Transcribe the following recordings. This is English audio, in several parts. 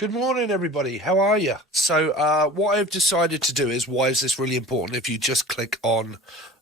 Good morning, everybody. How are you? So, what I've decided to do is, why is this really important? If you just click on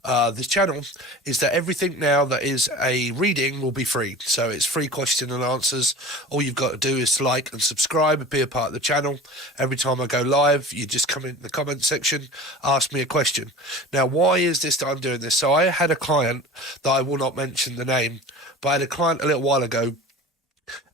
this channel, is that everything now that is a reading will be free. So it's free question and answers. All you've got to do is like and subscribe and be a part of the channel. Every time I go live, you just come in the comment section, ask me a question. Now, why is this that I'm doing this? So I had a client that I will not mention the name, but I had a client a little while ago,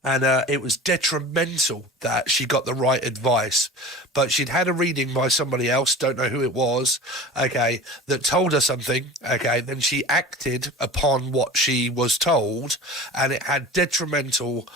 and it was detrimental that she got the right advice. But she'd had a reading by somebody else, don't know who it was, okay, that told her something, okay, then she acted upon what she was told, and it had detrimental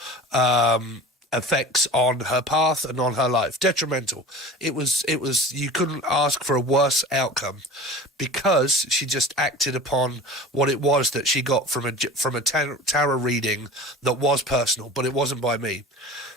effects on her path and on her life. Detrimental. It was you couldn't ask for a worse outcome, because she just acted upon what it was that she got from a tarot reading that was personal, but it wasn't by me.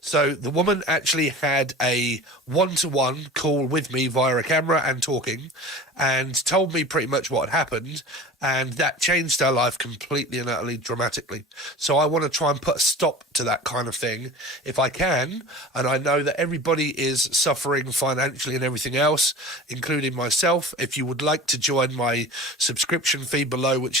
So the woman actually had a one-to-one call with me via a camera and talking, and told me pretty much what had happened, and that changed her life completely and utterly dramatically. So I want to try and put a stop to that kind of thing if I can, and I know that everybody is suffering financially and everything else, including myself. If you would like to join my subscription fee below, which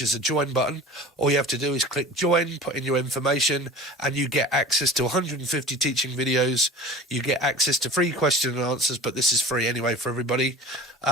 is a join button, all you have to do is click join, put in your information, and you get access to 150 teaching videos. You get access to free question and answers, but this is free anyway for everybody.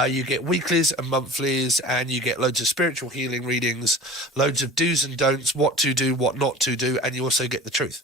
You get weeklies and monthlies, and you get loads of spiritual healing readings, loads of do's and don'ts, what to do, what not to do, and you also get the truth.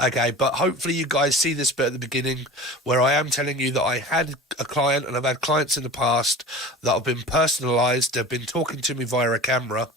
Okay, but hopefully you guys see this bit at the beginning where I am telling you that I had a client, and I've had clients in the past that have been personalised. They've been talking to me via a camera,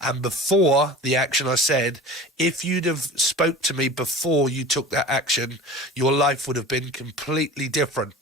and before the action I said, if you'd have spoke to me before you took that action, your life would have been completely different.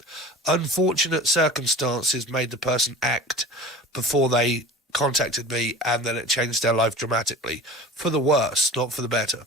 Unfortunate circumstances made the person act before they contacted me, and then it changed their life dramatically for the worse, not for the better.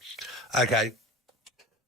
Okay.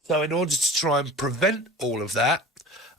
So in order to try and prevent all of that,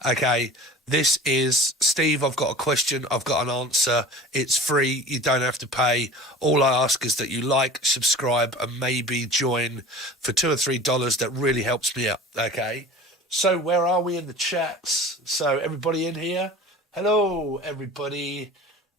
okay, this is Steve. I've got a question. I've got an answer. It's free. You don't have to pay. All I ask is that you like, subscribe, and maybe join for $2 or $3. That really helps me out. Okay. So where are we in the chats? So everybody in here? Hello, everybody.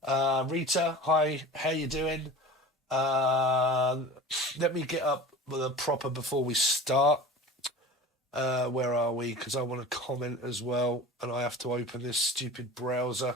Rita, hi. How you doing? Let me get up with a proper before we start. Where are we? Because I want to comment as well, and I have to open this stupid browser.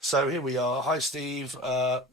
So here we are. Hi, Steve. How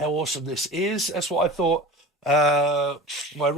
awesome this is. That's what I thought. My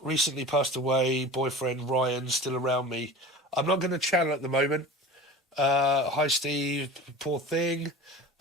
recently passed away boyfriend Ryan still around me. I'm not going to channel at the moment. Hi, Steve. Poor thing.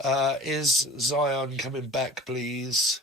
Is Zion coming back, please?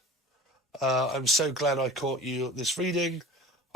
I'm so glad I caught you at this reading.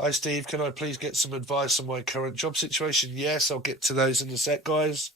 Hi, Steve. Can I please get some advice on my current job situation? Yes, I'll get to those in a sec, guys.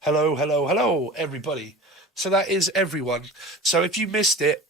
Hello, hello, hello, everybody. So that is everyone. So if you missed it,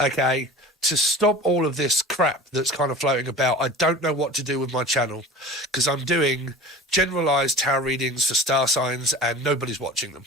okay, to stop all of this crap that's kind of floating about, I don't know what to do with my channel, because I'm doing generalized tarot readings for star signs and nobody's watching them.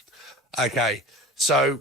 Okay, so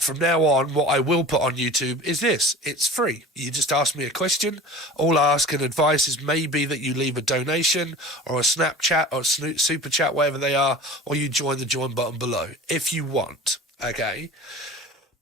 from now on, what I will put on YouTube is this. It's free. You just ask me a question. All I ask in advice is maybe that you leave a donation or a Snapchat or a super chat, whatever they are, or you join the join button below if you want. Okay.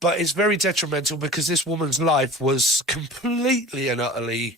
But it's very detrimental because this woman's life was completely and utterly,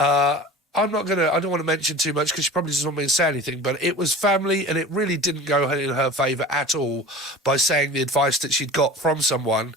I don't want to mention too much because she probably doesn't want me to say anything, but it was family, and it really didn't go in her favour at all by saying the advice that she'd got from someone.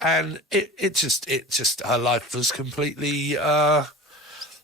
And it just, her life was completely, and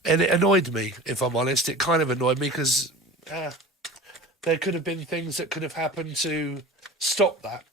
it annoyed me, if I'm honest. It kind of annoyed me because there could have been things that could have happened to stop that.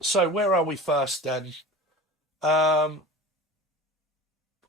So where are we first then?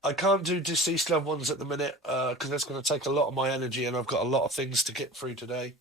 I can't do deceased loved ones at the minute because that's going to take a lot of my energy, and I've got a lot of things to get through today.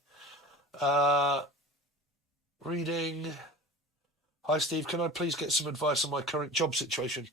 Reading. Hi, Steve. Can I please get some advice on my current job situation?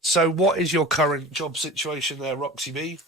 So what is your current job situation there, Roxy B?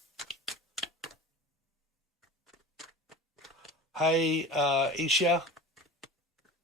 Hey, Isha.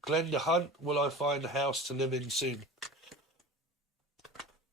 Glenda Hunt. Will I find a house to live in soon?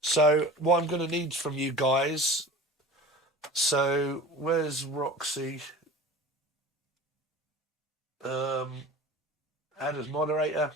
So what I'm going to need from you guys So where's Roxy? Add as moderator.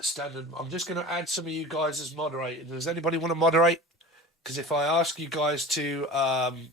Standard. I'm just going to add some of you guys as moderator. Does anybody want to moderate? Because if I ask you guys to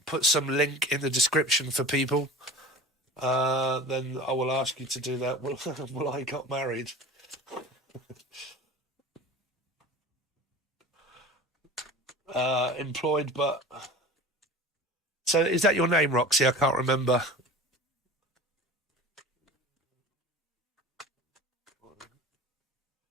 put some link in the description for people, then I will ask you to do that. Well, I got married. Employed, but so is that your name, Roxy? I can't remember.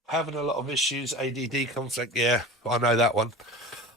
Having a lot of issues, ADD conflict. Yeah, I know that one.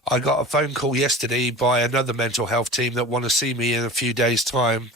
I got a phone call yesterday by another mental health team that want to see me in a few days' time.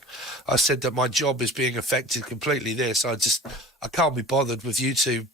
I said that my job is being affected completely. I can't be bothered with YouTube.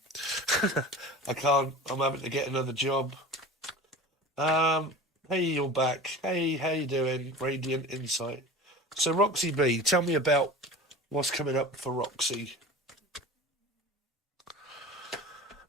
I can't. I'm having to get another job. Hey, you're back. Hey, how you doing? Radiant Insight. So Roxy B, tell me about what's coming up for Roxy.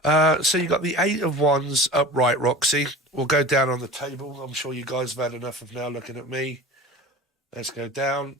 So you got the 8 of Wands upright, Roxy. We'll go down on the table. I'm sure you guys have had enough of now looking at me. Let's go down.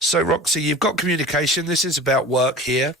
So Roxy, you've got communication. This is about work here.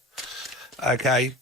Okay.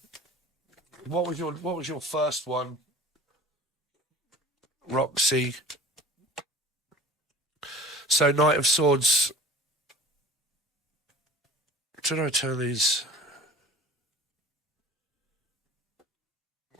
What was your first one, Roxy? So Knight of Swords. Did I turn these?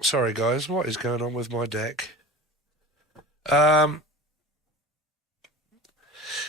Sorry, guys. What is going on with my deck?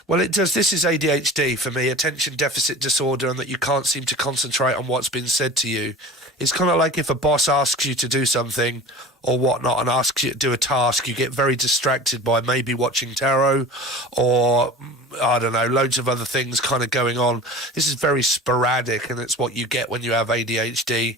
Well, it does. This is ADHD for me, attention deficit disorder, and that you can't seem to concentrate on what's been said to you. It's kind of like if a boss asks you to do something or whatnot and asks you to do a task, you get very distracted by maybe watching tarot or, I don't know, loads of other things kind of going on. This is very sporadic, and it's what you get when you have ADHD.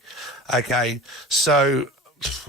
Okay, so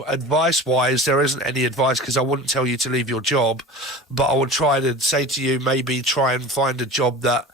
advice wise, there isn't any advice because I wouldn't tell you to leave your job, but I would try to say to you, maybe try and find a job that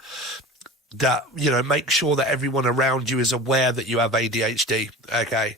make sure that everyone around you is aware that you have ADHD. Okay,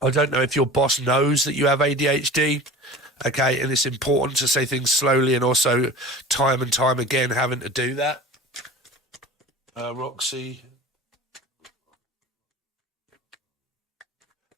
I don't know if your boss knows that you have ADHD. Okay, and it's important to say things slowly and also time and time again having to do that. Roxy.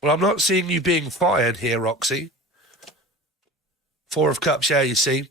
Well, I'm not seeing you being fired here, Roxy. 4 of Cups, yeah, you see.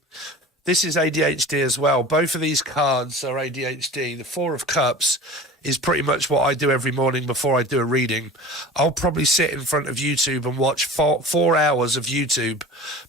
This is ADHD as well. Both of these cards are ADHD. The 4 of Cups is pretty much what I do every morning before I do a reading. I'll probably sit in front of YouTube and watch 4 hours of YouTube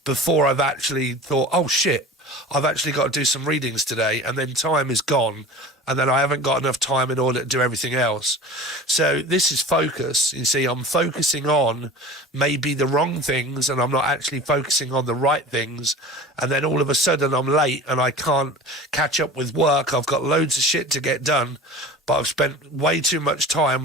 before I've actually thought, oh, shit, I've actually got to do some readings today. And then time is gone. And then I haven't got enough time in order to do everything else. So this is focus. You see, I'm focusing on maybe the wrong things and I'm not actually focusing on the right things. And then all of a sudden I'm late and I can't catch up with work. I've got loads of shit to get done, but I've spent way too much time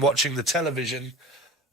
watching the television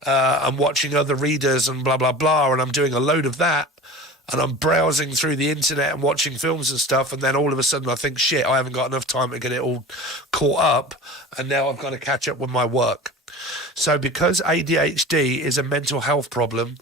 and watching other readers and blah, blah, blah. And I'm doing a load of that. And I'm browsing through the internet and watching films and stuff, and then all of a sudden I think, shit, I haven't got enough time to get it all caught up, and now I've got to catch up with my work. So because ADHD is a mental health problem,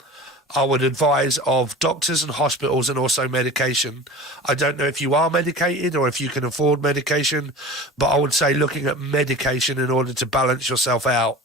I would advise of doctors and hospitals and also medication. I don't know if you are medicated or if you can afford medication, but I would say looking at medication in order to balance yourself out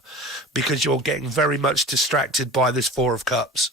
because you're getting very much distracted by this 4 of Cups.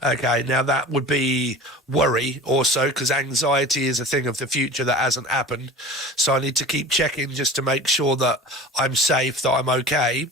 Okay, now that would be worry also because anxiety is a thing of the future that hasn't happened. So I need to keep checking just to make sure that I'm safe, that I'm okay.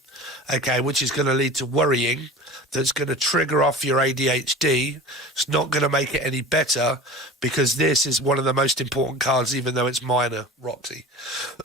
Okay, which is going to lead to worrying. That's going to trigger off your ADHD. It's not going to make it any better because this is one of the most important cards, even though it's minor, Roxy.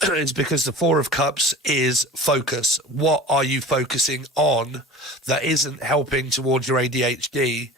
It's because the 4 of Cups is focus. What are you focusing on that isn't helping towards your ADHD?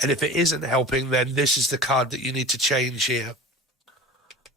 And if it isn't helping, then this is the card that you need to change here.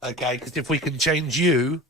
Okay, because if we can change you,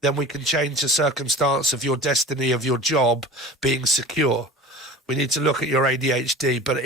then we can change the circumstance of your destiny of your job being secure. We need to look at your ADHD, but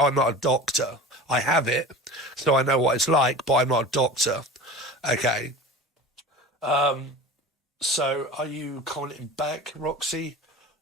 I'm not a doctor. I have it, so I know what it's like, but I'm not a doctor. Okay. So are you commenting back, Roxy?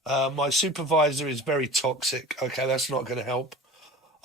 My supervisor is very toxic. Okay, that's not going to help.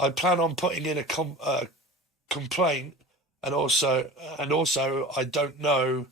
I plan on putting in a complaint and also, I don't know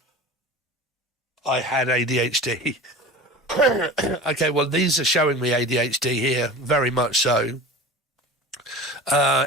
I had ADHD. Okay, well, these are showing me ADHD here, very much so.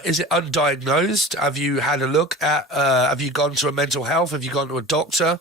Is it undiagnosed? Have you had a look at, have you gone to a mental health? Have you gone to a doctor?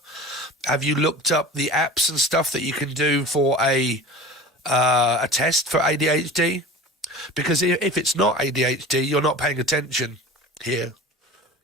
Have you looked up the apps and stuff that you can do for a test for ADHD? Because if it's not ADHD, you're not paying attention here.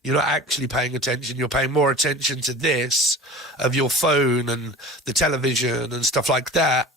You're not actually paying attention. You're paying more attention to this of your phone and the television and stuff like that,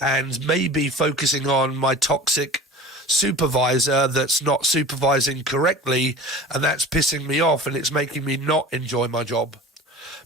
and maybe focusing on my toxic supervisor that's not supervising correctly, and that's pissing me off and it's making me not enjoy my job.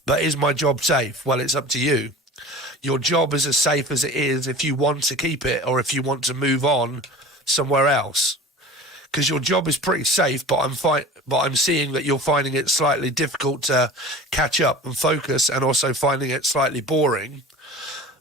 But is my job safe? Well, it's up to you. Your job is as safe as it is if you want to keep it or if you want to move on somewhere else. Because your job is pretty safe, but I'm seeing that you're finding it slightly difficult to catch up and focus, and also finding it slightly boring.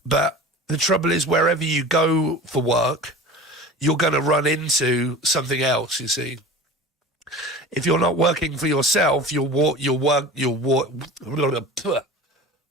But the trouble is, wherever you go for work, you're going to run into something else. You see, if you're not working for yourself,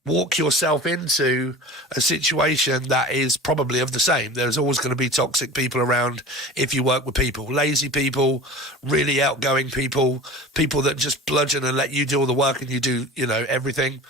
walk yourself into a situation that is probably of the same. There's always going to be toxic people around if you work with people. Lazy people, really outgoing people, people that just bludgeon and let you do all the work and you do, everything.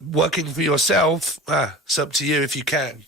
Working for yourself, it's up to you if you can.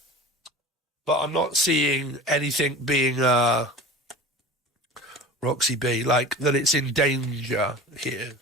But I'm not seeing anything being Roxy B, like that it's in danger here.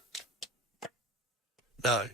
No.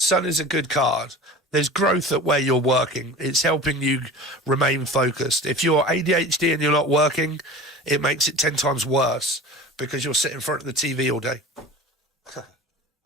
Sun is a good card. There's growth at where you're working. It's helping you remain focused. If you're ADHD and you're not working, it makes it 10 times worse because you're sitting in front of the TV all day.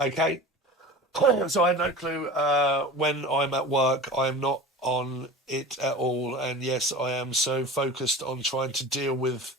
Okay? So I have no clue when I'm at work. I am not on it at all. And yes, I am so focused on trying to deal with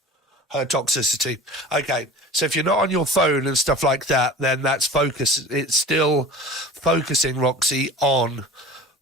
her toxicity. Okay, so if you're not on your phone and stuff like that, then that's focus. It's still focusing, Roxy, on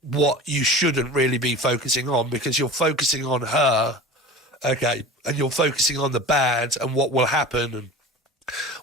what you shouldn't really be focusing on, because you're focusing on her, okay, and you're focusing on the bad and what will happen, and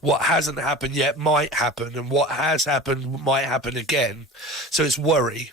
what hasn't happened yet might happen, and what has happened might happen again. So it's worry.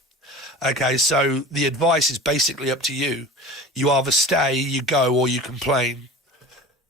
Okay, so the advice is basically up to you. You either stay, you go, or you complain.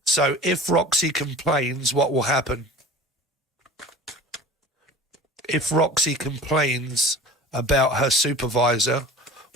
So if Roxy complains, what will happen? If Roxy complains about her supervisor,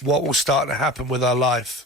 what will start to happen with her life?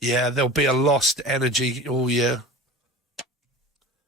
Yeah, there'll be a lost energy. Oh, yeah.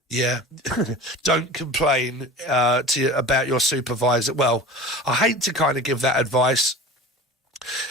Yeah. Don't complain about your supervisor. Well, I hate to kind of give that advice,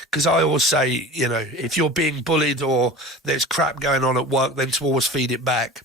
because I always say, if you're being bullied or there's crap going on at work, then to always feed it back.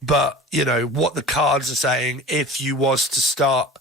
But, what the cards are saying, if you was to start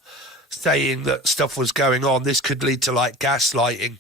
saying that stuff was going on, this could lead to like gaslighting,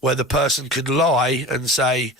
where the person could lie and say,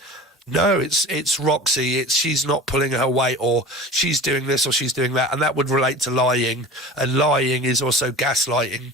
no, it's Roxy, she's not pulling her weight, or she's doing this or she's doing that. And that would relate to lying. And lying is also gaslighting.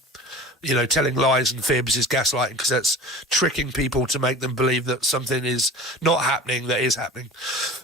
Telling lies and fibs is gaslighting, because that's tricking people to make them believe that something is not happening that is happening.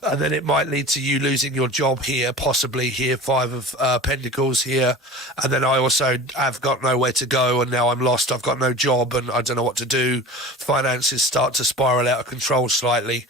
And then it might lead to you losing your job here, possibly here, 5 of Pentacles here. And then I also have got nowhere to go, and now I'm lost. I've got no job and I don't know what to do. Finances start to spiral out of control slightly.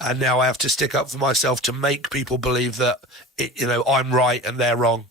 And now I have to stick up for myself to make people believe that, I'm right and they're wrong.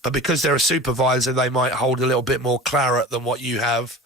But because they're a supervisor, they might hold a little bit more claret than what you have.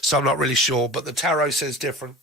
So I'm not really sure. But the tarot says different.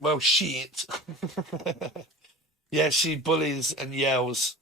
Well, shit. Yeah, she bullies and yells.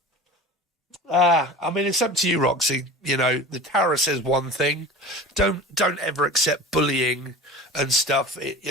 I mean, it's up to you, Roxy. The tarot says one thing. Don't ever accept bullying and stuff. It,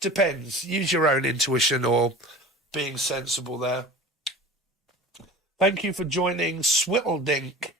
depends. Use your own intuition or being sensible there. Thank you for joining, Swittledink.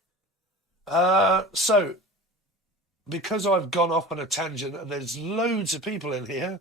So, because I've gone off on a tangent and there's loads of people in here,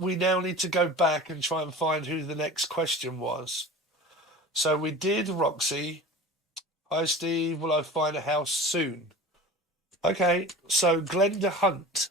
we now need to go back and try and find who the next question was. So we did Roxy. Hi, Steve. Will I find a house soon? Okay, so Glenda Hunt.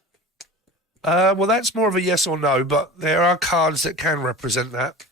Well, that's more of a yes or no, but there are cards that can represent that.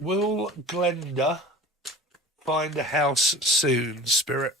Will Glenda Find a house soon, Spirit.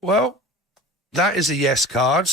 Well, that is a yes card.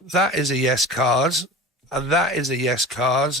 That is a yes card. And that is a yes card.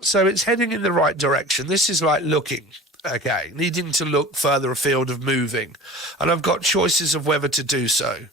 So it's heading in the right direction. This is like looking, okay, needing to look further afield of moving. And I've got choices of whether to do so.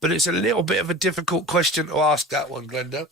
But it's a little bit of a difficult question to ask, that one, Glenda.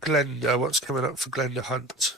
Glenda, what's coming up for Glenda Hunt?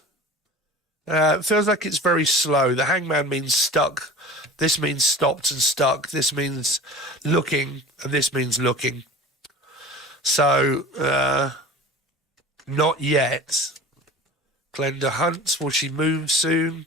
It feels like it's very slow. The hangman means stuck. This means stopped and stuck. This means looking, and this means looking. So, not yet. Glenda Hunt, will she move soon?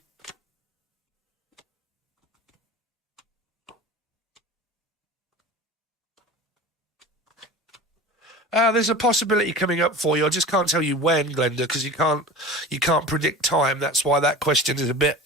There's a possibility coming up for you. I just can't tell you when, Glenda, because you can't predict time. That's why that question is a bit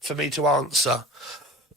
for me to answer.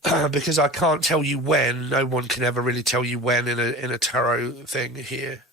Because I can't tell you when. No one can ever really tell you when in a tarot thing here.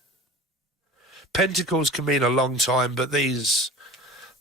Pentacles can mean a long time, but they're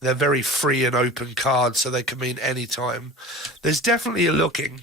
very free and open cards, so they can mean any time. There's definitely a looking.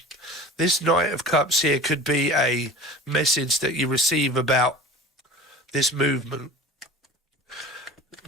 This Knight of Cups here could be a message that you receive about this movement,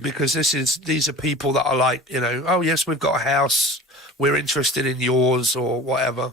because these are people that are like, you know, oh yes, we've got a house, we're interested in yours or whatever.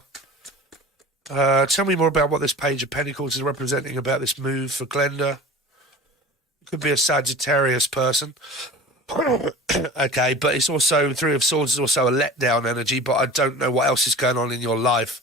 Tell me more about what this Page of Pentacles is representing about this move for Glenda. Could be a Sagittarius person. Okay, but it's also Three of Swords is also a letdown energy, but I don't know what else is going on in your life.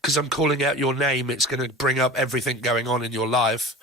Because I'm calling out your name, it's going to bring up everything going on in your life.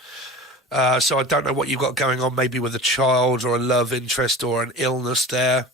So I don't know what you've got going on, maybe with a child or a love interest or an illness there.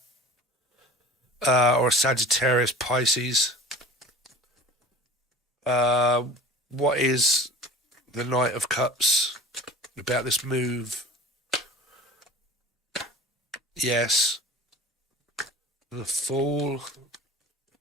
Or a Sagittarius, Pisces. What is the Knight of Cups about this move? Yes. The Fool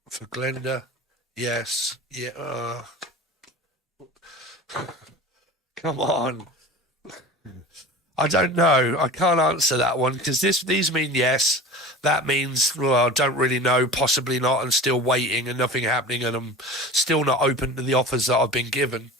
for Glenda. Yes. Yeah. Come on. I don't know. I can't answer that one because these mean yes. That means, well, I don't really know, possibly not, and still waiting and nothing happening, and I'm still not open to the offers that I've been given.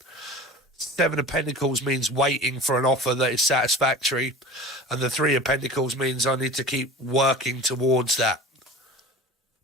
Seven of Pentacles means waiting for an offer that is satisfactory, and the Three of Pentacles means I need to keep working towards that.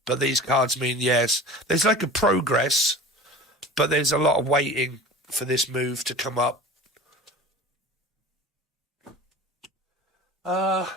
But these cards mean yes. There's like a progress, but there's a lot of waiting for this move to come up. So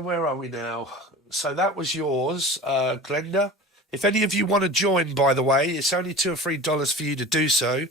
where are we now? So that was yours, Glenda. If any of you want to join, by the way, it's only $2 or $3 for you to do so.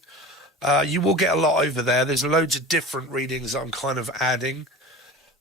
You will get a lot over there. There's loads of different readings that I'm kind of adding.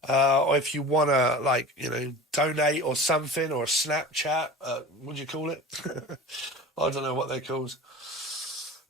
Or if you want to, like, you know, donate or something, or a Snapchat, what do you call it? I don't know what they're called.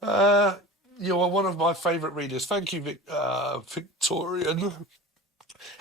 You are one of my favourite readers. Thank you, Victorian.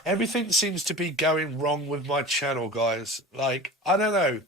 Everything seems to be going wrong with my channel, guys. Like, I don't know.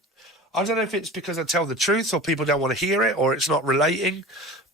I don't know if it's because I tell the truth or people don't want to hear it or it's not relating,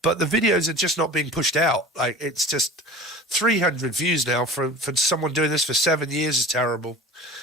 but the videos are just not being pushed out. Like, it's just 300 views now for someone doing this for 7 years is terrible.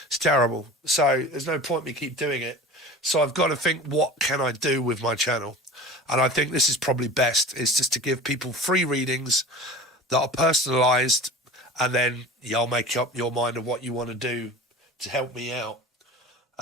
It's terrible. So there's no point me keep doing it. So I've got to think, what can I do with my channel? And I think this is probably best, is just to give people free readings that are personalised, and then you'll make up your mind of what you want to do to help me out.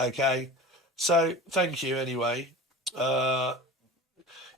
Okay? So, thank you anyway.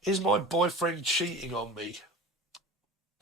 Is my boyfriend cheating on me?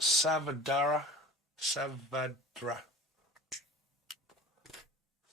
Savadra? Savadra?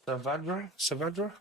Savadra? Savadra?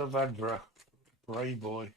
Savadra. Bray boy.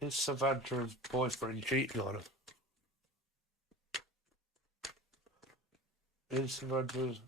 Is Savadra's boyfriend cheating on her? Is Savadra's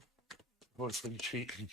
boyfriend cheating?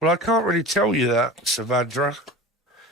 Well, I can't really tell you that, Savadra,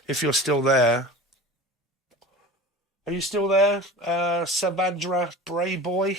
if you're still there. Are you still there, Savadra Bray boy?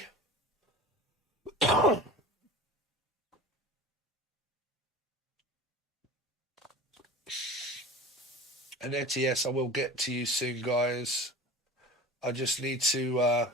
Anetti, yes, I will get to you soon, guys. I just need to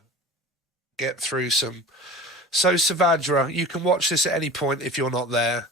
get through some. So, Savandra, you can watch this at any point if you're not there.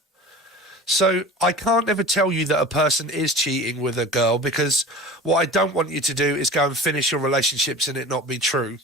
So, I can't ever tell you that a person is cheating with a girl, because what I don't want you to do is go and finish your relationships and it not be true.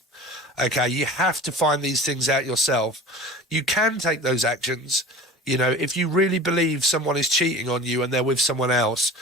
Okay, you have to find these things out yourself. You can take those actions. You know, if you really believe someone is cheating on you and they're with someone else,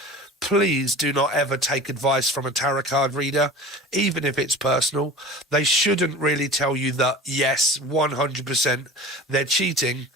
please do not ever take advice from a tarot card reader, even if it's personal. They shouldn't really tell you that, yes, 100% they're cheating,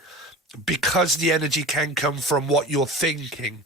because the energy can come from what you're thinking.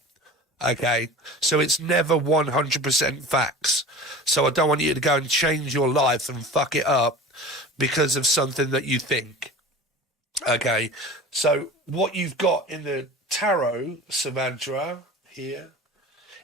Okay, so it's never 100% facts. So I don't want you to go and change your life and fuck it up because of something that you think. Okay, so what you've got in the tarot, Sandra, here,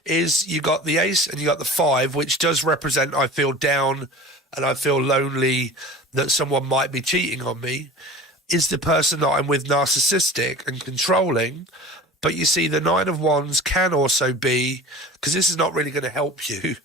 is you got the ace and you got the 5, which does represent I feel down and I feel lonely, that someone might be cheating on me. Is the person that I'm with narcissistic and controlling? But you see, the 9 of Wands can also be, because this is not really going to help you,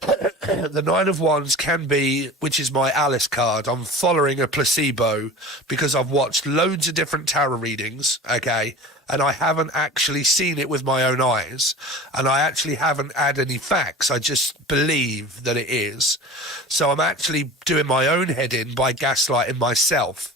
the 9 of Wands can be, which is my Alice card. I'm following a placebo because I've watched loads of different tarot readings, okay, and I haven't actually seen it with my own eyes, and I actually haven't had any facts. I just believe that it is. So I'm actually doing my own head in by gaslighting myself.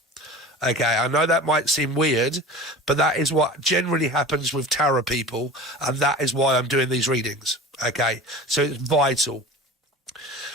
Okay, I know that might seem weird, but that is what generally happens with tarot people, and that is why I'm doing these readings. Okay, so it's vital.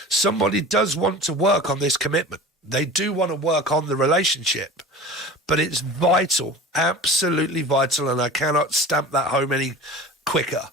Somebody does want to work on this commitment. They do want to work on the relationship, but it's vital, absolutely vital, and I cannot stamp that home any quicker,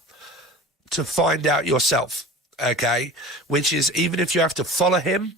to find out yourself, okay? Which is, even if you have to follow him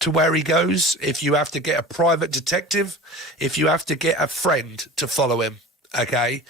to where he goes, if you have to get a private detective, if you have to get a friend to follow him, okay?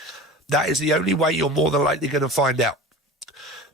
That is the only way you're more than likely going to find out.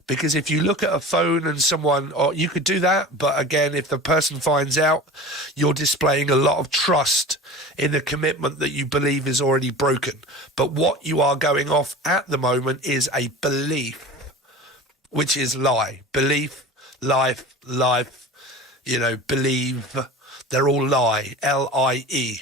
Because if you look at a phone and someone, or you could do that, but again, if the person finds out, you're displaying a lot of trust in the commitment that you believe is already broken. But what you are going off at the moment is a belief, which is lie. Belief, life, you know, believe, they're all lie, L-I-E.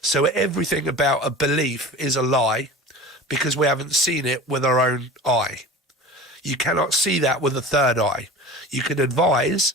So everything about a belief is a lie because we haven't seen it with our own eye. You cannot see that with a third eye. You can advise,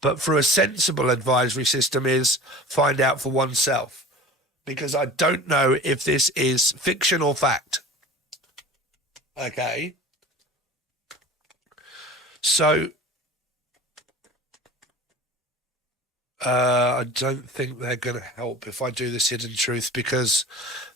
but for a sensible advisory system is find out for oneself, because I don't know if this is fiction or fact. Okay. So I don't think they're going to help if I do this hidden truth, because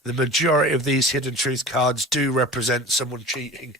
the majority of these hidden truth cards do represent someone cheating.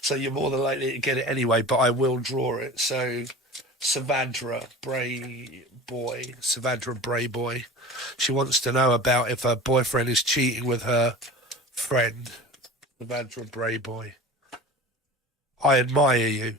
So you're more than likely to get it anyway, but I will draw it. So Sandra Bray Boy, she wants to know about if her boyfriend is cheating with her friend. Sandra Bray Boy. I admire you.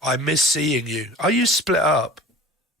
I miss seeing you. Are you split up?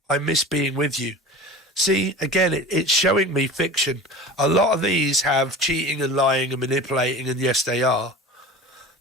I miss being with you. See, again, it's showing me fiction. A lot of these have cheating and lying and manipulating, and yes, they are.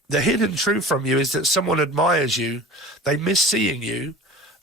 The hidden truth from you is that someone admires you, they miss seeing you,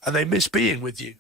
and they miss being with you.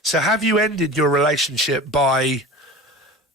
So have you ended your relationship by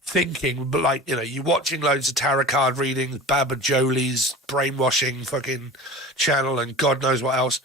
thinking, like, you know, you're watching loads of tarot card readings, Baba Jolie's brainwashing fucking channel and God knows what else,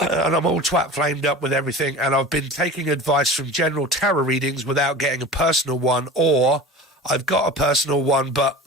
and I'm all twat flamed up with everything, and I've been taking advice from general tarot readings without getting a personal one, or I've got a personal one, but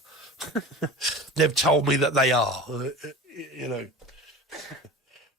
they've told me that they are, you know.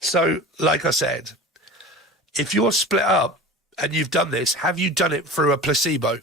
So, like I said, if you're split up and you've done this, have you done it through a placebo?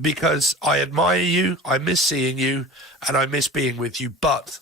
Because I admire you, I miss seeing you, and I miss being with you, but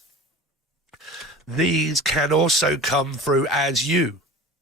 these can also come through as you.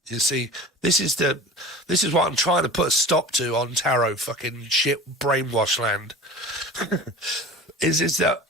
You see, this is what I'm trying to put a stop to on tarot fucking shit brainwash land. is that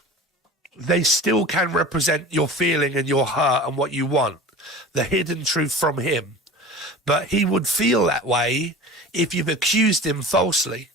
they still can represent your feeling and your heart and what you want, the hidden truth from him. But he would feel that way if you've accused him falsely.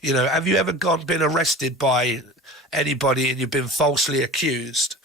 You know, have you ever been arrested by anybody and you've been falsely accused?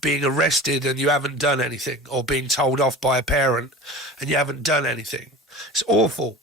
being arrested and you haven't done anything, or being told off by a parent and you haven't done anything. It's awful.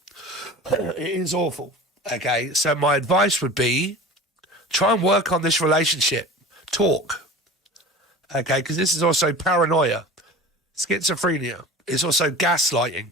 It is awful. Okay, so my advice would be try and work on this relationship. Talk. Okay, because this is also paranoia, schizophrenia. It's also gaslighting.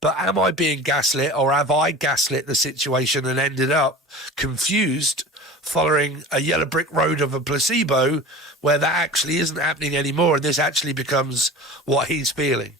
But am I being gaslit, or have I gaslit the situation and ended up confused following a yellow brick road of a placebo where that actually isn't happening anymore, and this actually becomes what he's feeling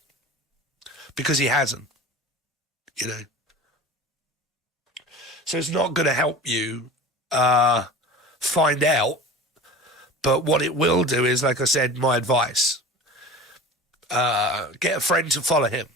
because he hasn't, you know. So it's not going to help you find out, but what it will do is, like I said, my advice, get a friend to follow him.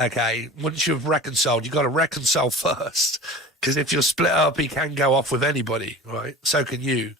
Okay, once you've reconciled, you've got to reconcile first, because if you're split up, he can go off with anybody, right? So can you.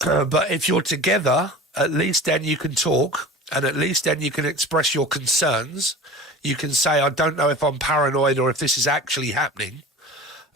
But if you're together, at least then you can talk, and at least then you can express your concerns. You can say, I don't know if I'm paranoid or if this is actually happening,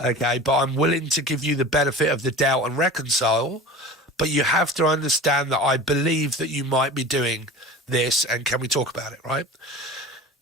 okay, but I'm willing to give you the benefit of the doubt and reconcile, but you have to understand that I believe that you might be doing this, and can we talk about it, right?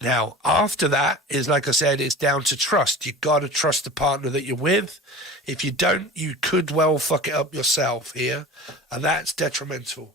Now, after that is, like I said, it's down to trust. You've got to trust the partner that you're with. If you don't, you could well fuck it up yourself here, and that's detrimental.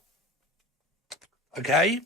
Okay?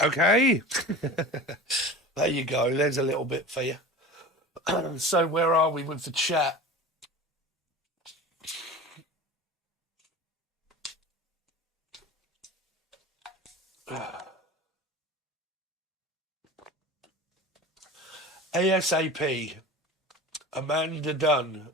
Okay? There you go. There's a little bit for you. So where are we with the chat? ASAP. Amanda Dunn.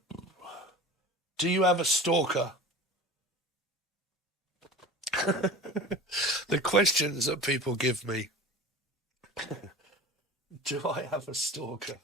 Do you have a stalker? The questions that people give me. Do I have a stalker?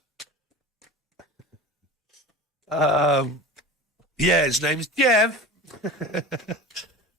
Yeah, his name's Jeff.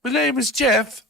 My name is Jeff.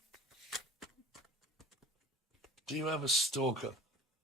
Do you have a stalker?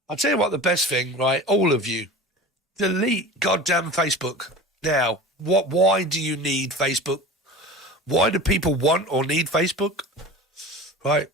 I'll tell you what, the best thing, right? All of you, delete goddamn Facebook now. Why do you need Facebook? Why do people want or need Facebook? Right?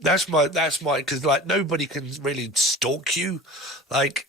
That's my, because like nobody can really stalk you. Like,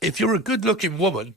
if you're a good looking woman,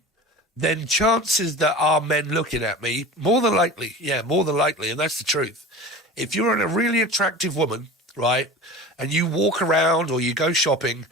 then chances that are men looking at me, more than likely, and that's the truth. If you're a really attractive woman, right, and you walk around or you go shopping,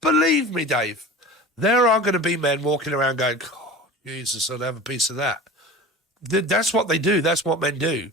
believe me, Dave, there are going to be men walking around going, oh, Jesus, I'd have a piece of that. That's what they do. That's what men do.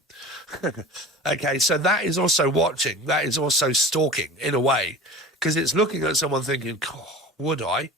Okay, so that is also watching. That is also stalking in a way, because it's looking at someone thinking, oh, would I?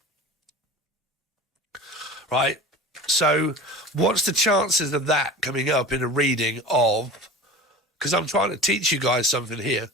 Right? So what's the chances of that coming up in a reading of, because I'm trying to teach you guys something here,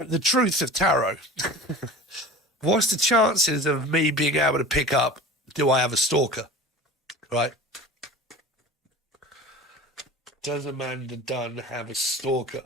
the truth of tarot. What's the chances of me being able to pick up, do I have a stalker? Right? Does Amanda Dunn have a stalker?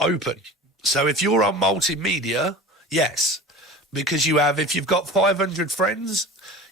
Open. So if you're on multimedia, yes. Because you have, if you've got 500 friends,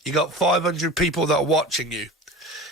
you got 500 people that are watching you.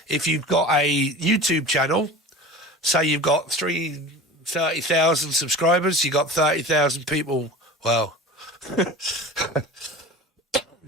If you've got a YouTube channel, say you've got 30,000 subscribers, you got 30,000 people. Well, it's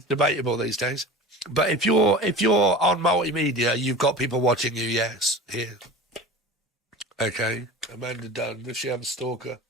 debatable these days. But if you're on multimedia, you've got people watching you. Yes, here. Okay, Amanda Dunn. Does she have a stalker?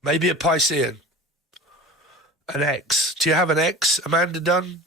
Maybe a Piscean. An ex. Do you have an ex, Amanda Dunn?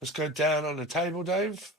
Let's go down on the table, Dave.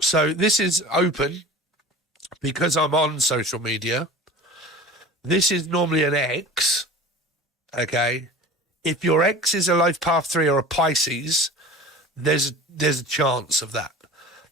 So this is open because I'm on social media. This is normally an ex, okay? If your ex is a life path 3 or a Pisces, there's a chance of that.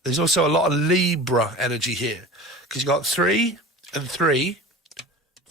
There's also a lot of Libra energy here because you've got 3 and 3,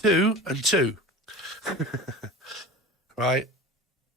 2 and 2. Right?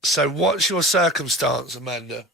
So what's your circumstance, Amanda?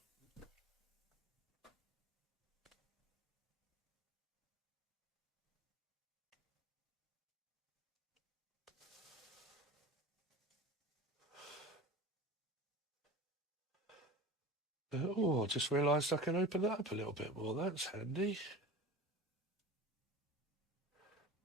Oh, I just realised I can open that up a little bit more. That's handy.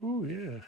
Oh, yeah.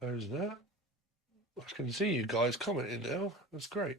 Close that. I can see you guys commenting now. That's great.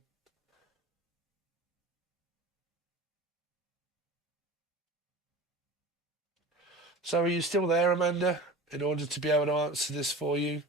So are you still there, Amanda, in order to be able to answer this for you?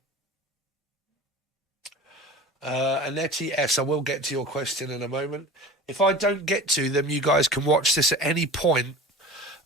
Anetti, yes, I will get to your question in a moment. If I don't get to them, you guys can watch this at any point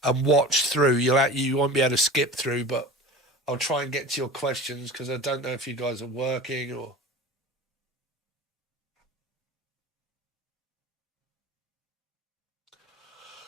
and watch through. You won't be able to skip through, but I'll try and get to your questions because I don't know if you guys are working or...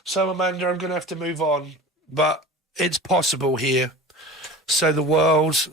So, Amanda, I'm going to have to move on, but it's possible here. So the world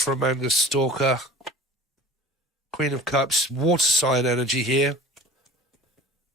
for Amanda Stalker, Queen of Cups, water sign energy here.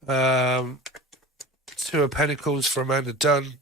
Two of Pentacles for Amanda Dunn.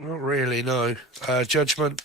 Not really, no. Judgment.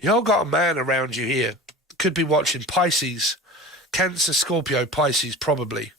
You all got a man around you here. Could be watching Pisces, Cancer, Scorpio, Pisces, probably.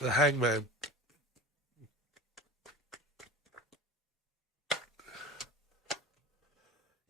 The Hangman.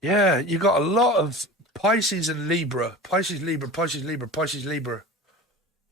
Yeah, you got a lot of Pisces and Libra. Pisces, Libra, Pisces, Libra, Pisces, Libra.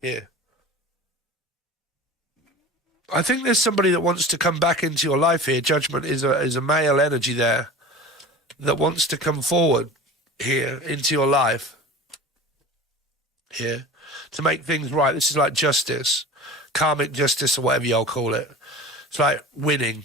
Here. I think there's somebody that wants to come back into your life here. Judgment is a male energy there that wants to come forward here into your life. Here. To make things right. This is like justice. Karmic justice or whatever y'all call it. It's like winning.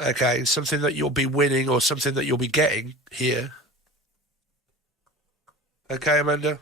Okay, something that you'll be winning or something that you'll be getting here. Okay, Amanda?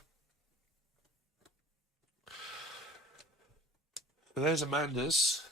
So there's Amanda's.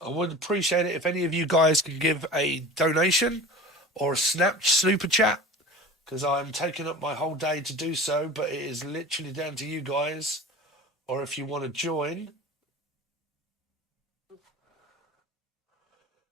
I would appreciate it if any of you guys can give a donation or a super chat because I'm taking up my whole day to do so, but it is literally down to you guys. Or if you want to join.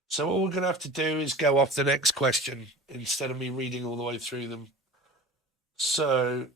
So what we're going to have to do is go off the next question instead of me reading all the way through them. So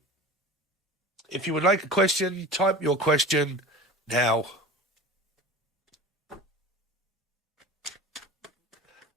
if you would like a question, type your question now.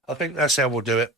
I think that's how we'll do it.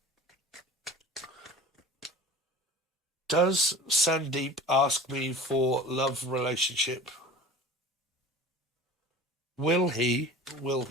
Does Sandeep ask me for love relationship? Will he? Will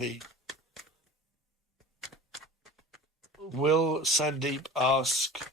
Sandeep ask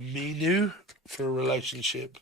Minu for a relationship?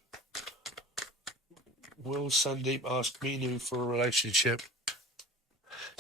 Will Sandeep ask Minu for a relationship?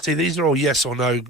See, these are all yes or no.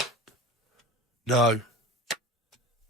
No.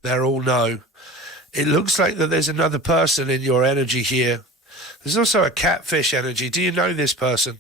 They're all no. It looks like that there's another person in your energy here. There's also a catfish energy. Do you know this person?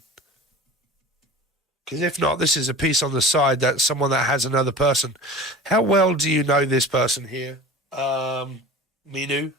Because if not, this is a piece on the side that's someone that has another person. How well do you know this person here? Minu?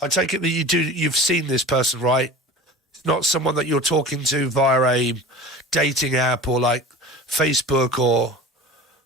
I take it that you've seen this person, right? It's not someone that you're talking to via a dating app or like Facebook or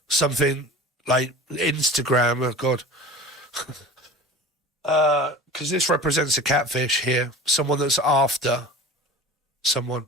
something like Instagram. Oh, God. Because this represents a catfish here. Someone that's after someone.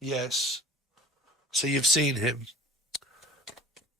Yes. So you've seen him.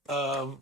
Let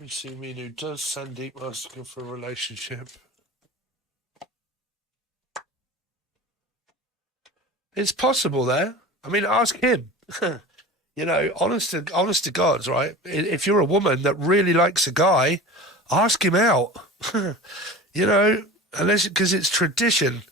me see, Minu. Does Sandeep ask her for a relationship? It's possible there. I mean, ask him. You know, honest to God, right? If you're a woman that really likes a guy, ask him out. You know, unless because it's tradition.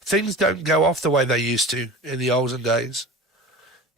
Things don't go off the way they used to in the olden days.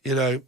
You know,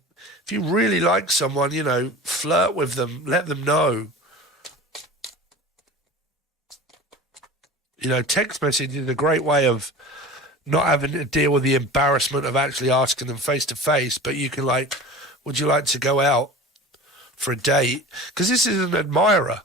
if you really like someone, you know, flirt with them, let them know. text message is a great way of not having to deal with the embarrassment of actually asking them face to face, but you can would you like to go out for a date? Because this is an admirer.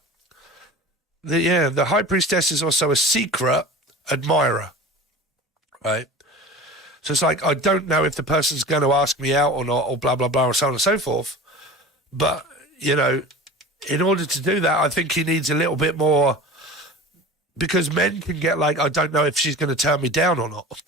The high priestess is also a secret admirer, right? So it's I don't know if the person's going to ask me out or not, or blah, blah, blah, or so on and so forth. But, in order to do that, I think he needs a little bit more, because men can get I don't know if she's going to turn me down or not.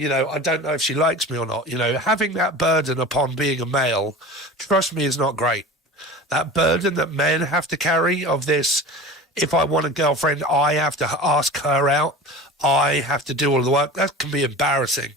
I don't know if she likes me or not. Having that burden upon being a male, trust me, is not great. That burden that men have to carry of this, if I want a girlfriend, I have to ask her out. I have to do all the work. That can be embarrassing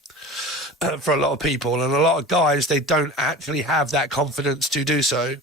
for a lot of people. And a lot of guys, they don't actually have that confidence to do so.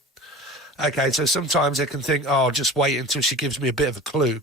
Okay, so sometimes they can think, oh, just wait until she gives me a bit of a clue.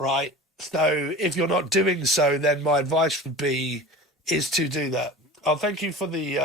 Right? So if you're not doing so, then my advice would be is to do that. Oh, thank you for the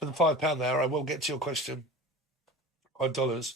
£5 there. I will get to your question. $5.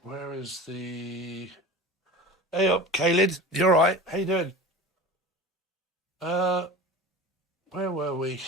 Where is the... Hey up, Caleb. You all right? How you doing? Where were we?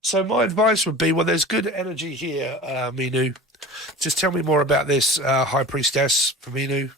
So my advice would be, well, there's good energy here, Minu. Just tell me more about this High Priestess for Minu.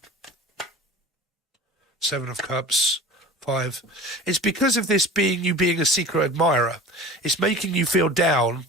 7 of Cups, 5. It's because of this you being a secret admirer. It's making you feel down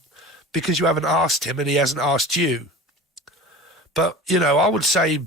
because you haven't asked him and he hasn't asked you. But, I would say,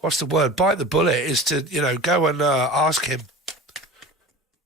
what's the word? Bite the bullet is to, go and ask him.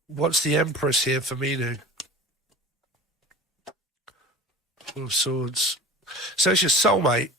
What's the Empress here for Minu? 4 of Swords. So it's your soulmate.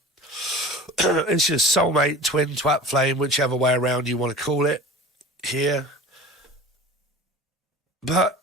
It's your soulmate, twin, twat, flame, whichever way around you want to call it here. But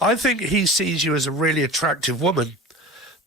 I think he sees you as a really attractive woman.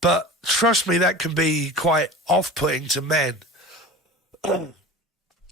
But trust me, that can be quite off-putting to men.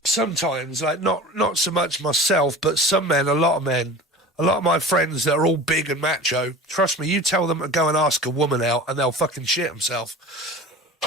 Sometimes, not so much myself, but some men, a lot of my friends that are all big and macho, trust me, you tell them to go and ask a woman out and they'll fucking shit themselves.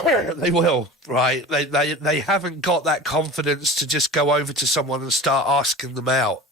They will, right? They haven't got that confidence to just go over to someone and start asking them out,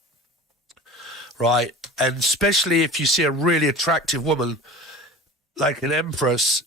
right? And especially if you see a really attractive woman like an Empress,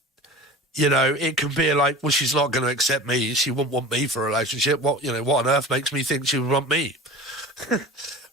it can be well, she's not going to accept me. She wouldn't want me for a relationship. What on earth makes me think she would want me?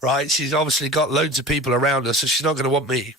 Right? She's obviously got loads of people around her, so she's not going to want me,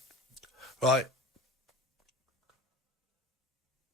right?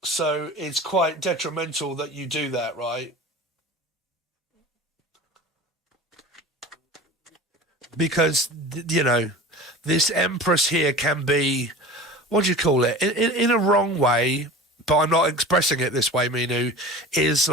So it's quite detrimental that you do that, right? Because, this Empress here can be, what do you call it? In a wrong way, but I'm not expressing it this way, Minu, is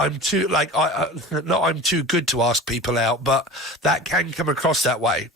I'm too I'm too good to ask people out, but that can come across that way.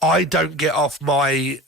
I don't get off my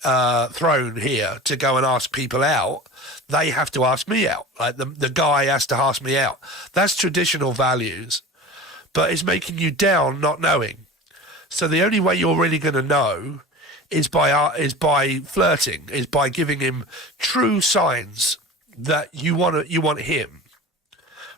throne here to go and ask people out. They have to ask me out. The guy has to ask me out. That's traditional values, but it's making you down not knowing. So the only way you're really going to know is by flirting, is by giving him true signs that you want him.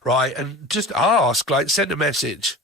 Right, and just ask, send a message.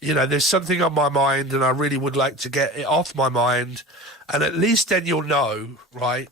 There's something on my mind and I really would like to get it off my mind. And at least then you'll know, right?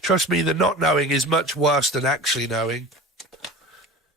Trust me, the not knowing is much worse than actually knowing.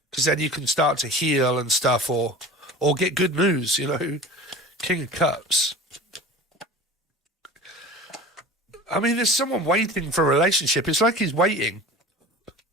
Because then you can start to heal and stuff or get good news, King of Cups. I mean, there's someone waiting for a relationship. It's like he's waiting.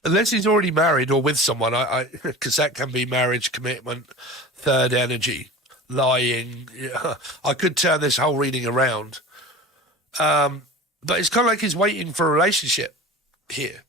Unless he's already married or with someone, because that can be marriage, commitment, third energy, lying. Yeah. I could turn this whole reading around. But it's kind of like he's waiting for a relationship here.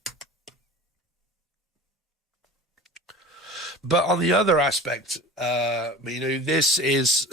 But on the other aspect, this is,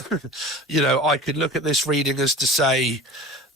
I could look at this reading as to say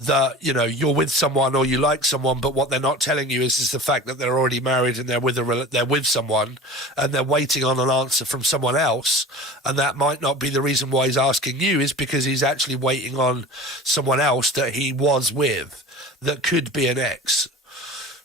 that, you're with someone or you like someone, but what they're not telling you is the fact that they're already married and they're with someone and they're waiting on an answer from someone else. And that might not be the reason why he's asking you, is because he's actually waiting on someone else that he was with that could be an ex.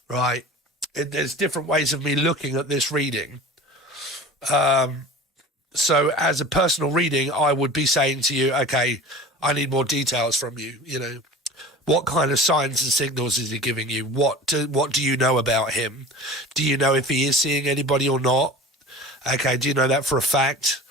right? There's different ways of me looking at this reading. So as a personal reading, I would be saying to you, okay, I need more details from you. You know, what kind of signs and signals is he giving you? What do you know about him? Do you know if he is seeing anybody or not? Okay, do you know that for a fact?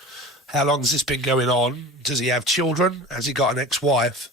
How long has this been going on? Does he have children? Has he got an ex-wife?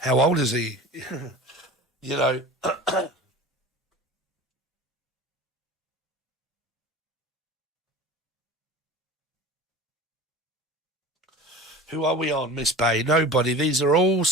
How old is he? You know. Who are we on, Miss Bay? Nobody. These are all...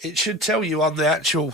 It should tell you on the actual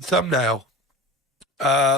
thumbnail.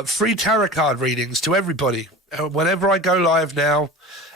Free tarot card readings to everybody. Whenever I go live now,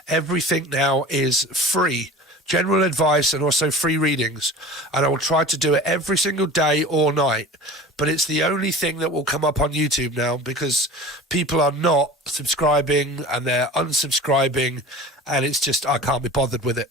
everything now is free. General advice and also free readings. And I will try to do it every single day or night. But it's the only thing that will come up on YouTube now because people are not subscribing and they're unsubscribing. And it's just, I can't be bothered with it.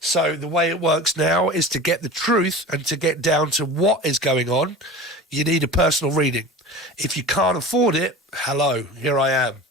So the way it works now is to get the truth and to get down to what is going on, you need a personal reading. If you can't afford it, hello, here I am.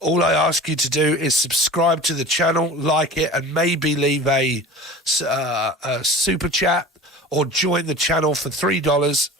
All I ask you to do is subscribe to the channel, like it, and maybe leave a super chat or join the channel for $3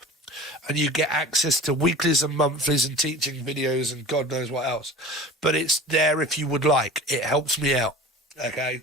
and you get access to weeklies and monthlies and teaching videos and God knows what else. But it's there if you would like. It helps me out, okay?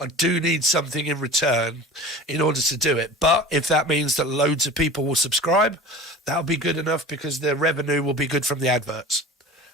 I do need something in return in order to do it. But if that means that loads of people will subscribe, that'll be good enough because their revenue will be good from the adverts.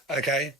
Okay?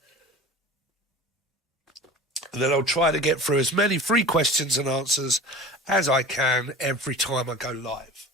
And then I'll try to get through as many free questions and answers as I can every time I go live.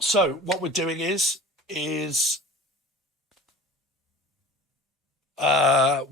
So what we're doing is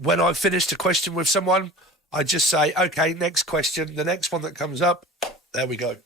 when I've finished a question with someone, I just say, okay, next question. The next one that comes up, there we go.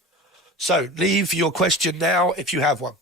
So leave your question now if you have one.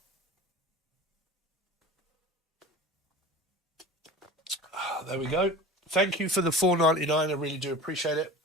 There we go. Thank you for the $4.99. I really do appreciate it.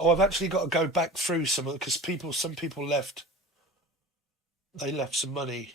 Oh, I've actually got to go back through some of it because some people left. They left some money.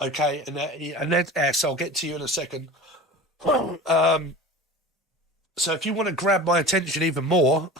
Okay, Annette S, I'll get to you in a second. So if you want to grab my attention even more,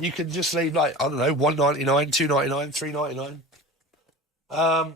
you can just leave like, I don't know, $1.99, $2.99, $3.99.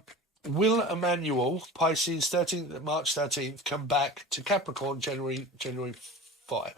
Will Emmanuel, Pisces, 13th March 13th, come back to Capricorn January 5?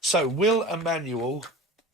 So Will Emmanuel,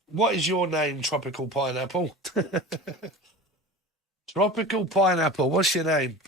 what is your name, Tropical Pineapple? Tropical Pineapple, what's your name?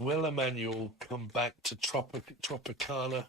Will Emmanuel come back to Tropicana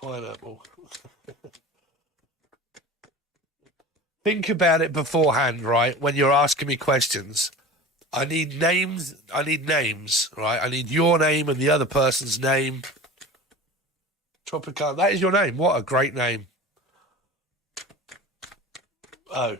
Pineapple? Think about it beforehand, right? When you're asking me questions, I need names, right? I need your name and the other person's name. Tropicana, that is your name. What a great name. Oh.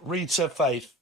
Rita Faith.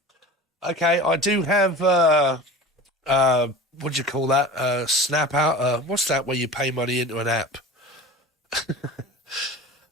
Okay, I do have, what do you call that? Snap out. What's that where you pay money into an app?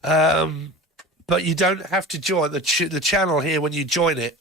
But you don't have to join the channel here when you join it.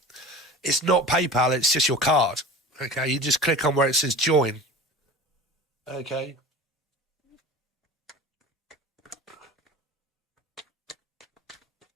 It's not PayPal, it's just your card. Okay, you just click on where it says join. Okay.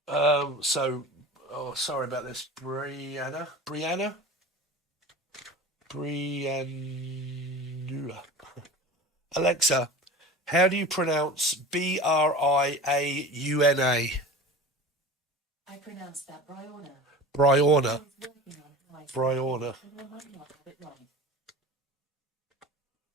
So, oh, sorry about this. Brianna. Alexa, how do you pronounce Briauna? I pronounce that Briauna.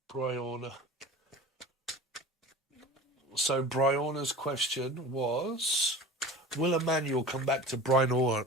Briauna. So Briauna's question was, will Emmanuel come back to Briauna?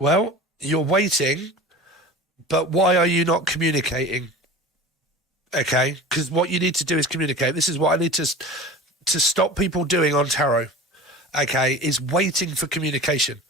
Well, you're waiting, but why are you not communicating? Okay, because what you need to do is communicate. This is what I need to stop people doing on tarot. Okay, is waiting for communication.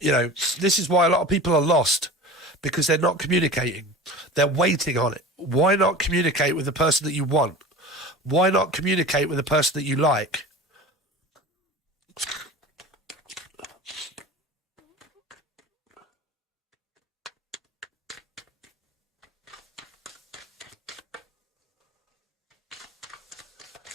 You know, this is why a lot of people are lost, because they're not communicating. They're waiting on it. Why not communicate with the person that you want? Why not communicate with the person that you like?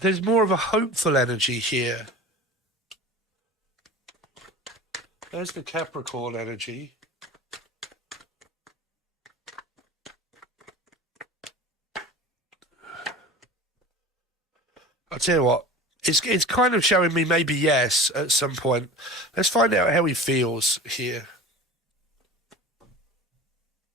There's more of a hopeful energy here. There's the Capricorn energy. I'll tell you what, it's kind of showing me maybe yes at some point. Let's find out how he feels here.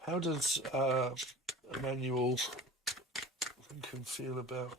How does Emmanuel think and feel about...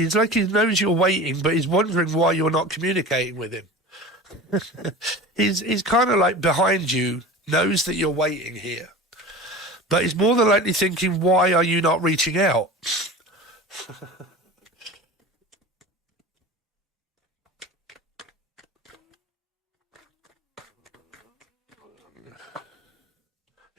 It's like he knows you're waiting, but he's wondering why you're not communicating with him. he's kind of like behind you, knows that you're waiting here, but he's more than likely thinking, why are you not reaching out?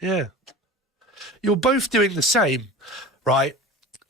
Yeah. You're both doing the same, right?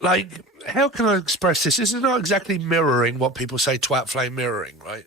Like, how can I express this? This is not exactly mirroring what people say, twat flame mirroring, right?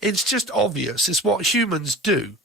It's just obvious. It's what humans do.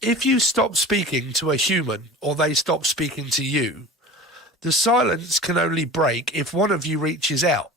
If you stop speaking to a human or they stop speaking to you, the silence can only break if one of you reaches out.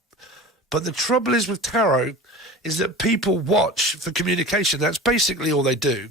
But the trouble is with tarot is that people watch for communication. That's basically all they do.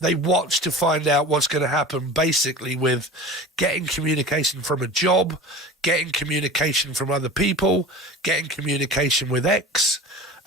They watch to find out what's going to happen, basically with getting communication from a job, getting communication from other people, getting communication with X,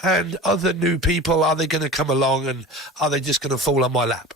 and other new people. Are they going to come along and are they just going to fall on my lap?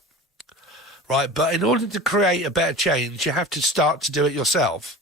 Right? But in order to create a better change, you have to start to do it yourself.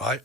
Right?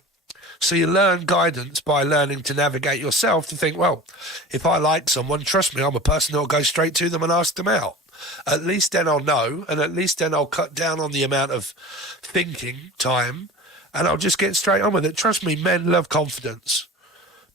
So you learn guidance by learning to navigate yourself to think, well, if I like someone, trust me, I'm a person that'll go straight to them and ask them out. At least then I'll know, and at least then I'll cut down on the amount of thinking time, and I'll just get straight on with it. Trust me, men love confidence.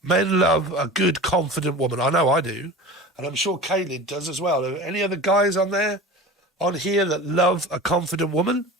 Men love a good, confident woman. I know I do, and I'm sure Kaylin does as well. Are there any other guys on here that love a confident woman?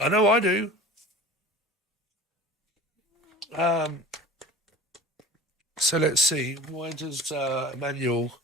I know I do. So let's see. Why does Emmanuel...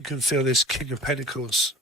You can feel this King of Pentacles.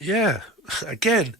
Yeah, again,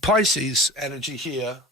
Pisces energy here.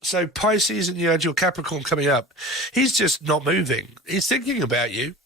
So Pisces, and you had your Capricorn coming up. He's just not moving. He's thinking about you.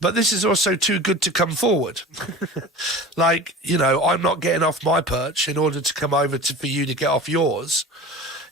But this is also too good to come forward. Like, you know, I'm not getting off my perch in order to come over for you to get off yours.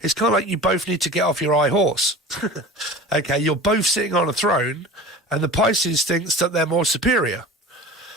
It's kind of like you both need to get off your high horse. Okay, you're both sitting on a throne, and the Pisces thinks that they're more superior.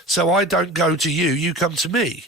So I don't go to you, you come to me.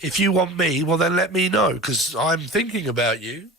If you want me, well, then let me know, because I'm thinking about you.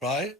Right?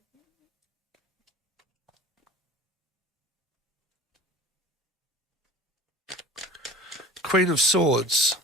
Queen of Swords.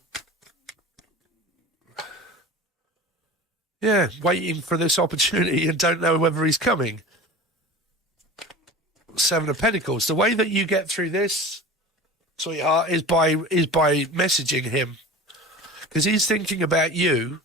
Yeah, waiting for this opportunity and don't know whether he's coming. Seven of Pentacles. The way that you get through this, sweetheart, is by messaging him. Because he's thinking about you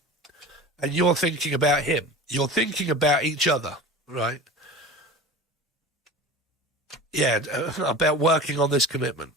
and you're thinking about him. You're thinking about each other, right? Yeah, about working on this commitment.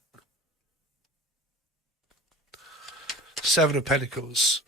Seven of Pentacles.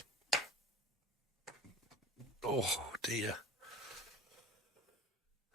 Oh, dear.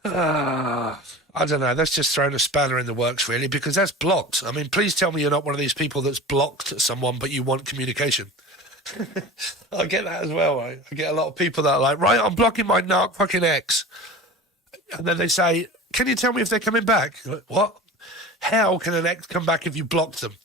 I don't know. That's just thrown a spanner in the works, really, because that's blocked. I mean, please tell me you're not one of these people that's blocked someone, but you want communication. I get that as well, right? I get a lot of people that are like, right, I'm blocking my narc fucking ex. And then they say, can you tell me if they're coming back? Like, what? How can an ex come back if you blocked them?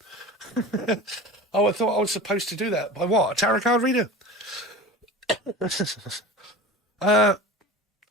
Oh, I thought I was supposed to do that. By what? A tarot card reader?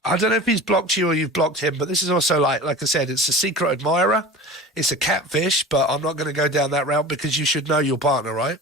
I don't know if he's blocked you or you've blocked him, but this is also like I said, it's a secret admirer. It's a catfish, but I'm not going to go down that route because you should know your partner, right?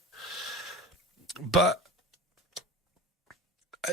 But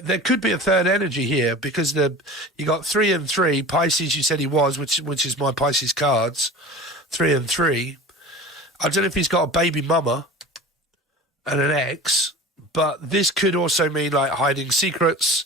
there could be a third energy here because you got 3 and 3 Pisces. You said he was, which is my Pisces cards, 3 and 3. I don't know if he's got a baby mama and an ex, but this could also mean like hiding secrets.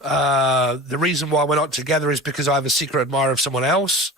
The reason why we're not together is because I have a secret admirer of someone else,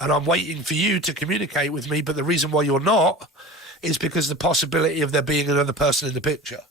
and I'm waiting for you to communicate with me. But the reason why you're not is because the possibility of there being another person in the picture.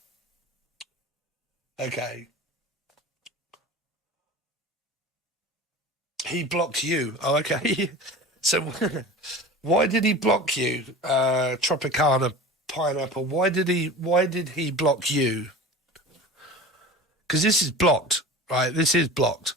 Okay. He blocked you. Oh, okay. So why did he block you? Tropicana pineapple. Why did he block you? Because this is blocked, right? This is blocked.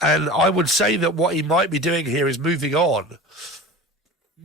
And I would say that what he might be doing here is moving on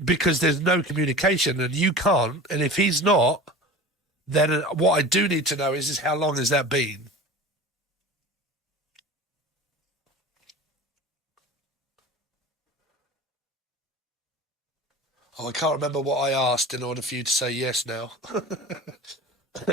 because there's no communication and you can't. And if he's not, then what I do need to know is how long has that been? Oh, I can't remember what I asked in order for you to say yes now.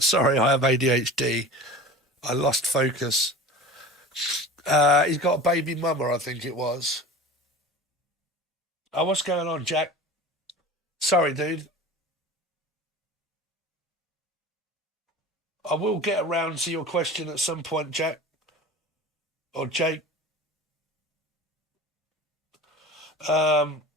Sorry, I have ADHD. I lost focus. He's got a baby mama, I think it was. Oh, what's going on, Jack? Sorry, dude. I will get around to your question at some point, Jack. Or Jake.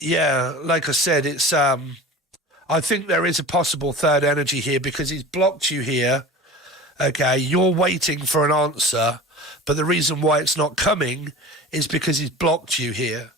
Yeah, like I said, it's I think there is a possible third energy here because he's blocked you here. Okay, you're waiting for an answer, but the reason why it's not coming is because he's blocked you here.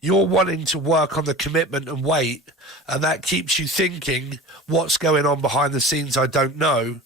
You're wanting to work on the commitment and wait, and that keeps you thinking, what's going on behind the scenes, I don't know.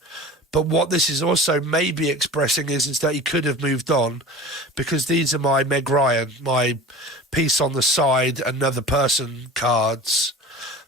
But what this is also maybe expressing is that he could have moved on because these are my Meg Ryan, my piece on the side, another person cards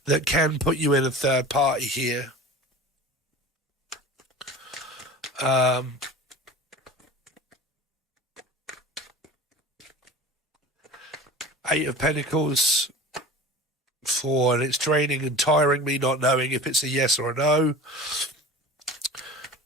that can put you in a third party here. Eight of Pentacles, 4, and it's draining and tiring me not knowing if it's a yes or a no.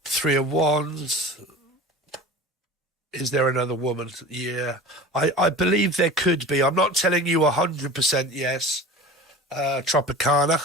3 of Wands. Is there another woman? Yeah, I believe there could be. I'm not telling you 100% yes. Tropicana.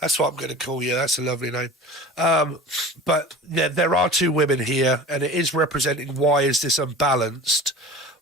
That's what I'm going to call you. That's a lovely name. But there are 2 women here, and it is representing why is this unbalanced?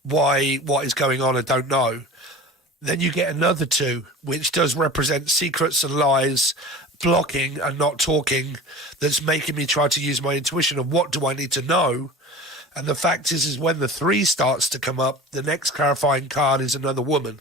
Why, what is going on? I don't know. Then you get another 2, which does represent secrets and lies, blocking and not talking. That's making me try to use my intuition of what do I need to know. And the fact is when the 3 starts to come up, the next clarifying card is another woman.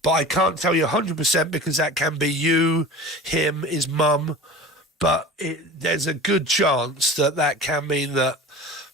But I can't tell you 100% because that can be you, him, his mum. But there's a good chance that can mean that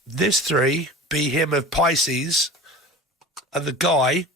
this 3 be him of Pisces and the guy.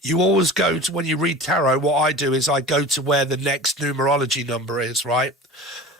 You always go to, when you read tarot, what I do is I go to where the next numerology number is, right?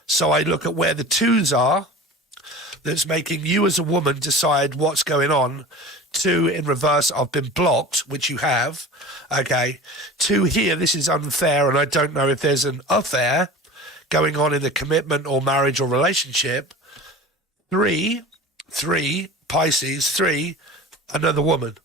So I look at where the 2s are. That's making you as a woman decide what's going on. 2 in reverse, I've been blocked, which you have. Okay. 2 here, this is unfair, and I don't know if there's an affair going on in the commitment or marriage or relationship. 3, Pisces, 3, another woman.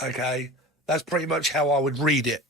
Okay. That's pretty much how I would read it.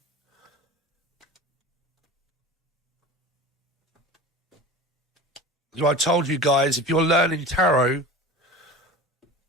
So I told you guys, if you're learning tarot,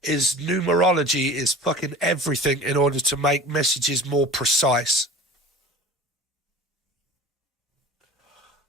is numerology is fucking everything in order to make messages more precise.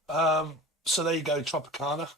So there you go, Tropicana.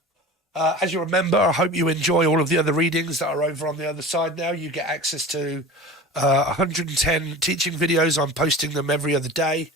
As you remember, I hope you enjoy all of the other readings that are over on the other side now. You get access to 110 teaching videos. I'm posting them every other day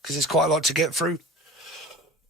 because there's quite a lot to get through.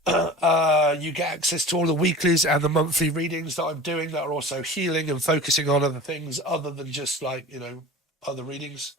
You get access to all the weeklies and the monthly readings that I'm doing that are also healing and focusing on other things other than just other readings.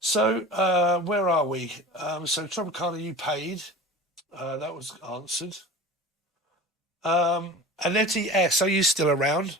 So where are we? So Tropicana, you paid. That was answered. Anetti S, are you still around?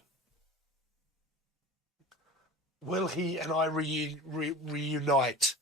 Will he and I reunite?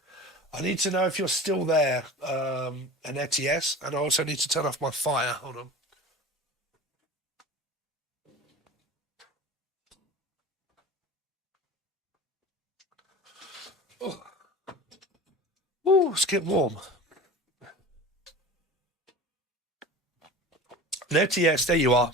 I need to know if you're still there, Anetti, yes, and I also need to turn off my fire. Hold on. Oh. Ooh, it's getting warm. Anetti, yes, there you are.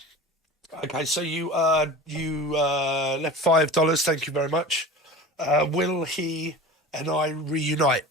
Okay, so you left $5. Thank you very much. Will he and I reunite?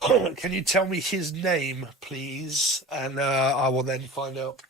Can you tell me his name, please? And I will then find out.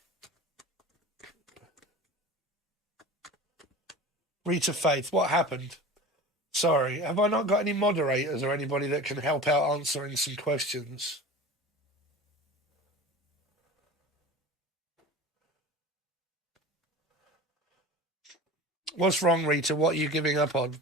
Rita Faith, what happened? Sorry, have I not got any moderators or anybody that can help out answering some questions? What's wrong, Rita? What are you giving up on?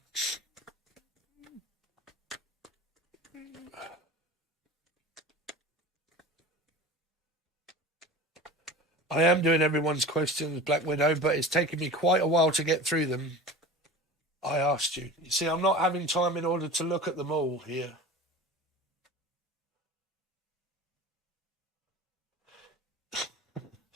I am doing everyone's questions, Black Widow, but it's taken me quite a while to get through them. I asked you. You see, I'm not having time in order to look at them all here.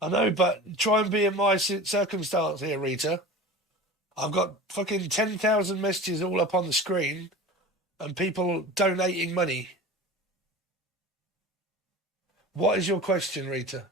I know, but try and be in my circumstance here, Rita. I've got fucking 10,000 messages all up on the screen and people donating money. What is your question, Rita?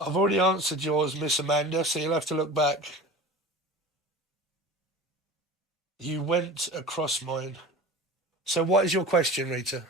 I've already answered yours, Miss Amanda, so you'll have to look back. You went across mine. So what is your question, Rita?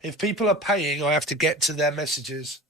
If people are paying, I have to get to their messages.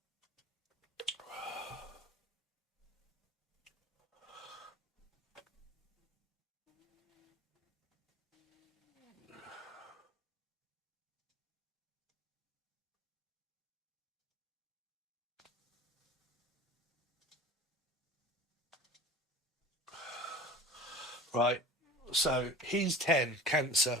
Right. So he's 10, Cancer.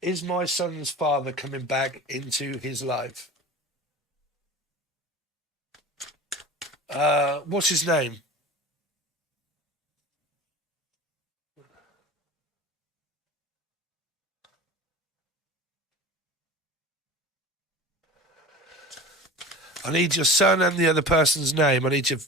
Is my son's father coming back into his life? What's his name? I need your son and the other person's name. I need your,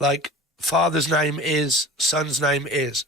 like, father's name is, son's name is.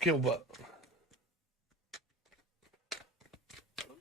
Gilbert.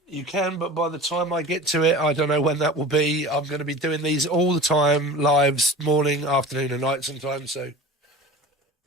You can, but by the time I get to it, I don't know when that will be. I'm going to be doing these all the time, lives, morning, afternoon, and night sometimes. So,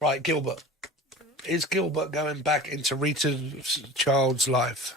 right, Gilbert. Is Gilbert going back into Rita's child's life?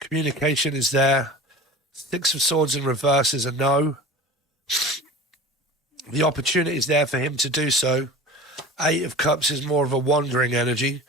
Communication is there. Six of Swords in reverse is a no. The opportunity is there for him to do so. Eight of Cups is more of a wandering energy.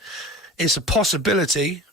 It's a possibility.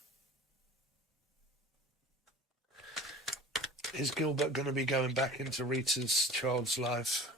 Is Gilbert going to be going back into Rita's child's life?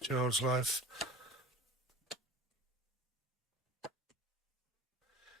Child's life.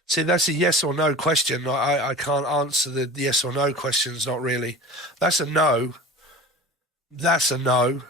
See, that's a yes or no question. I can't answer the yes or no questions, not really. That's a no. That's a no.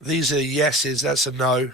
These are yeses, that's a no.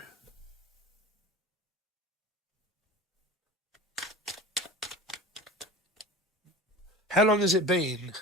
How long has it been?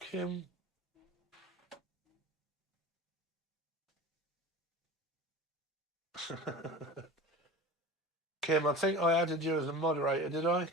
Kim. Kim, I think I added you as a moderator, did I?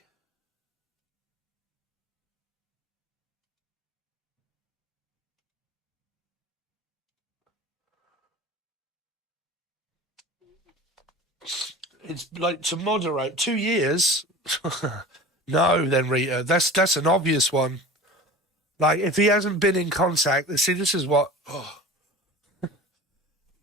It's like to moderate 2 years. No, then Rita, that's an obvious one. Like if he hasn't been in contact, see, this is what. Oh.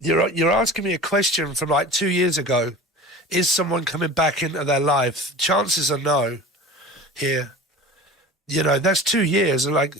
You're asking me a question from like 2 years ago. Is someone coming back into their life? Chances are no here. You know, that's 2 years. Like,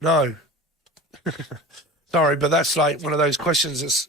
no. Sorry, but that's like one of those questions that's,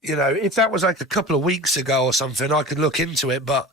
you know, if that was like a couple of weeks ago or something, I could look into it. But,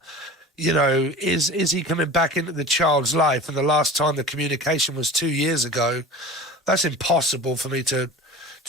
you know, is he coming back into the child's life? And the last time the communication was 2 years ago. That's impossible for me to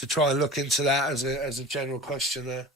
try and look into that as a general question there.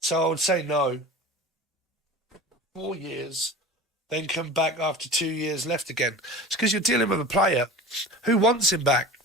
So I would say no. 4 years, then come back after 2 years left again. It's because you're dealing with a player who wants him back.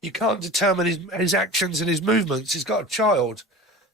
You can't determine his actions and his movements. He's got a child.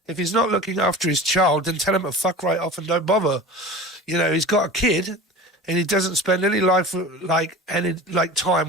If he's not looking after his child, then tell him to fuck right off and don't bother. You know, he's got a kid and he doesn't spend any time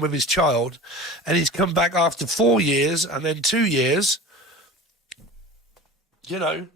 with his child, and he's come back after 4 years and then 2 years. You know,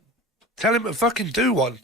tell him to fucking do one.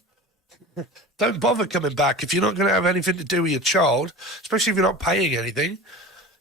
Don't bother coming back if you're not going to have anything to do with your child, especially if you're not paying anything.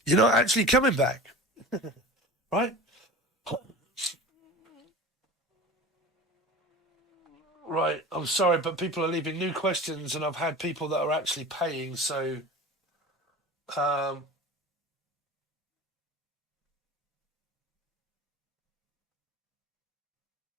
You're not actually coming back, right? Right, I'm sorry, but people are leaving new questions, and I've had people that are actually paying. So, um,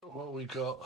what we got?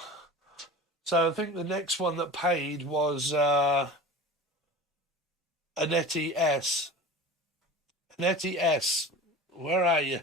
So I think the next one that paid was Anetti S. Anetti S. Where are you?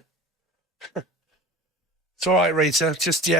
It's all right, Rita. Just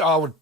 I would,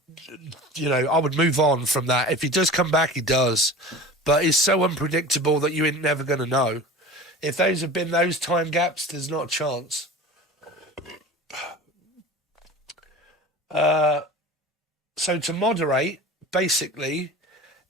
you know, I would move on from that. If he does come back, he does, but he's so unpredictable that you ain't never gonna know. If those have been those time gaps, there's not a chance. Uh, so to moderate, basically,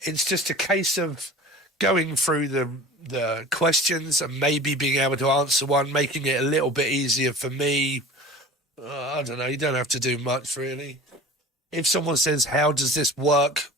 it's just a case of going through the questions and maybe being able to answer one, making it a little bit easier for me. I don't know. You don't have to do much, really. If someone says, "How does this work?"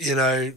you know,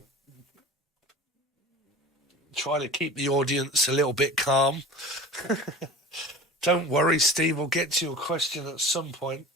try to keep the audience a little bit calm. Don't worry, Steve. We'll get to your question at some point.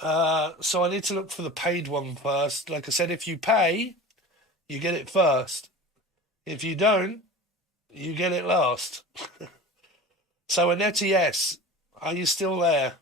So I need to look for the paid one first. Like I said, if you pay, you get it first. If you don't, you get it last. So Anetti S, are you still there?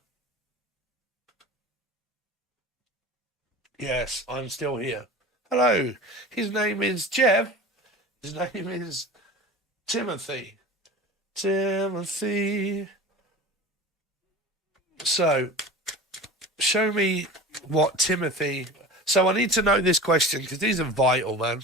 Yes, I'm still here. Hello. His name is Jeff. His name is Timothy. Timothy. So, show me what Timothy. So, I need to know this question because these are vital, man.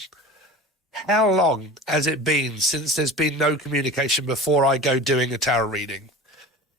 How long has it been since there's been no communication before I go doing a tarot reading?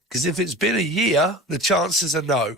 Because if it's been a year, the chances are no.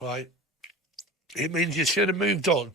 Right? It means you should have moved on.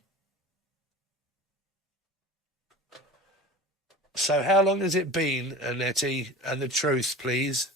So how long has it been, Anetti? And the truth, please.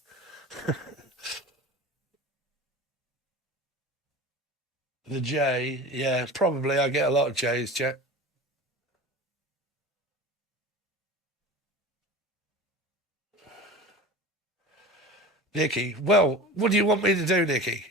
The J, yeah, probably. I get a lot of J's, Jack. Nikki, well, what do you want me to do, Nikki?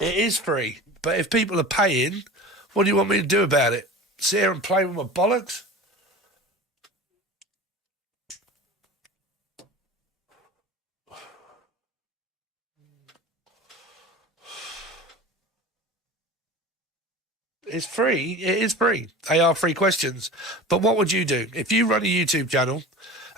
It is free, but if people are paying, what do you want me to do about it? Sit here and play with my bollocks? It's free. It is free. They are free questions. But what would you do if you run a YouTube channel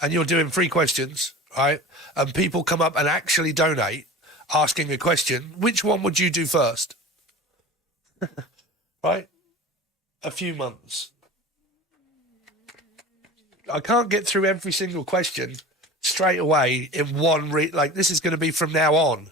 and you're doing free questions, right? And people come up and actually donate asking a question, which one would you do first? Right? A few months. I can't get through every single question straight away in one like this is going to be from now on.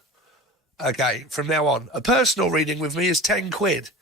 Okay, from now on. A personal reading with me is 10 quid.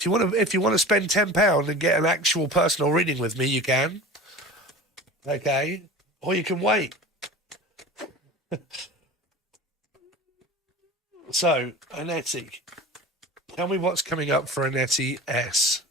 If you want to spend £10 and get an actual personal reading with me, you can. Okay? Or you can wait. So, Anetti. Tell me what's coming up for Anetti S.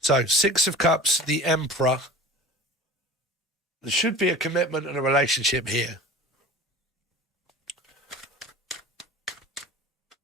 So, Six of Cups, the Emperor. There should be a commitment and a relationship here.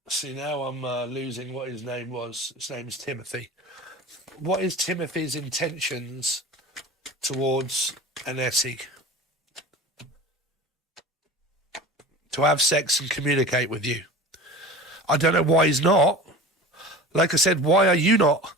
See, now I'm losing what his name was. His name is Timothy. What is Timothy's intentions towards Anetti? To have sex and communicate with you. I don't know why he's not. Like I said, why are you not?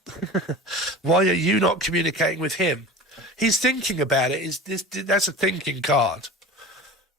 Why are you not communicating with him? He's thinking about it. That's a thinking card,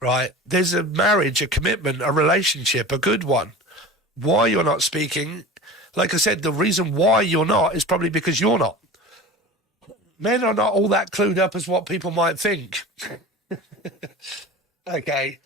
right? There's a marriage, a commitment, a relationship, a good one. Why you're not speaking, like I said, the reason why you're not is probably because you're not. Men are not all that clued up as what people might think. Okay.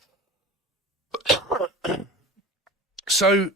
So,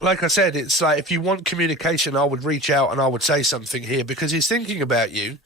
like I said, it's like if you want communication, I would reach out and I would say something here because he's thinking about you,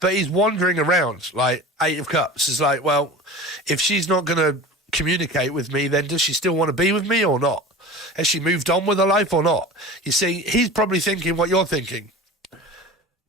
but he's wandering around like Eight of Cups. It's like, well, if she's not going to communicate with me, then does she still want to be with me or not? Has she moved on with her life or not? You see, he's probably thinking what you're thinking.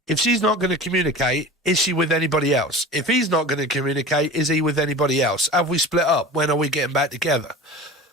If she's not going to communicate, is she with anybody else? If he's not going to communicate, is he with anybody else? Have we split up? When are we getting back together?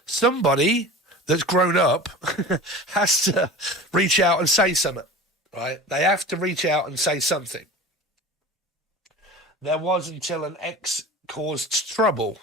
Somebody that's grown up has to reach out and say something, right? They have to reach out and say something. There was until an ex caused trouble.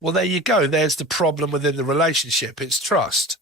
Well, there you go. There's the problem within the relationship. It's trust.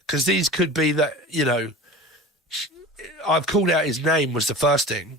Because these could be that, you know, I've called out his name was the first thing.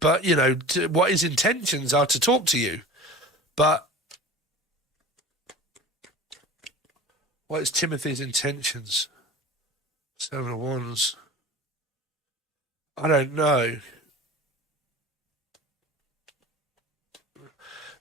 But, you know, what his intentions are to talk to you. But what is Timothy's intentions? Seven of Wands. I don't know.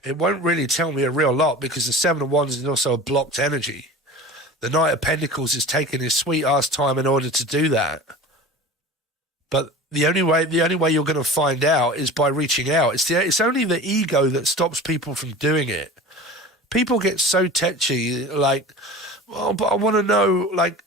It won't really tell me a real lot because the Seven of Wands is also a blocked energy. The Knight of Pentacles is taking his sweet ass time in order to do that. But the only way you're going to find out is by reaching out. It's only the ego that stops people from doing it. People get so tetchy, like, oh, but I want to know, like,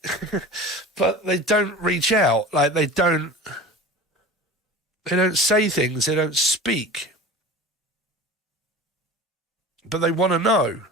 but they don't reach out. Like, they don't say things. They don't speak. But they want to know.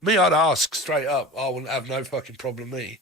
Me, I'd ask straight up. I wouldn't have no fucking problem, me.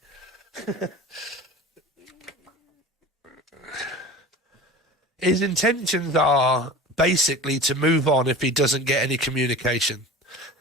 His intentions are basically to move on if he doesn't get any communication.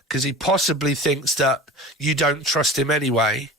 Because he possibly thinks that you don't trust him anyway,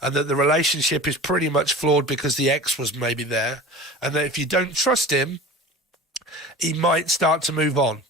and that the relationship is pretty much flawed because the ex was maybe there, and that if you don't trust him, he might start to move on.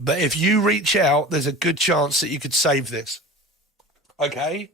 But if you reach out, there's a good chance that you could save this. Okay?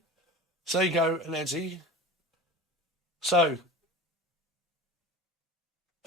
So you go, Anetti. So,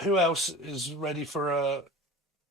who else is ready for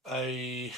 a...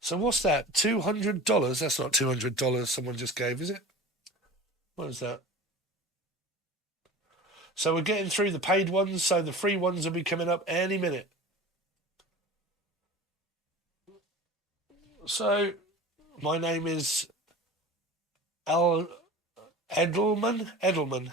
So what's that? $200? That's not $200 someone just gave, is it? What is that? So we're getting through the paid ones, so the free ones will be coming up any minute. So, my name is Edelman. Edelman.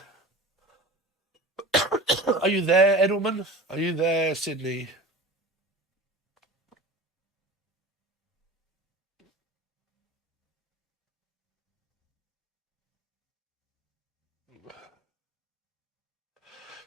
Are you there, Edelman? Are you there, Sydney?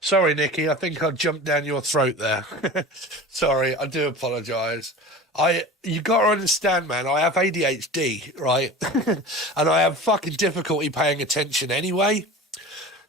Sorry, Nikki. I think I jumped down your throat there. Sorry, I do apologise. You got to understand, man. I have ADHD, right? And I have fucking difficulty paying attention anyway.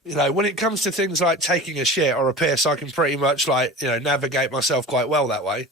You know, when it comes to things like taking a shit or a piss, I can pretty much navigate myself quite well that way.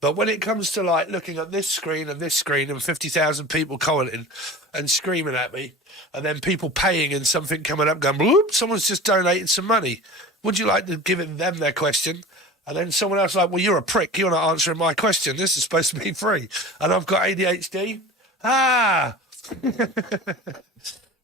But when it comes to like looking at this screen and 50,000 people commenting and screaming at me, and then people paying and something coming up going, bloop, someone's just donated some money. Would you like to give them their question? And then someone else like, well, you're a prick. You're not answering my question. This is supposed to be free. And I've got ADHD. Ah.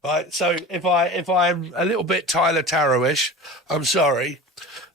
Right. So if I'm a little bit Tyler Tarrow-ish, I'm sorry.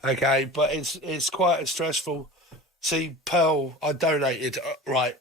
Okay. But it's quite stressful. See, Pearl, I donated. Right.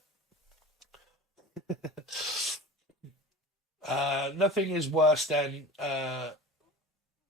Nothing is worse than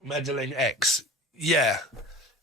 meddling X. Yeah.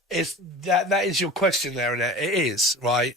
It's that is your question there, Annette. It is, right?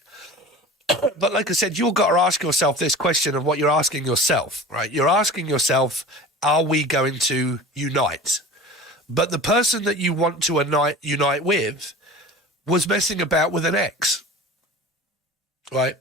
But like I said, you've got to ask yourself this question of what you're asking yourself, right? You're asking yourself, are we going to unite? But the person that you want to unite with was messing about with an ex, right?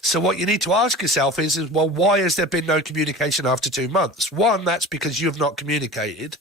So what you need to ask yourself is, well, why has there been no communication after 2 months? One, that's because you have not communicated.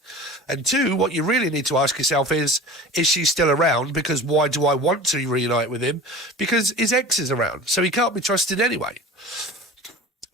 And two, what you really need to ask yourself is she still around? Because why do I want to reunite with him? Because his ex is around, so he can't be trusted anyway.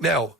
Now,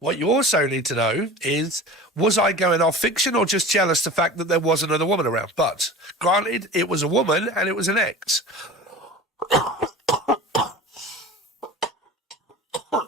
what you also need to know is, was I going off fiction or just jealous the fact that there was another woman around? But granted, it was a woman and it was an ex.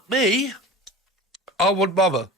Me, I wouldn't bother.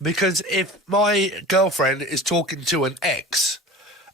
Because if my girlfriend is talking to an ex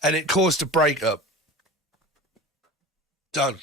and it caused a breakup, done.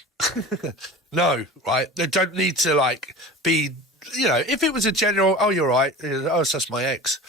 No, right? They don't need to, be, if it was a general, oh, you're right, oh, it's just my ex.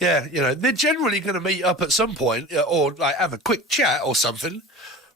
Yeah, they're generally going to meet up at some point or, have a quick chat or something.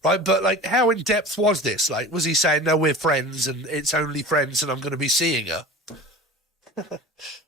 Right, but how in depth was this? Was he saying, no, we're friends and it's only friends and I'm going to be seeing her?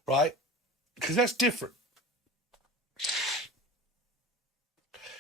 Right? Because that's different.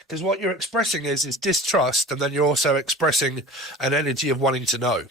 Because what you're expressing is distrust, and then you're also expressing an energy of wanting to know.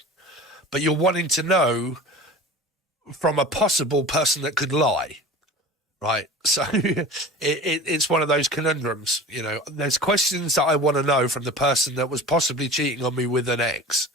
But you're wanting to know from a possible person that could lie. Right, so it's one of those conundrums, There's questions that I want to know from the person that was possibly cheating on me with an ex.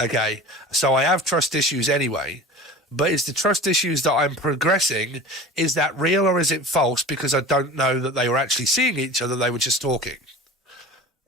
Okay, so I have trust issues anyway, but is the trust issues that I'm progressing, is that real or is it false? Because I don't know that they were actually seeing each other, they were just talking.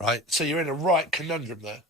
Right, so you're in a right conundrum there.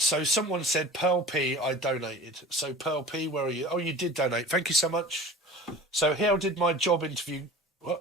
So someone said, Pearl P, I donated. So Pearl P, where are you? Oh, you did donate. Thank you so much. So how did my job interview go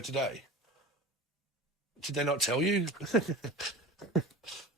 today? Did they not tell you?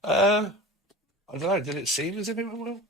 I don't know. Did it seem as if it went well?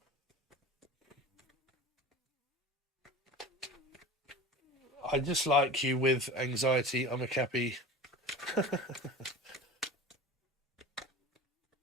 I just like you with anxiety. I'm a cappy.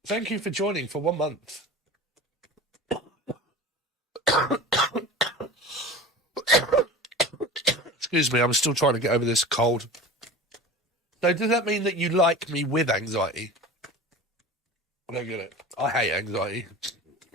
Thank you for joining for 1 month. Excuse me, I'm still trying to get over this cold. So does that mean that you like me with anxiety? I don't get it. I hate anxiety.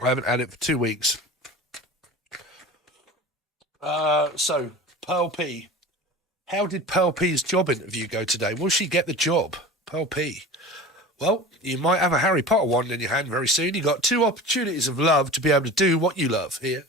I haven't had it for 2 weeks. So, Pearl P. How did Pearl P's job interview go today? Will she get the job? Pearl P. Well, you might have a Harry Potter wand in your hand very soon. You've got 2 opportunities of love to be able to do what you love here.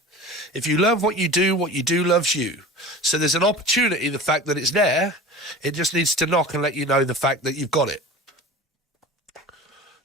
If you love what you do loves you. So there's an opportunity, the fact that it's there, it just needs to knock and let you know the fact that you've got it.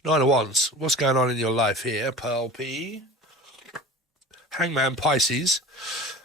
9 of Wands. What's going on in your life here, Pearl P? Hangman Pisces.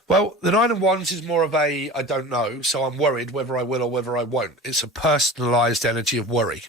Well, the 9 of Wands is more of a, I don't know, so I'm worried whether I will or whether I won't. It's a personalised energy of worry.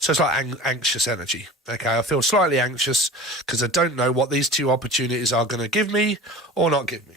So it's like anxious energy. Okay, I feel slightly anxious because I don't know what these 2 opportunities are going to give me or not give me.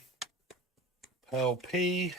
Pearl P.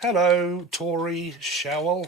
Hello, Tori Showell.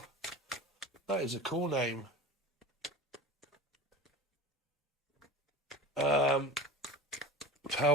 That is a cool name. Pearl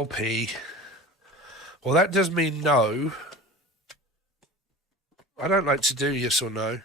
P. Well, that does mean no. I don't like to do yes or no.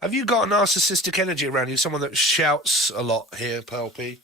Have you got a narcissistic energy around you? Someone that shouts a lot here, Pearl P?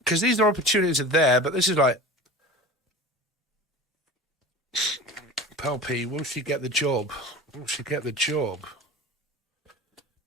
Because these are opportunities are there, but this is like... Pearl P, will she get the job? Will she get the job?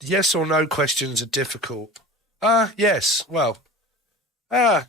Yes or no questions are difficult. Yes. Well, that's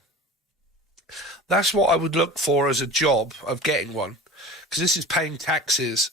what I would look for as a job of getting one. Because this is paying taxes.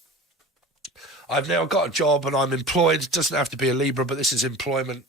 I've now got a job and I'm employed. It doesn't have to be a Libra, but this is employment,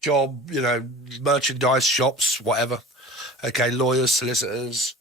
job, merchandise, shops, whatever. Okay, lawyers, solicitors,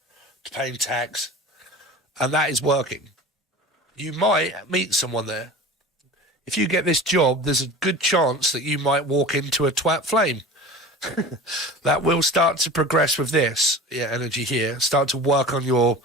paying tax. And that is working. You might meet someone there. If you get this job, there's a good chance that you might walk into a twat flame. That will start to progress with this energy here. Start to work on your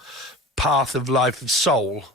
path of life and soul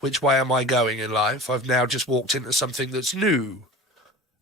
which way am I going in life? I've now just walked into something that's new.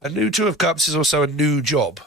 A new Two of Cups is also a new job.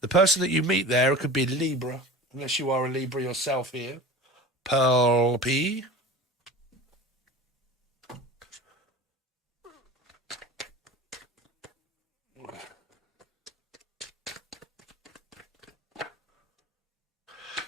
The person that you meet there could be Libra, unless you are a Libra yourself here. Pearl P.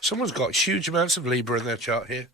Someone's got huge amounts of Libra in their chart here.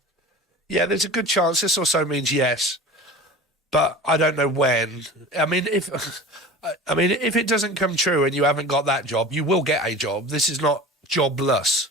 Yeah, there's a good chance. This also means yes, but I don't know when. I mean, if it doesn't come true and you haven't got that job, you will get a job. This is not jobless.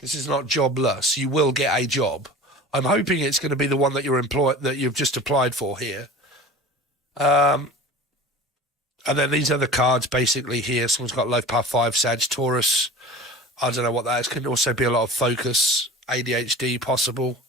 This is not jobless. You will get a job. I'm hoping it's going to be the one that you've just applied for here. And then these are the cards basically here. Someone's got Life Path 5, Sag, Taurus. I don't know what that is. Can also be a lot of focus, ADHD possible.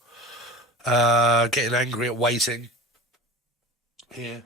Getting angry at waiting. Here.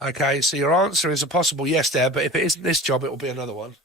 Okay, so your answer is a possible yes there, but if it isn't this job, it will be another one.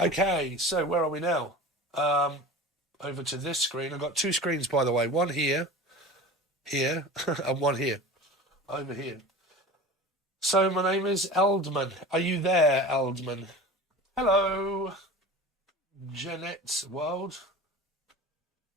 Okay, so where are we now? Over to this screen. I've got two screens, by the way. One here, and one here, over here. So my name is Eldman. Are you there, Eldman? Hello. Jeanette's World.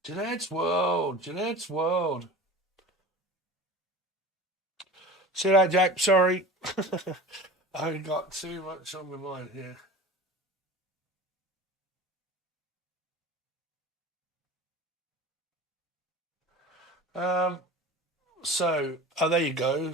Jeanette's World. Jeanette's World. See that, Jack? Sorry. I got too much on my mind here. So, there you go.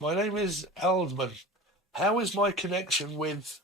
My name is Eldman. How is my connection with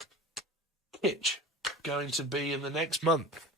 Kitch going to be in the next month?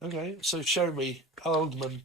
Okay, so show me Eldman.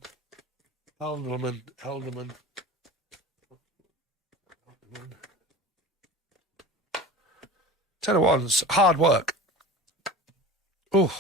Ten of Wands, hard work. Oh.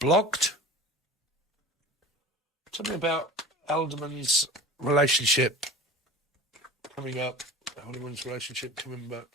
Blocked. Tell me about Alderman's relationship coming up. Alderman's relationship coming up.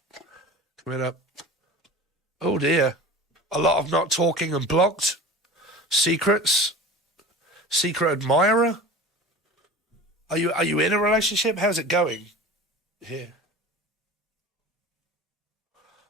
Oh dear. A lot of not talking and blocked. Secrets. Secret admirer. Are you in a relationship? How's it going? Here.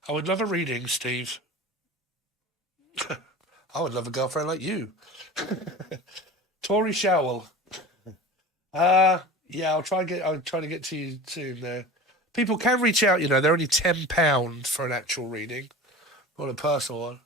I would love a reading, Steve. I would love a girlfriend like you. Tori Showell. Yeah, I'll try to get to you soon there. People can reach out, they're only £10 for an actual reading, not a personal one.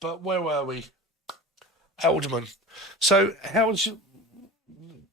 But where were we? Alderman. So how's it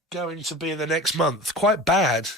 going to be in the next month? Quite bad.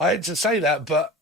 I hate to say that, but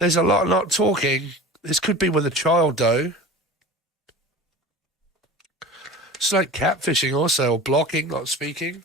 there's a lot of not talking. This could be with a child, though. It's like catfishing also, or blocking, not speaking.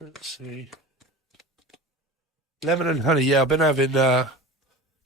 Let's see. Lemon and honey. Yeah, I've been having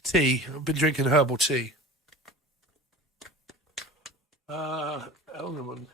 tea. I've been drinking herbal tea. Alderman.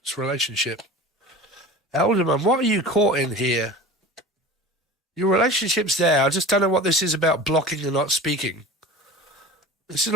It's relationship. Alderman, what are you caught in here? Your relationship's there. I just don't know what this is about blocking and not speaking. This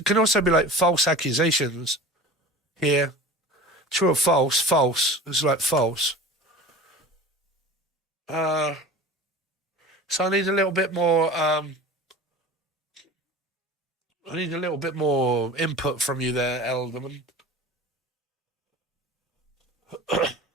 can also be like false accusations here. True or false? False. It's like false. So I need a little bit more input from you there, Elderman.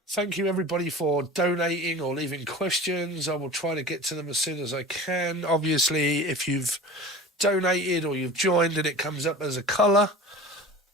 Thank you, everybody, for donating or leaving questions. I will try to get to them as soon as I can. Obviously, if you've donated or you've joined and it comes up as a colour,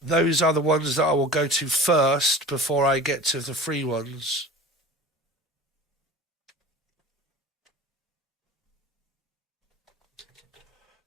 those are the ones that I will go to first before I get to the free ones.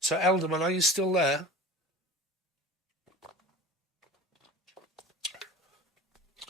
So, Elderman, are you still there?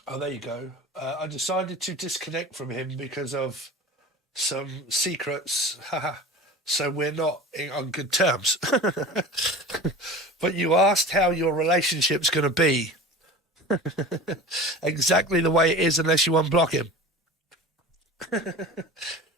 Oh, there you go. I decided to disconnect from him because of some secrets. So we're not on good terms. But you asked how your relationship's going to be. Exactly the way it is unless you unblock him.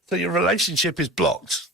So your relationship is blocked.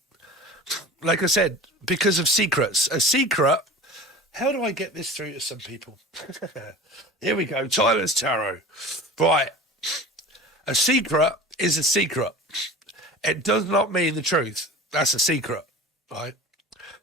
Like I said, because of secrets. A secret. How do I get this through to some people? Here we go. Tyler's Tarot. Right. A secret is a secret. It does not mean the truth. That's a secret, right?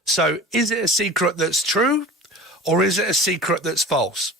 So is it a secret that's true, or is it a secret that's false?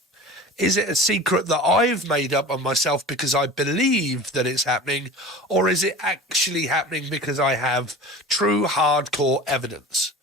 Is it a secret that I've made up on myself because I believe that it's happening, or is it actually happening because I have true hardcore evidence?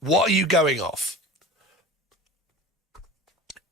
What are you going off?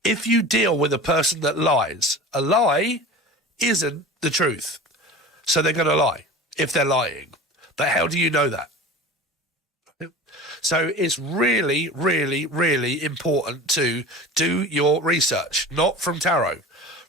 If you deal with a person that lies, a lie isn't the truth. So they're going to lie if they're lying. But how do you know that? So it's really, really, really important to do your research, not from tarot,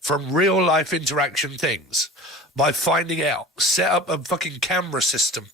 from real life interaction things, by finding out. Set up a fucking camera system.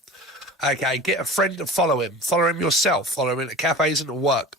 Okay, get a friend to follow him yourself, follow him at cafes and at work.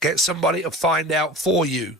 Get somebody to find out for you.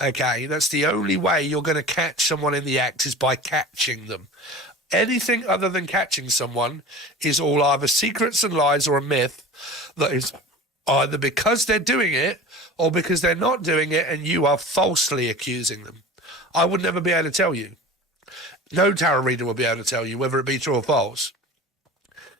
Okay, that's the only way you're going to catch someone in the act, is by catching them. Anything other than catching someone is all either secrets and lies or a myth that is either because they're doing it or because they're not doing it and you are falsely accusing them. I would never be able to tell you. No tarot reader will be able to tell you whether it be true or false.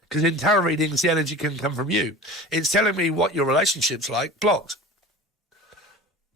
Because in tarot readings, the energy can come from you. It's telling me what your relationship's like, blocked.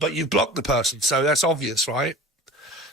But you've blocked the person, so that's obvious, right?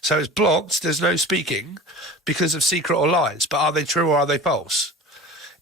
So it's blocked, there's no speaking because of secret or lies. But are they true or are they false?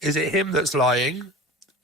Is it him that's lying,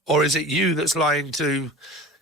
or is it you that's lying to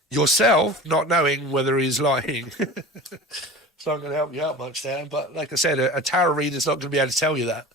yourself, not knowing whether he's lying? It's not going to help you out much there. But like I said, a tarot reader's not going to be able to tell you that.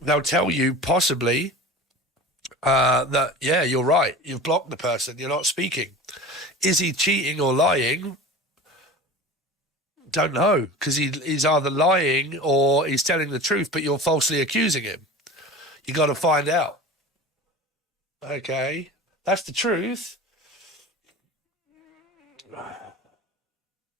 They'll tell you possibly that, yeah, you're right. You've blocked the person. You're not speaking. Is he cheating or lying? Don't know, because he's either lying or he's telling the truth, but you're falsely accusing him. You got to find out. Okay, that's the truth.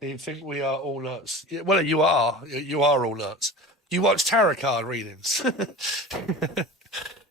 You think we are all nuts? Yeah, well, you are. You are all nuts. You watch tarot card readings.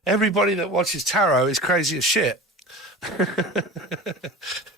Everybody that watches tarot is crazy as shit.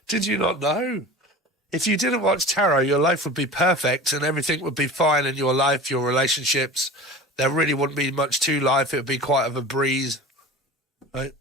Did you not know? If you didn't watch tarot, your life would be perfect and everything would be fine in your life, your relationships. There really wouldn't be much to life. It would be quite of a breeze, right?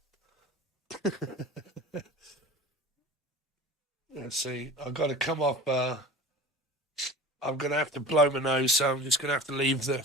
Let's see. I've got to come off. I'm going to have to blow my nose, so I'm just going to have to leave the...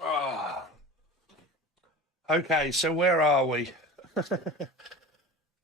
Ah. Okay, so where are we? Can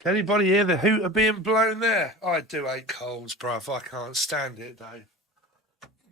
anybody hear the hooter being blown there? I do hate colds, bruv. I can't stand it, though.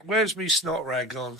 Where's me snot rag on?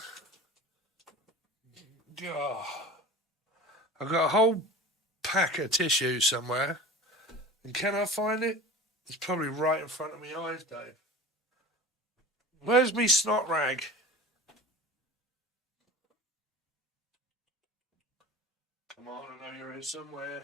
Oh. I've got a whole pack of tissue somewhere. And can I find it? It's probably right in front of my eyes, Dave. Where's me snot rag? Come on, I know you're here somewhere.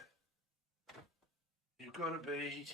You've got to be.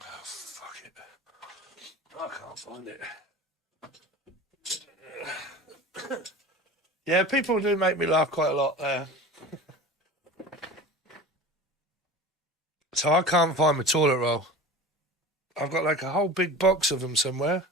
Oh, fuck it. I can't find it. Yeah, people do make me laugh quite a lot there. So I can't find my toilet roll. I've got like a whole big box of them somewhere.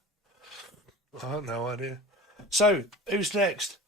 I have no idea. So, who's next?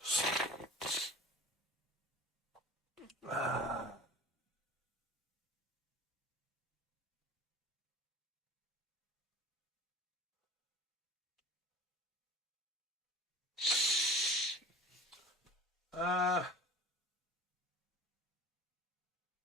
Uh,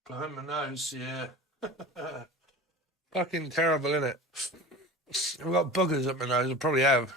behind my nose, yeah. Fucking terrible, innit? I've got boogers up my nose. I probably have.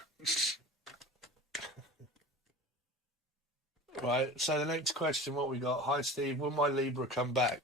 Right. So the next question, what we got? Hi, Steve. Will my Libra come back?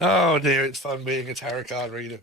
Oh dear, it's fun being a tarot card reader.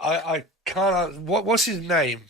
I can't. What's his name?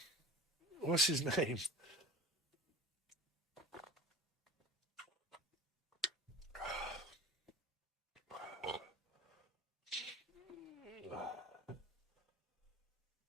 What's his name?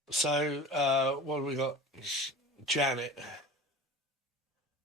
So, what have we got? Janet.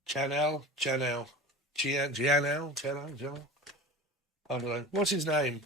Janelle? Janelle. Janelle? I don't know. What's his name?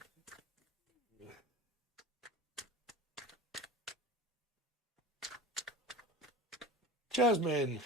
Jasmine.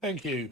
Thank you.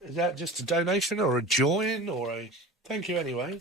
Is that just a donation or a join or a... Thank you anyway.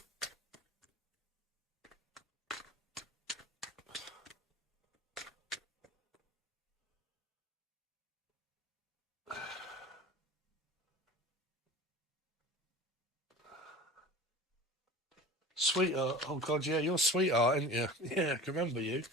Sweetheart. Oh, God, yeah, you're sweetheart, aren't you? Yeah, I can remember you.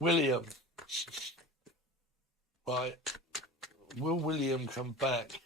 William. Right. Will William come back?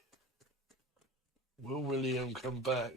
Will William come back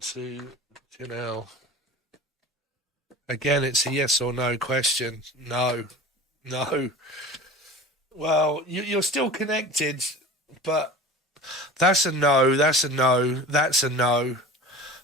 to Janelle? Again, it's a yes or no question. No. No. Well, you're still connected, but that's a no. That's a no. That's a no.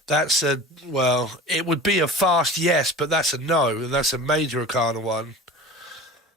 That's a, well, it would be a fast yes, but that's a no, and that's a major arcana one.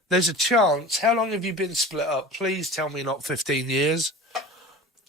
There's a chance. How long have you been split up? Please tell me not 15 years.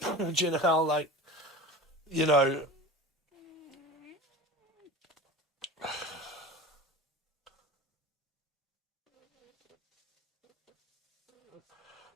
Do you know, like, you know.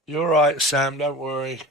You're right, Sam, don't worry.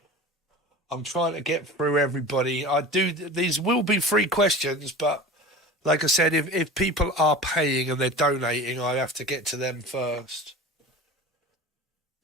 I'm trying to get through everybody. These will be free questions, but like I said, if people are paying and they're donating, I have to get to them first.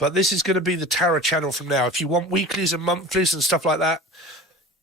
But this is going to be the Tarot channel from now. If you want weeklies and monthlies and stuff like that,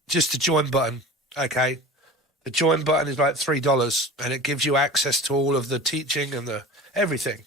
just the join button, okay? The join button is like $3, and it gives you access to all of the teaching and the everything.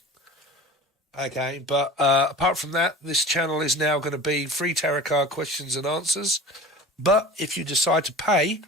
Okay, but apart from that, this channel is now going to be free tarot card questions and answers. But if you decide to pay,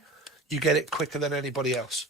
you get it quicker than anybody else.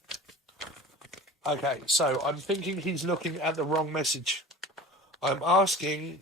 Okay, so I'm thinking he's looking at the wrong message. I'm asking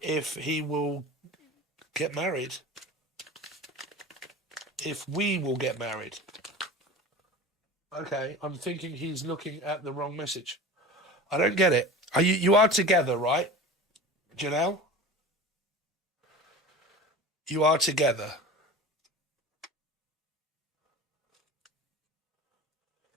if he will get married. If we will get married. Okay, I'm thinking he's looking at the wrong message. I don't get it. You are together, right? Janelle? You are together.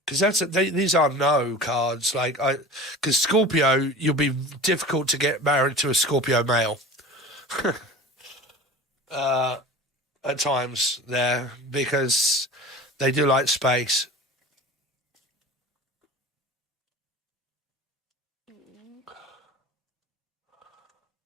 Because these are no cards. Because Scorpio, you'll be difficult to get married to a Scorpio male. At times there, because they do like space.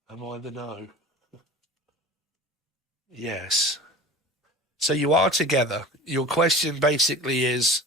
Am I the no? Yes. So you are together. Your question basically is,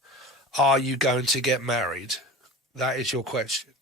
are you going to get married? That is your question.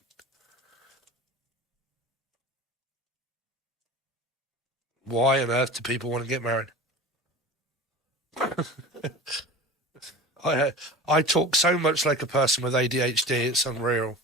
Why on earth do people want to get married? I talk so much like a person with ADHD, it's unreal.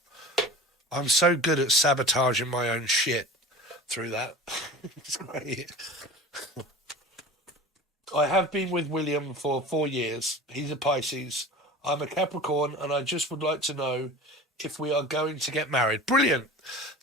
I'm so good at sabotaging my own shit through that. It's great. I have been with William for 4 years. He's a Pisces. I'm a Capricorn, and I just would like to know if we are going to get married. Brilliant.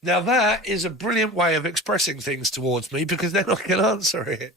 Now that is a brilliant way of expressing things towards me, because then I can answer it.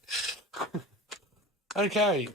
Okay.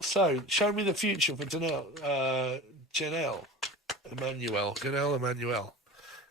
So, show me the future for Janelle Emmanuel.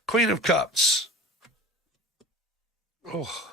Queen of Cups. Oh.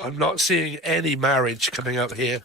I'm not seeing any marriage coming up here.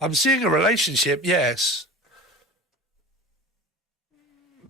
I'm seeing a relationship, yes.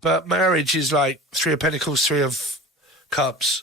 But marriage is like Three of Pentacles, Three of Cups.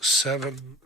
Seven.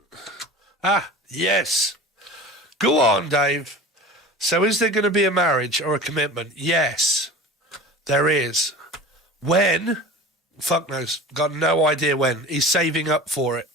Ah, yes. Go on, Dave. So is there going to be a marriage or a commitment? Yes, there is. When? Fuck knows. Got no idea when. He's saving up for it.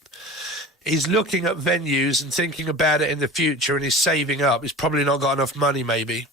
He's looking at venues and thinking about it in the future, and he's saving up. He's probably not got enough money, maybe.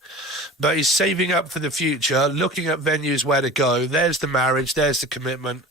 But he's saving up for the future, looking at venues where to go. There's the marriage. There's the commitment.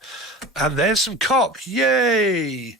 And there's some cock. Yay!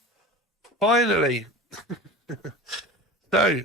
Finally. So,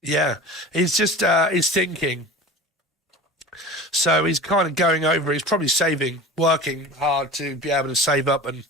yeah, he's just, he's thinking. So he's kind of going over, he's probably saving, working hard to be able to save up and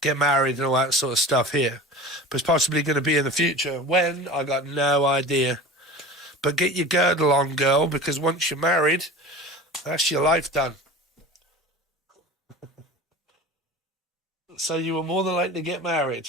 get married and all that sort of stuff here. But it's possibly going to be in the future. When? I got no idea. But get your girdle on, girl, because once you're married, that's your life done. So you were more than likely to get married.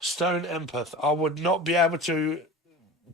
Stone empath. I would not be able to.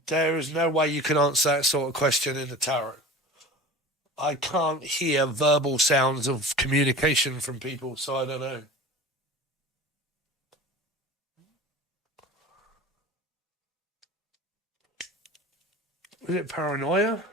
There is no way you can answer that sort of question in the tarot. I can't hear verbal sounds of communication from people, so I don't know. Is it paranoia?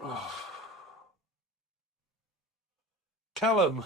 Oh. Callum.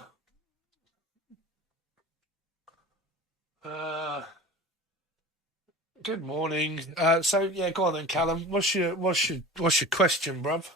Good morning. So yeah, go on then, Callum. What's your question, bruv?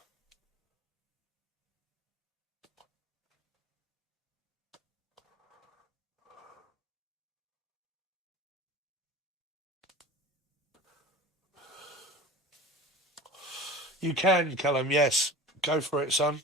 You can, Callum. Yes, go for it, son.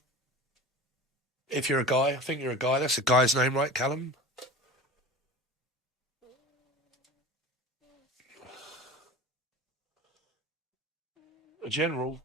If you're a guy, I think you're a guy. That's a guy's name, right, Callum? A general.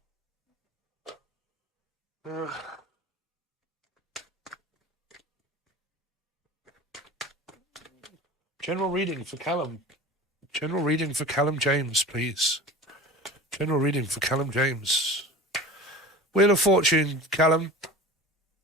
General reading for Callum. General reading for Callum James, please. General reading for Callum James. Wheel of Fortune, Callum.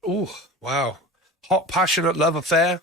Oh, wow. Hot, passionate love affair.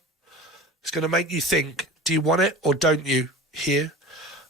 It's going to make you think, do you want it or don't you here?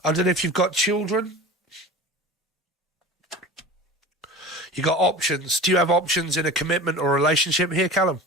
I don't know if you've got children. You got options. Do you have options in a commitment or relationship here, Callum?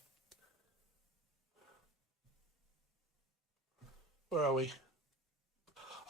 Where are we?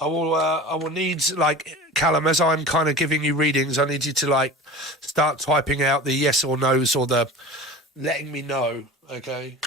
I will need, like, Callum, as I'm kind of giving you readings, I need you to, like, start typing out the yes or no's or the letting me know, okay?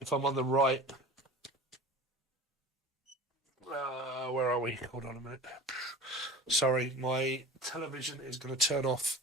If I'm on the right. Where are we? Hold on a minute. Sorry, my television is going to turn off.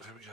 There we go.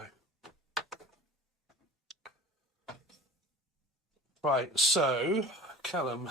Right, so, Callum.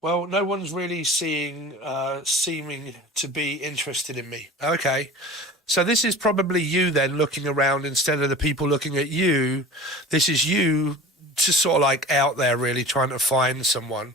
Well, no one's really seeming to be interested in me. Okay. So this is probably you then looking around instead of the people looking at you. This is you just sort of like out there really trying to find someone.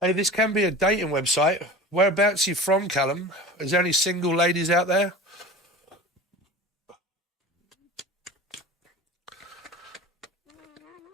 Hey, this can be a dating website. Whereabouts are you from, Callum? Is there any single ladies out there?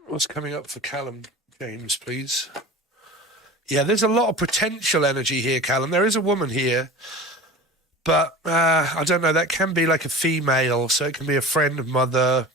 What's coming up for Callum James, please? Yeah, there's a lot of potential energy here, Callum. There is a woman here, but I don't know. That can be like a female, so it can be a friend, mother.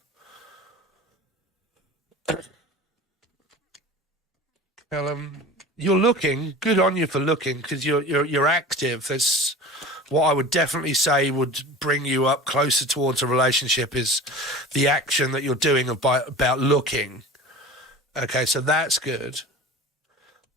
Callum, you're looking. Good on you for looking, because you're active. That's what I would definitely say would bring you up closer towards a relationship is the action that you're doing about looking. Okay, so that's good.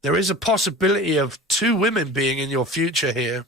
There is a possibility of two women being in your future here.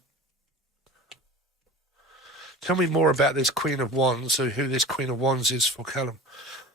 Tell me more about this Queen of Wands, so who this Queen of Wands is for Callum.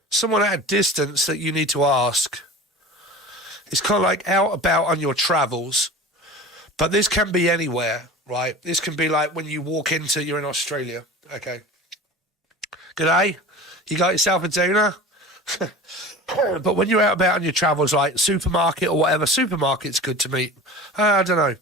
Someone at a distance that you need to ask. It's kind of like out about on your travels, but this can be anywhere, right? This can be like when you walk into, you're in Australia, okay. G'day, you got yourself a tuna? But when you're out about on your travels, like supermarket or whatever, supermarket's good to meet. I don't know.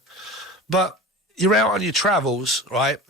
But you're out on your travels, right?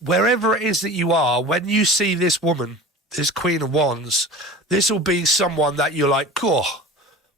Wherever it is that you are, when you see this woman, this Queen of Wands, this will be someone that you're like, oh,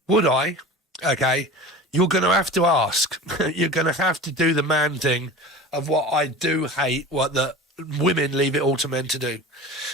would I? Okay. You're going to have to ask. You're going to have to do the man thing of what I do hate, what the women leave it all to men to do,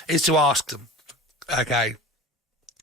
is to ask them. Okay.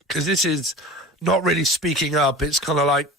Because this is not really speaking up. It's kind of like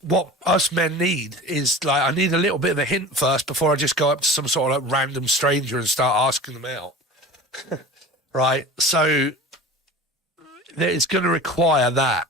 what us men need is like, I need a little bit of a hint first before I just go up to some sort of like random stranger and start asking them out. Right? So it's going to require that.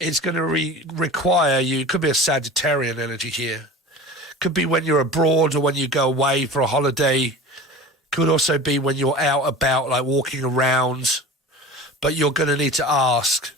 It's going to require you, it could be a Sagittarian energy here. Could be when you're abroad or when you go away for a holiday. Could also be when you're out about, like walking around. But you're going to need to ask.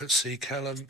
Let's see, Callum.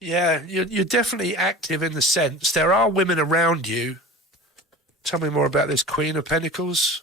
Yeah, you're definitely active in the sense there are women around you. Tell me more about this Queen of Pentacles.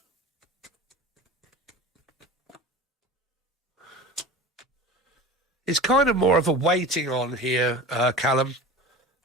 It's kind of more of a waiting on here, Callum.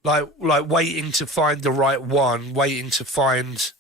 Like waiting to find the right one, waiting to find.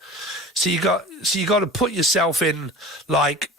So you got to put yourself in like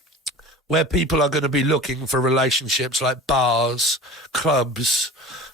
where people are going to be looking for relationships, like bars, clubs,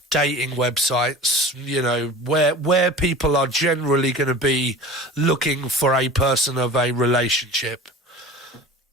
dating websites. You know where people are generally going to be looking for a person of a relationship.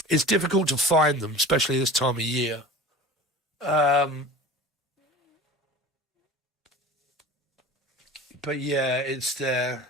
It's difficult to find them, especially this time of year. But yeah, it's there.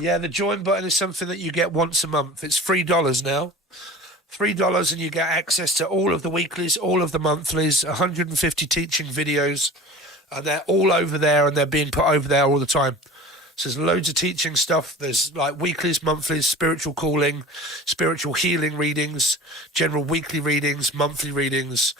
Yeah, the join button is something that you get once a month. It's $3 now. $3 and you get access to all of the weeklies, all of the monthlies, 150 teaching videos. And they're all over there and they're being put over there all the time. So there's loads of teaching stuff. There's like weeklies, monthlies, spiritual calling, spiritual healing readings, general weekly readings, monthly readings,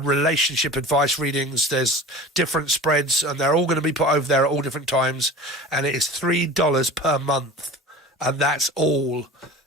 relationship advice readings. There's different spreads and they're all going to be put over there at all different times. And it is $3 per month. And that's all.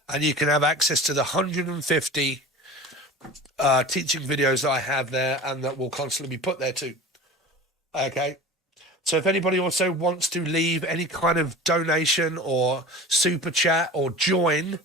And you can have access to the 150 teaching videos that I have there and that will constantly be put there too. Okay. So if anybody also wants to leave any kind of donation or super chat or join,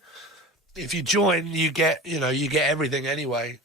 if you join, you get everything anyway.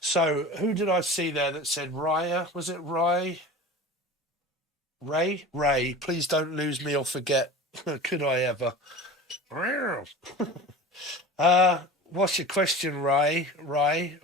So who did I see there that said Raya? Was it Ray? Ray, please don't lose me or forget. Could I ever? What's your question, Ray? Ray.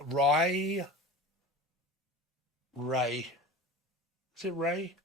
Is it Ray?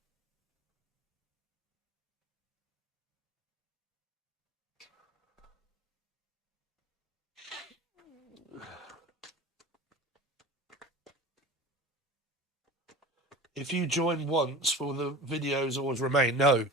If you join once, will the videos always remain? No.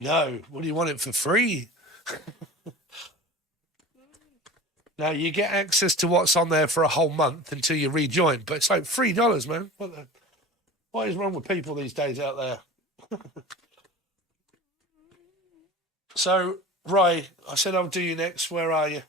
No. What do you want it for free? Now you get access to what's on there for a whole month until you rejoin, but it's like $3, man. What is wrong with people these days out there? So, Ray, I said I'll do you next. Where are you?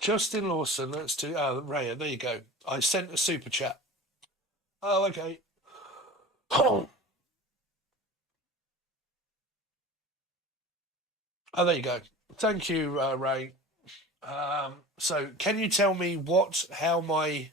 Justin Lawson, let's do. Oh, Raya, there you go. I sent a super chat. Oh, okay. Oh, there you go. Thank you, Ray. So, can you tell me how my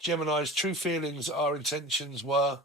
Gemini's true feelings or intentions were?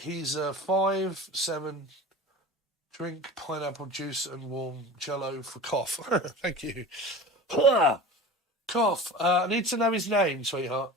He's a 5'7", drink pineapple juice and warm jello for cough. Thank you. Cough. I need to know his name, sweetheart.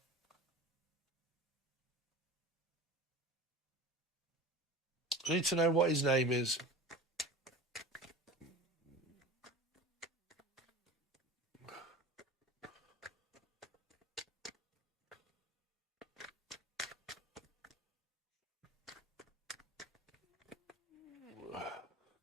I need to know what his name is.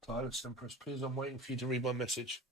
Silence, Empress. Please, I'm waiting for you to read my message.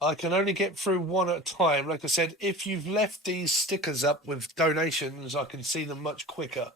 I can only get through one at a time. Like I said, if you've left these stickers up with donations, I can see them much quicker.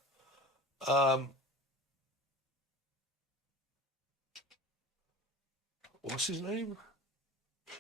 What's his name?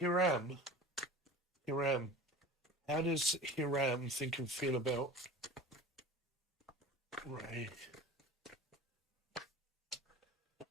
Hiram. Hiram. How does Hiram think and feel about Ray?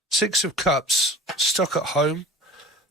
Six of Cups. Stuck at home.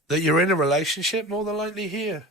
That you're in a relationship, more than likely here.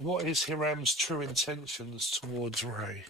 What is Hiram's true intentions towards Ray?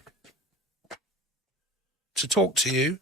To talk to you.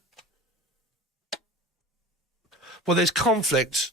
Well, there's conflict.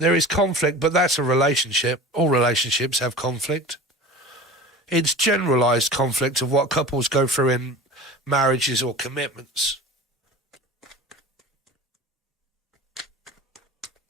There is conflict, but that's a relationship. All relationships have conflict. It's generalized conflict of what couples go through in marriages or commitments.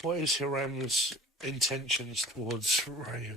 What is Hiram's intentions towards Ray?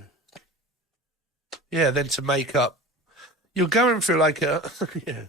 Yeah, then to make up. You're going through like a yeah.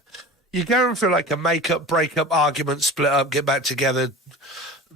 You're going through like a make-up, break-up, argument, split up, get back together,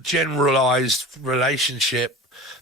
generalized relationship.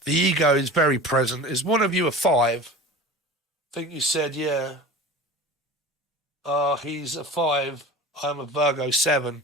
The ego is very present. Is one of you a 5? I think you said, yeah. He's a 5. I'm a Virgo 7.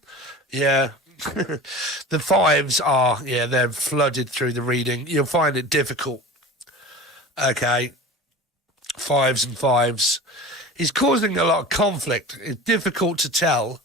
Yeah. The 5s are, yeah, they're flooded through the reading. You'll find it difficult. Okay. 5s and 5s. He's causing a lot of conflict. It's difficult to tell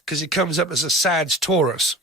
because he comes up as a Sag Taurus,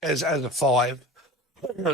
as a 5.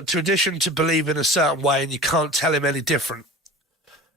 Tradition to believe in a certain way and you can't tell him any different.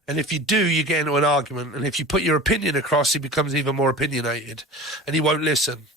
And if you do, you get into an argument. And if you put your opinion across, he becomes even more opinionated and he won't listen.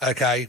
Okay.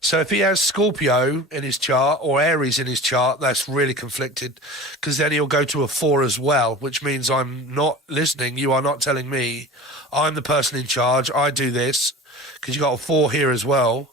So if he has Scorpio in his chart or Aries in his chart, that's really conflicted because then he'll go to a 4 as well, which means I'm not listening. You are not telling me. I'm the person in charge. I do this because you got a 4 here as well.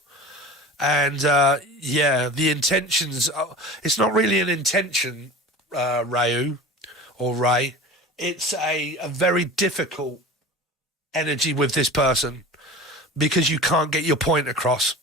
And, yeah, the intentions, it's not really an intention, Rayu or Ray. It's a very difficult energy with this person because you can't get your point across.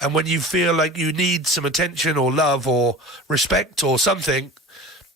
And when you feel like you need some attention or love or respect or something,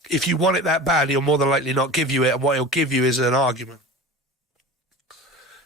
if you want it that bad, he'll more than likely not give you it. And what he'll give you is an argument.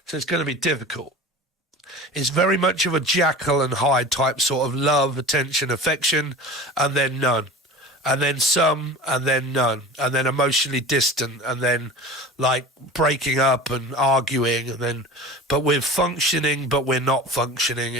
So it's going to be difficult. It's very much of a Jekyll and Hyde type sort of love, attention, affection, and then none. And then some, and then none. And then emotionally distant, and then like breaking up and arguing, and then, but we're functioning, but we're not functioning.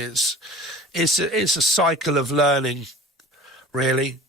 It's a cycle of learning, really.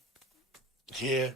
Here.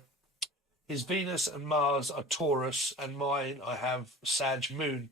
His Venus and Mars are Taurus, and mine I have Sag Moon.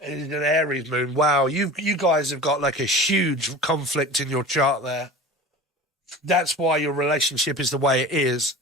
And it's an Aries moon. Wow, you guys have got like a huge conflict in your chart there. That's why your relationship is the way it is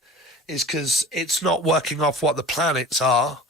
because it's not working off what the planets are.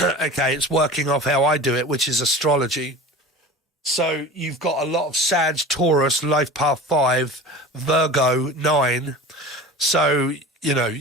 Okay, it's working off how I do it, which is astrology. So you've got a lot of Sag, Taurus, Life Path 5, Virgo 9. So, you know,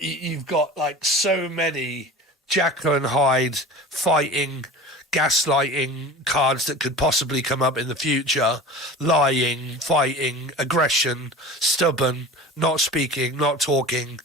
you've got like so many Jekyll and Hyde fighting, gaslighting cards that could possibly come up in the future. Lying, fighting, aggression, stubborn, not speaking, not talking,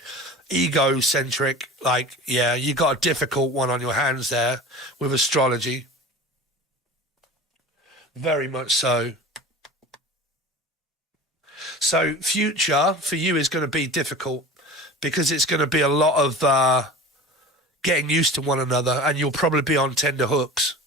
egocentric. Like, yeah, you got a difficult one on your hands there with astrology. Very much so. So future for you is going to be difficult because it's going to be a lot of getting used to one another and you'll probably be on tender hooks.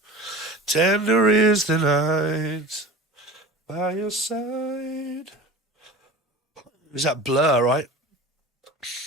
Tender is the night. by your side. Is that Blur, right?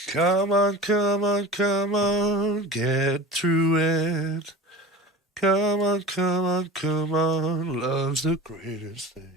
Come on, come on, come on, get through it. Come on, come on, come on, love's the greatest thing.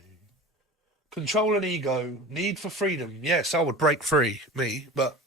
Control and ego, need for freedom. Yes, I would break free, me, but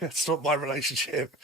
that's not my relationship.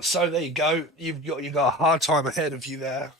So there you go. You got a hard time ahead of you there.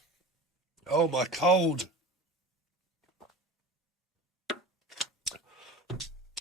Oh my cold.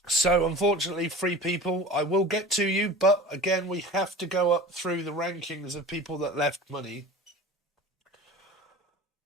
So unfortunately, 3 people. I will get to you, but again, we have to go up through the rankings of people that left money.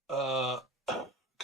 Because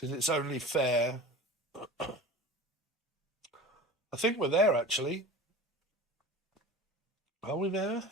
it's only fair. I think we're there actually. Are we there?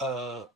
I'm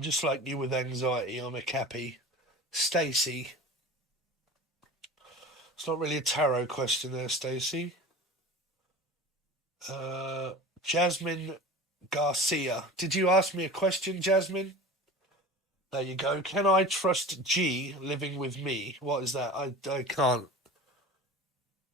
just like you with anxiety. I'm a cappy. Stacey. It's not really a tarot question there, Stacey. Jasmine Garcia. Did you ask me a question, Jasmine? There you go. Can I trust G living with me? What is that? I can't.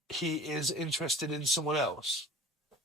He is interested in someone else.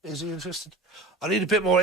Is he interested? I need a bit more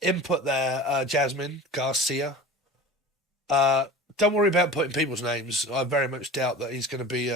input there, Jasmine Garcia. Don't worry about putting people's names. I very much doubt that he's going to be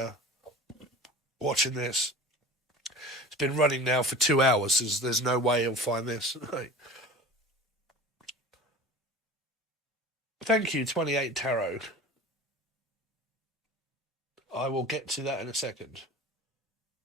watching this. It's been running now for 2 hours. There's no way he'll find this. Thank you, 28 Tarot. I will get to that in a second.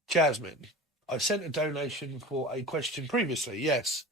Jasmine, I sent a donation for a question previously, yes.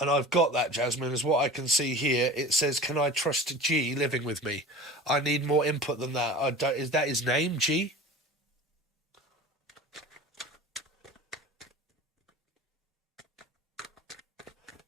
And I've got that, Jasmine, is what I can see here. It says, can I trust G living with me? I need more input than that. Is that his name, G?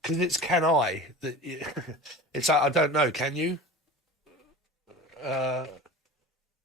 Because it's can I. It's like, I don't know, can you?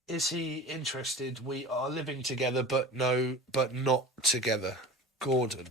Is he interested? We are living together, but not together. Gordon.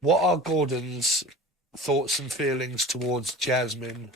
What are Gordon's thoughts and feelings towards Jasmine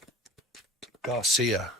Garcia?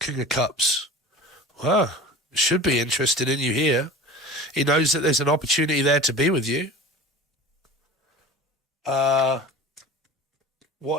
King of Cups. Well, should be interested in you here. He knows that there's an opportunity there to be with you. What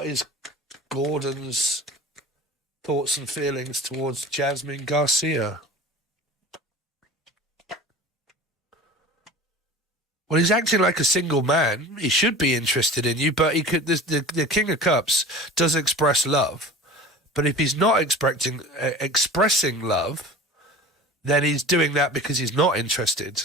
is Gordon's thoughts and feelings towards Jasmine Garcia? Well, he's acting like a single man. He should be interested in you, but he could. The King of Cups does express love, but if he's not expressing love, then he's doing that because he's not interested.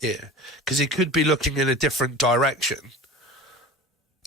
Yeah, because he could be looking in a different direction.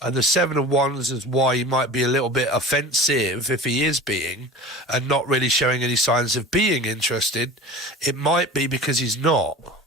And the 7 of Wands is why he might be a little bit offensive if he is being, and not really showing any signs of being interested. It might be because he's not.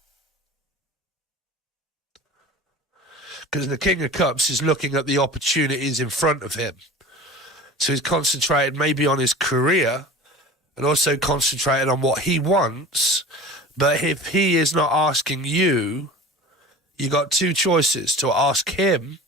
Because the King of Cups is looking at the opportunities in front of him. So he's concentrated maybe on his career and also concentrated on what he wants. But if he is not asking you, you got 2 choices: to ask him.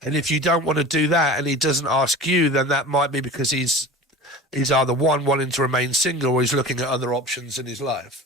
And if you don't want to do that and he doesn't ask you, then that might be because he's either one, wanting to remain single, or he's looking at other options in his life.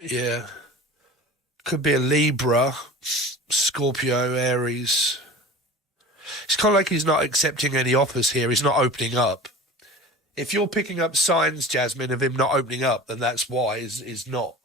Yeah. Could be a Libra, Scorpio, Aries. It's kind of like he's not accepting any offers here. He's not opening up. If you're picking up signs, Jasmine, of him not opening up, then that's why he's not.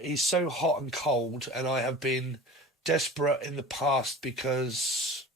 He's so hot and cold, and I have been desperate in the past because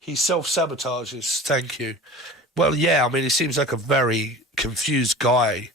he self-sabotages. Thank you. Well, yeah, I mean, he seems like a very confused guy.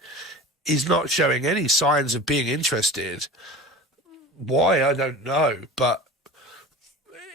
He's not showing any signs of being interested. Why, I don't know, but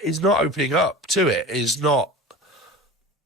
he's not opening up to it. He's not.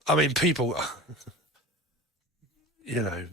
I mean, people, a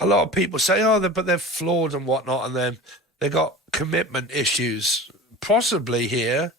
lot of people say, but they're flawed and whatnot, and they got commitment issues. Possibly here,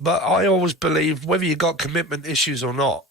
But I always believe, whether you got commitment issues or not,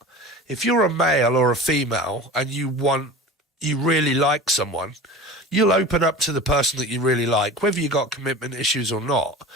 if you're a male or a female and you really like someone, you'll open up to the person that you really like, whether you got commitment issues or not.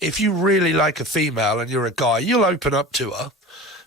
If you really like a female and you're a guy, you'll open up to her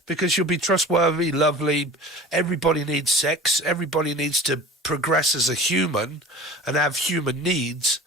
because you'll be trustworthy, lovely. Everybody needs sex. Everybody needs to progress as a human and have human needs.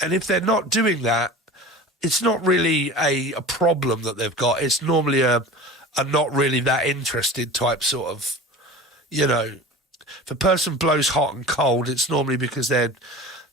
And if they're not doing that, it's not really a problem that they've got. It's normally a not really that interested type sort of, you know, if a person blows hot and cold, it's normally because they're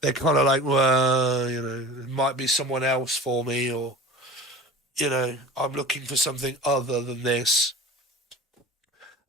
kind of like, well, you know, it might be someone else for me, or, you know, I'm looking for something other than this.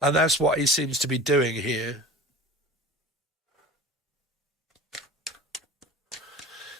And that's what he seems to be doing here.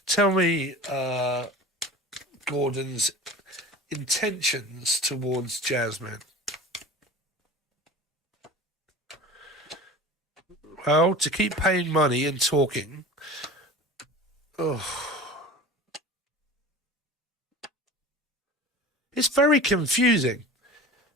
Tell me Gordon's intentions towards Jasmine. Well, to keep paying money and talking. Oh. It's very confusing.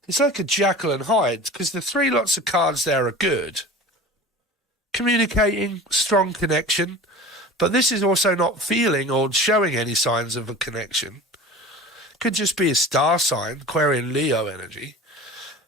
It's like a Jekyll and Hyde, because the three lots of cards there are good. Communicating, strong connection, but this is also not feeling or showing any signs of a connection. Could just be a star sign, Aquarian Leo energy.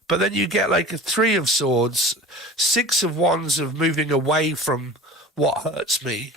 But then you get like a Three of Swords, Six of Wands of moving away from what hurts me,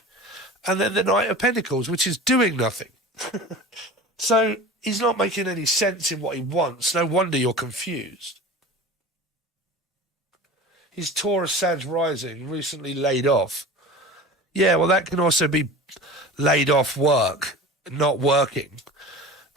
and then the Knight of Pentacles, which is doing nothing. So he's not making any sense in what he wants. No wonder you're confused. He's Taurus Sag rising, recently laid off. Yeah, well, that can also be laid off work, not working.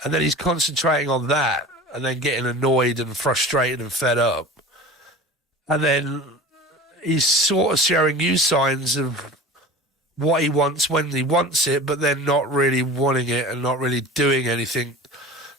And then he's concentrating on that and then getting annoyed and frustrated and fed up. And then he's sort of showing you signs of what he wants when he wants it, but then not really wanting it and not really doing anything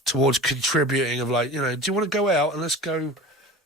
towards contributing of like, you know, do you want to go out and let's go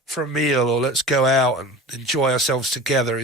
for a meal, or let's go out and enjoy ourselves together?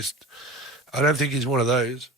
I don't think he's one of those.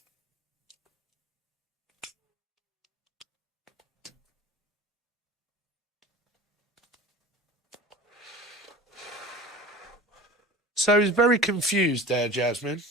So he's very confused there, Jasmine.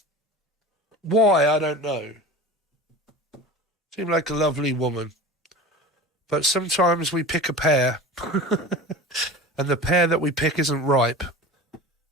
Why, I don't know. Seemed like a lovely woman. But sometimes we pick a pear, and the pear that we pick isn't ripe.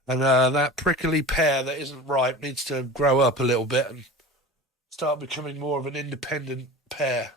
And that prickly pear that isn't ripe needs to grow up a little bit and start becoming more of an independent pear.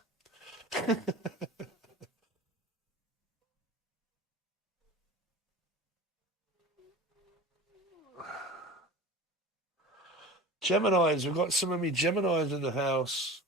Geminis, we've got some of me Geminis in the house.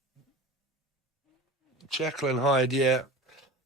Jekyll and Hyde, yeah.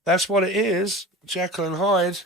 That's what it is, Jekyll and Hyde.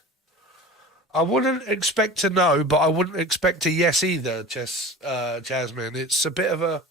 I wouldn't expect to know, but I wouldn't expect a yes either, Jasmine. It's a bit of a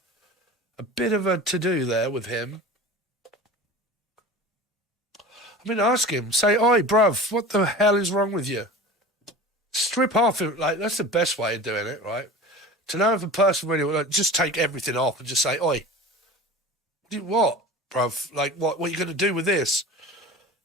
to-do there with him. I mean, ask him. Say, oi, bruv, what the hell is wrong with you? Strip off him. Like, that's the best way of doing it, right? To know if a person really, like, just take everything off and just say, oi, what, bruv? Like, what are you going to do with this?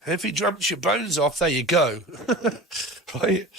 And if he jumps your bones off, there you go. Right?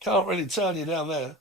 Can't really turn you down there.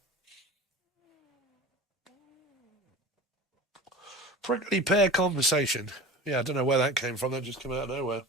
Prickly pear conversation. Yeah, I don't know where that came from. That just came out of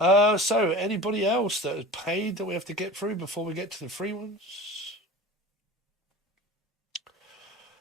nowhere. So anybody else that is paid that we have to get through before we get to the free ones?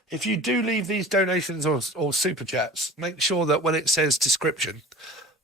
If you do leave these donations or super chats, make sure that when it says description,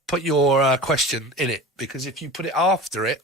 put your question in it, because if you put it after it,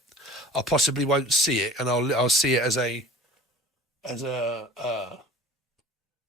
I possibly won't see it, and I'll see it as a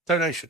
donation.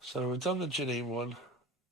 So we've done the Janine one.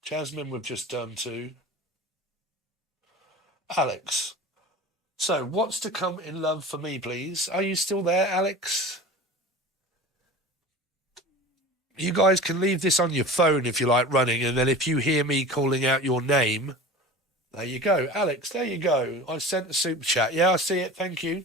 Jasmine we've just done too. Alex. So what's to come in love for me, please? Are you still there, Alex? You guys can leave this on your phone if you like running, and then if you hear me calling out your name, there you go. Alex, there you go. I sent the super chat. Yeah, I see it. Thank you.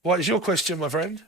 What is your question, my friend?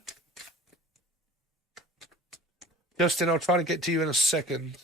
Justin, I'll try to get to you in a second.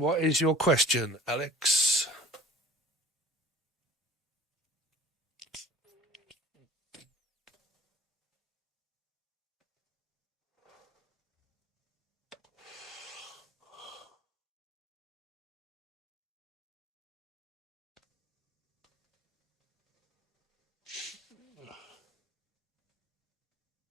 What is your question, Alex?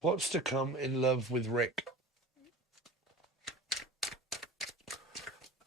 What's to come in love with Rick?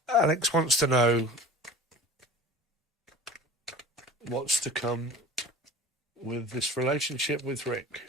Alex wants to know what's to come with this relationship with Rick.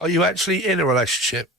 Are you actually in a relationship,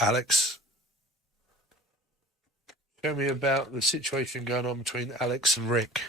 Alex? Tell me about the situation going on between Alex and Rick.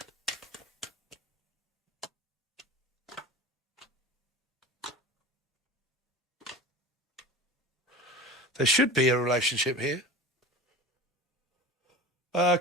There should be a relationship here.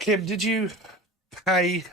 Kim, did you pay,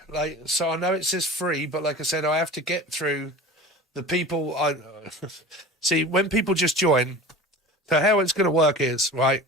so I know it says free, but like I said, I have to get through the people. See, when people just join, so how it's going to work is, right,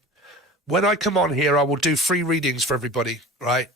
when I come on here, I will do free readings for everybody, right?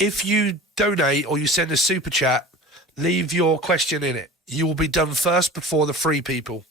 If you donate or you send a super chat, leave your question in it. You will be done first before the free people.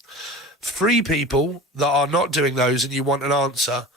Free people that are not doing those and you want an answer,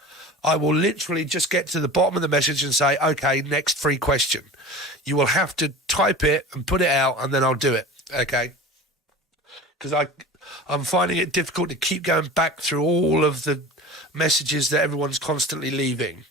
I will literally just get to the bottom of the message and say, okay, next free question. You will have to type it and put it out and then I'll do it, okay? Because I'm finding it difficult to keep going back through all of the messages that everyone's constantly leaving.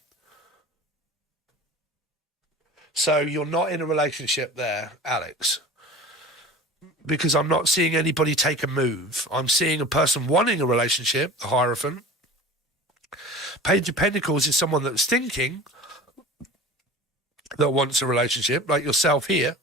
So you're not in a relationship there, Alex, because I'm not seeing anybody take a move. I'm seeing a person wanting a relationship, the Hierophant. Page of Pentacles is someone that's thinking that wants a relationship, like yourself here.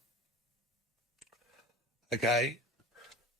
Okay.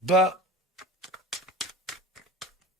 But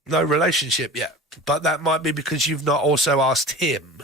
no relationship yet. But that might be because you've not also asked him.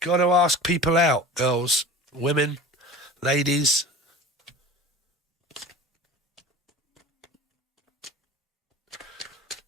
Got to ask people out, girls, women, ladies.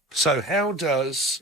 So how does,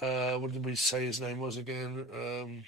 what did we say his name was again?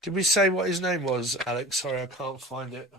Did we say what his name was, Alex? Sorry, I can't find it.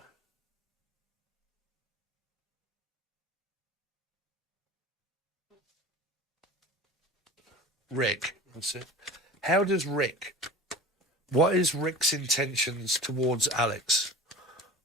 Rick, that's it. How does Rick, what is Rick's intentions towards Alex?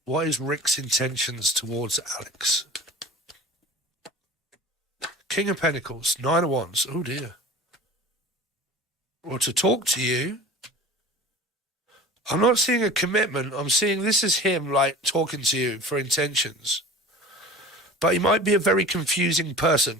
What is Rick's intentions towards Alex? King of Pentacles, Nine of Wands. Oh dear. Well, to talk to you, I'm not seeing a commitment. I'm seeing this is him like talking to you for intentions. But he might be a very confusing person.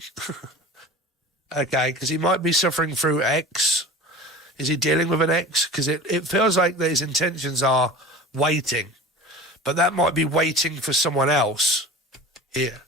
Okay, because he might be suffering through X. Is he dealing with an X? Because it feels like that his intentions are waiting. But that might be waiting for someone else here.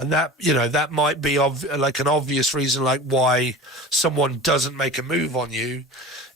And that, you know, that might be like an obvious reason like why someone doesn't make a move on you.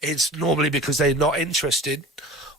It's normally because they're not interested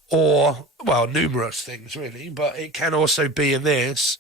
or, well, numerous things really. But it can also be in this,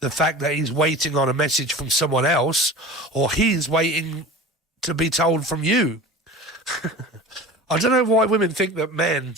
the fact that he's waiting on a message from someone else or he's waiting to be told from you. I don't know why women think that men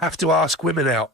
have to ask women out.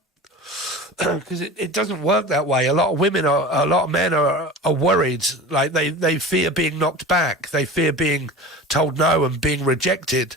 Because it doesn't work that way. A lot of men are worried. Like they fear being knocked back. They fear being told no and being rejected.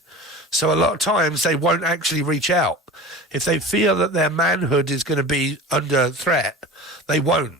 So a lot of times they won't actually reach out. If they feel that their manhood is going to be under threat, they won't.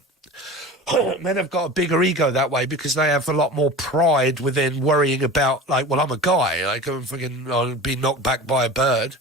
Men have got a bigger ego that way because they have a lot more pride within worrying about, like, well, I'm a guy. Like, I'll be knocked back by a bird.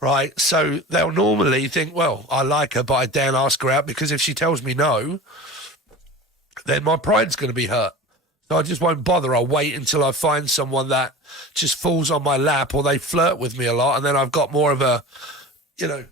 Right, so they'll normally think, well, I like her, but I daren't ask her out because if she tells me no, then my pride's going to be hurt. So I just won't bother. I'll wait until I find someone that just falls on my lap, or they flirt with me a lot, and then I've got more of a, you know.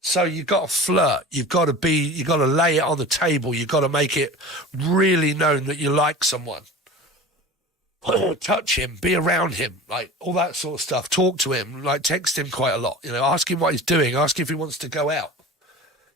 So you've got to flirt. You've got to lay it on the table. You've got to make it really known that you like someone. Touch him, be around him, like all that sort of stuff. Talk to him, like text him quite a lot. You know, ask him what he's doing. Ask if he wants to go out.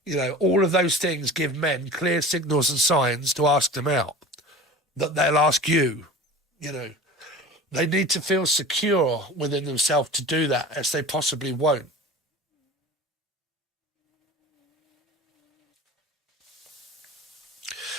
You know, all of those things give men clear signals and signs to ask them out. That they'll ask you. You know, they need to feel secure within themselves to do that, as they possibly won't.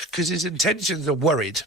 Because his intentions are worried.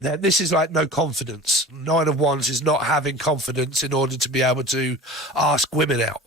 That this is like no confidence. 9 of Wands is not having confidence in order to be able to ask women out.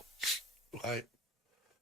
Right?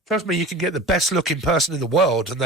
Trust me, you can get the best looking person in the world and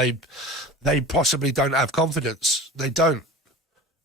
they possibly don't have confidence. They don't.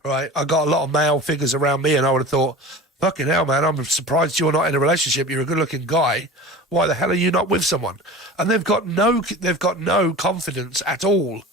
Right? I got a lot of male figures around me, and I would have thought, fucking hell, man, I'm surprised you're not in a relationship. You're a good looking guy. Why the hell are you not with someone? And they've got no confidence at all.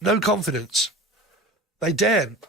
No confidence. They daren't.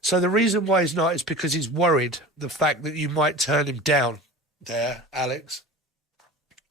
So the reason why he's not is because he's worried the fact that you might turn him down there, Alex.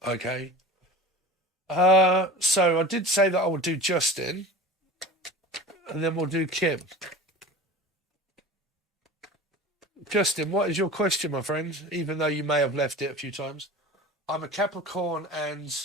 Okay. So I did say that I would do Justin, and then we'll do Kim. Justin, what is your question, my friend? Even though you may have left it a few times. I'm a Capricorn and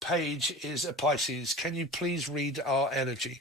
Paige is a Pisces. Can you please read our energy?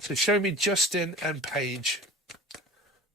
So show me Justin and Paige.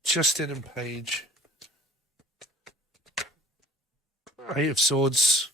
Justin and Paige. 8 of Swords.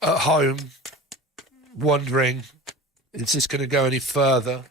At home. Wondering, is this going to go any further?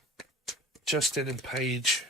Justin and Paige.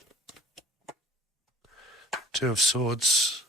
2 of Swords.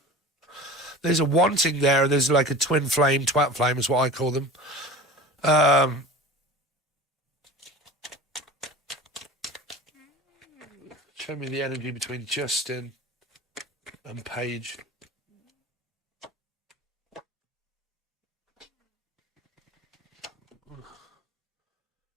There's a wanting there. There's like a twin flame, twat flame is what I call them. Show me the energy between Justin and Paige.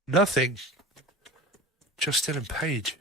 Nothing. Justin and Paige.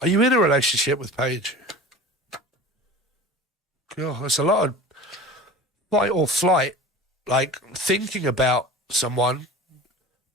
Are you in a relationship with Paige? God, there's a lot of fight or flight, like thinking about someone,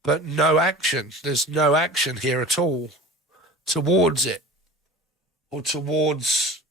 but no action. There's no action here at all towards it, or towards,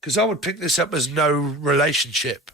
because I would pick this up as no relationship.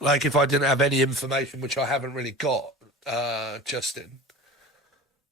Like if I didn't have any information, which I haven't really got, Justin,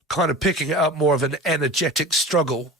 kind of picking it up more of an energetic struggle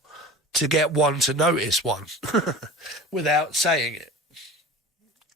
to get one to notice one without saying it.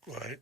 Right.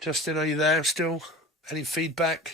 Justin, are you there still? Any feedback?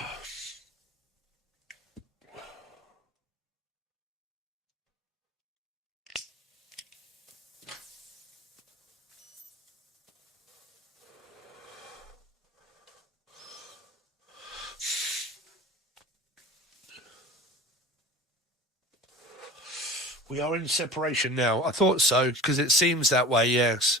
We are in separation now. I thought so, because it seems that way, yes.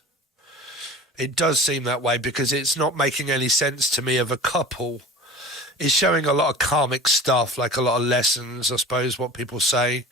It does seem that way, because it's not making any sense to me of a couple. It's showing a lot of karmic stuff, like a lot of lessons, I suppose, what people say.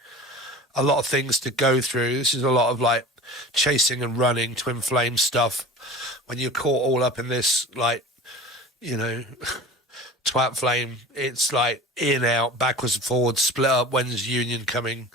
A lot of things to go through. This is a lot of, like, chasing and running, twin flame stuff. When you're caught all up in this, like, you know, twat flame, it's like in, out, backwards and forwards, split up, when's union coming?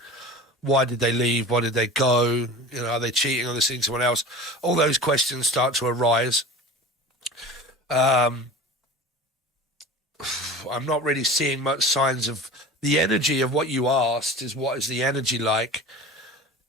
Why did they leave? Why did they go? You know, are they cheating? Are they seeing someone else? All those questions start to arise. I'm not really seeing much signs of the energy of what you asked. Is what is the energy like?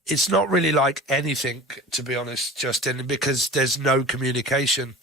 It's not really like anything, to be honest, Justin, because there's no communication.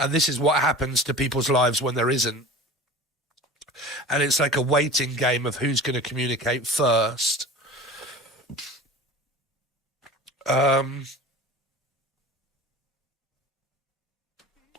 And this is what happens to people's lives when there isn't. And it's like a waiting game of who's going to communicate first.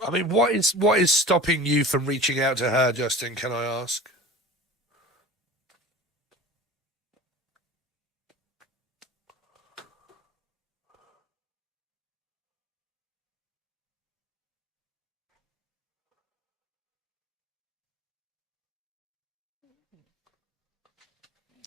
I mean, what is stopping you from reaching out to her, Justin? Can I ask?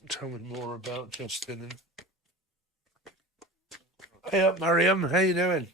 Tell me more about Justin. Hey up, Mariam. How you doing?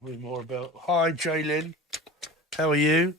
Tell me more about. Hi, Jaylin. How are you?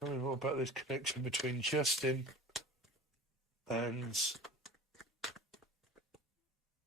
Tell me more about this connection between Justin and.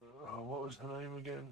Oh, what was her name again?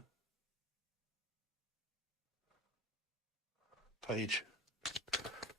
Paige.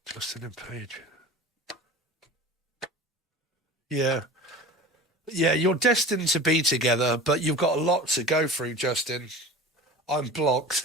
Justin and Paige. Yeah. Yeah, you're destined to be together, but you've got a lot to go through, Justin. I'm blocked.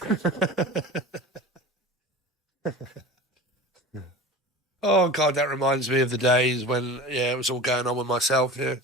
Oh God, that reminds me of the days when, yeah, it was all going on with myself. Yeah,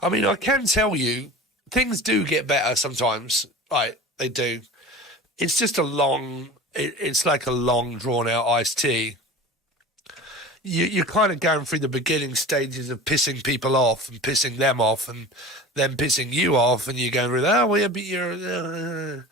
I mean, I can tell you, things do get better sometimes. Right, they do. It's just a long. It's like a long, drawn out iced tea. You're kind of going through the beginning stages of pissing people off and pissing them off and then pissing you off, and you're going through, oh, well, yeah, but you're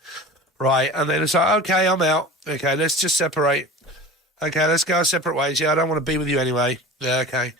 right, and then it's like, okay, I'm out. Okay, let's just separate. Okay, let's go our separate ways. Yeah, I don't want to be with you anyway. Yeah, okay.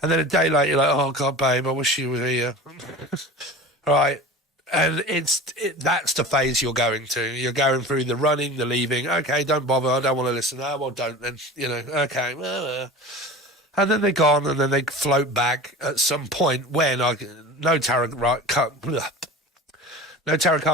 And then a day later, you're like, oh God, babe, I wish you were here. Right. And that's the phase you're going to. You're going through the running, the leaving. Okay, don't bother. I don't want to listen. Oh, well, don't then. Okay. And then they're gone, and then they float back at some point when no tarot card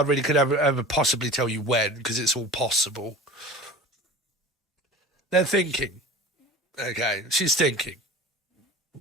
really could ever possibly tell you when, because it's all possible. They're thinking. Okay, she's thinking.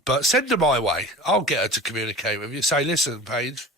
But send her my way. I'll get her to communicate with you. Say, listen, Paige,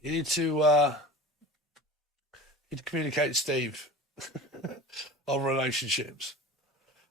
you need to communicate to Steve on relationships.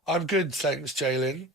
I'm good, thanks, Jaylin.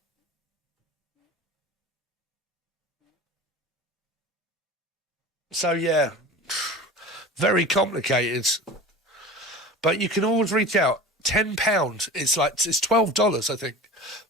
So yeah, very complicated. But you can always reach out. £10. It's $12, I think,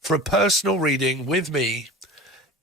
for a personal reading with me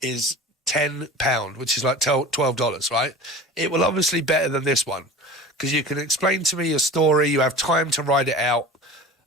is £10, which is like $12, right? It will obviously be better than this one because you can explain to me your story. You have time to write it out.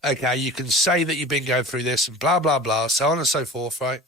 Okay, you can say that you've been going through this and blah, blah, blah, so on and so forth, right?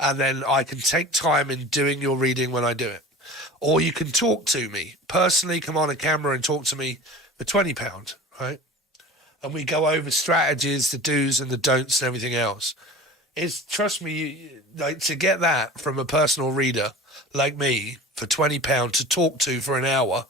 And then I can take time in doing your reading when I do it. Or you can talk to me personally, come on a camera and talk to me for £20, right? And we go over strategies, the do's and the don'ts and everything else. Trust me, like to get that from a personal reader like me for £20 to talk to for an hour,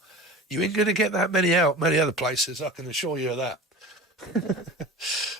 you ain't going to get that many other places. I can assure you of that.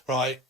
Right.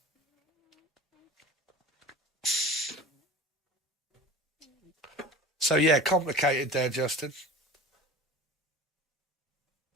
So yeah, complicated there, Justin.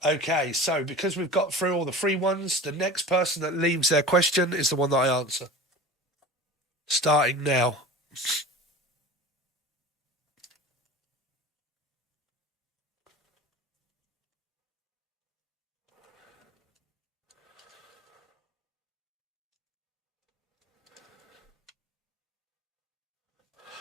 Okay, so because we've got through all the free ones, the next person that leaves their question is the one that I answer. Starting now.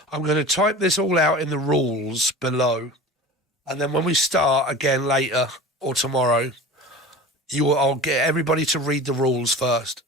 I'm going to type this all out in the rules below. And then when we start again later or tomorrow, I'll get everybody to read the rules first.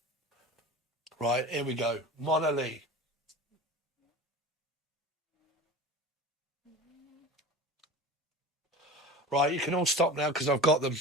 Right, here we go. Mona Lee. Right, you can all stop now because I've got them.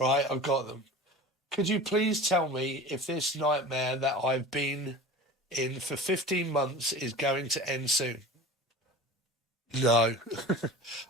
Right, I've got them. Could you please tell me if this nightmare that I've been in for 15 months is going to end soon? No,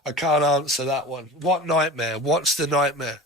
I can't answer that one. What nightmare? What's the nightmare?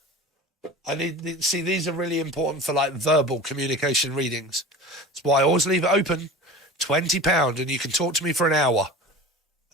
See, these are really important for like verbal communication readings. That's why I always leave it open. £20 and you can talk to me for an hour.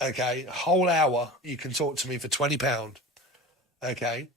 Okay, a whole hour you can talk to me for £20. Okay.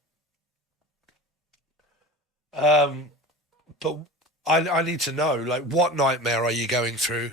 But I need to know, like, what nightmare are you going through?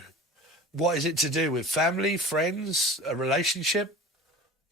What is it to do with family, friends, a relationship,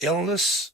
illness?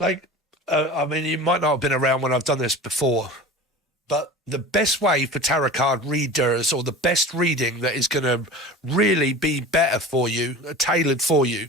Like, I mean, you might not have been around when I've done this before, but the best way for tarot card readers, or the best reading that is going to really be better for you, tailored for you,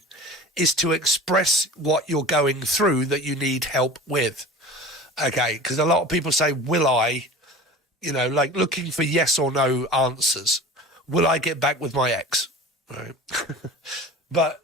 is to express what you're going through that you need help with. Okay, because a lot of people say, will I, like looking for yes or no answers. Will I get back with my ex? Right. But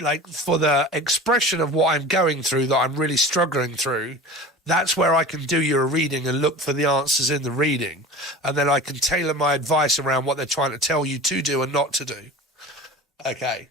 like for the expression of what I'm going through, that I'm really struggling through, that's where I can do you a reading and look for the answers in the reading. And then I can tailor my advice around what they're trying to tell you to do and not to do. Okay.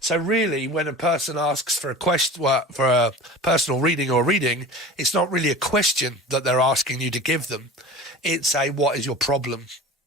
So really, when a person asks for a question, for a personal reading or reading, it's not really a question that they're asking you to give them. It's a, what is your problem?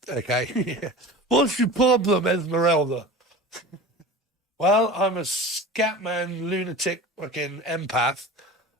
Okay. What's your problem, Esmeralda? Well, I'm a scatman, lunatic, fucking empath,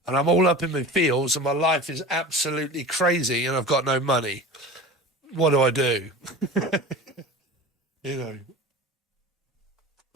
and I'm all up in my feels, and my life is absolutely crazy, and I've got no money. What do I do? you know.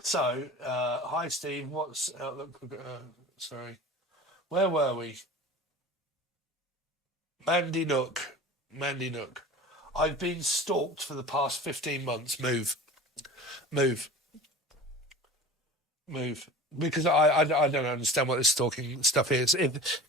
So, hi, Steve. What's outlook? Sorry. Where were we? Mandy Nook. Mandy Nook. I've been stalked for the past 15 months. Move. Move. Move. Because I don't understand what this stalking stuff is.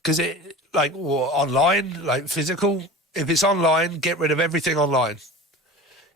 Because it, like, what, online, like physical? If it's online, get rid of everything online.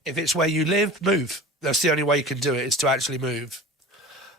If it's where you live, move. That's the only way you can do it, is to actually move.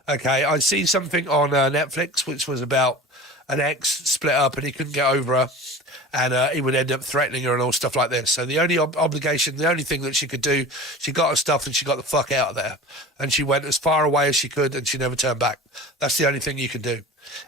Okay, I see something on Netflix which was about an ex split up and he couldn't get over her, and he would end up threatening her and all stuff like this. So the only obligation, the only thing that she could do, she got her stuff and she got the fuck out of there. And she went as far away as she could and she never turned back. That's the only thing you can do.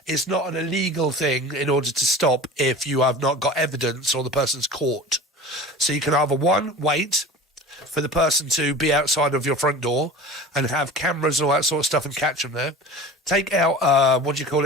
It's not an illegal thing in order to stop if you have not got evidence or the person's caught. So you can either, one, wait for the person to be outside of your front door and have cameras and all that sort of stuff and catch them there. Take out,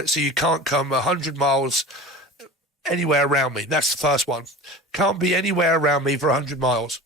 so you can't come 100 miles anywhere around me. That's the first one. Can't be anywhere around me for 100 miles.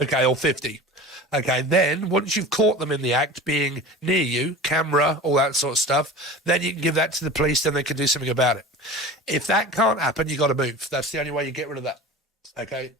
Okay, or 50. Okay, then once you've caught them in the act, being near you, camera, all that sort of stuff, then you can give that to the police, then they can do something about it. If that can't happen, you got to move. That's the only way you get rid of that. Okay.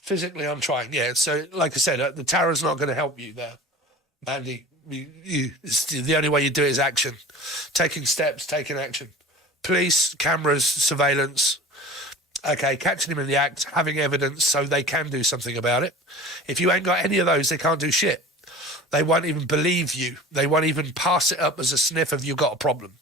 Physically, I'm trying. Yeah. So, like I said, the tarot's not going to help you there, Mandy. It's the only way you do it is action, taking steps, taking action. Police, cameras, surveillance. Okay, catching him in the act, having evidence so they can do something about it. If you ain't got any of those, they can't do shit. They won't even believe you. They won't even pass it up as a sniff of you've got a problem,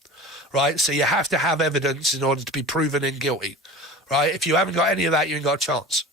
right? So you have to have evidence in order to be proven in guilty, right? If you haven't got any of that, you ain't got a chance.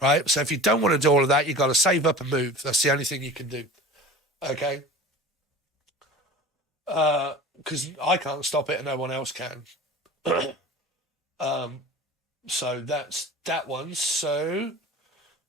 Right, so if you don't want to do all of that, you've got to save up and move. That's the only thing you can do. Okay? Because I can't stop it and no one else can. So that's that one. So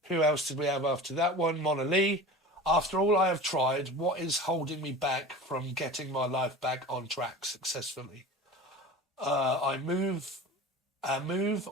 who else did we have after that one? Mona Lee. After all I have tried, what is holding me back from getting my life back on track successfully? I move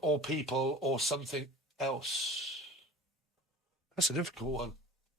or people or something else. That's a difficult one.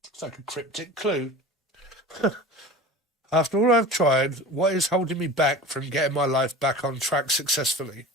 It's like a cryptic clue. After all I've tried, what is holding me back from getting my life back on track successfully?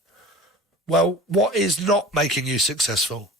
Well, what is not making you successful?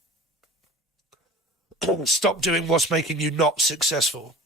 Stop doing what's making you not successful.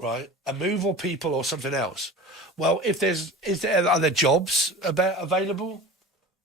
Right? A move or people or something else. Well, are there jobs available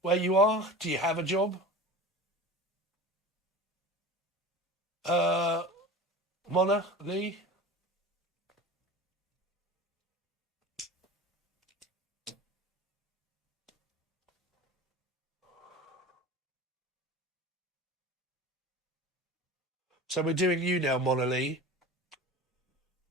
where you are? Do you have a job? Mona Lee. So we're doing you now, Mona Lee.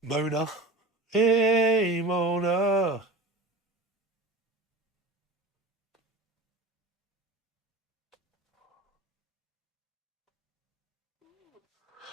Mona. Hey, Mona.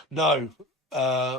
No,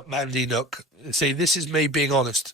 Mandy Nook. See, this is me being honest.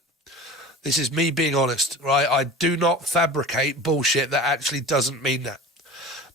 This is me being honest, right? I do not fabricate bullshit that actually doesn't mean that.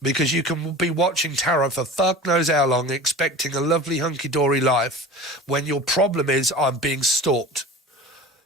Because you can be watching tarot for fuck knows how long, expecting a lovely hunky-dory life, when your problem is I'm being stalked.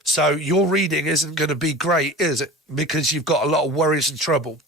So your reading isn't going to be great, is it? Because you've got a lot of worries and trouble,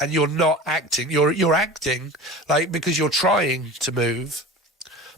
and you're not acting. You're acting like because you're trying to move,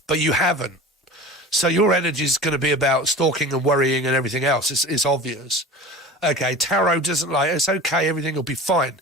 but you haven't. So your energy is going to be about stalking and worrying and everything else. It's obvious. Okay, tarot doesn't like it's okay. Everything will be fine.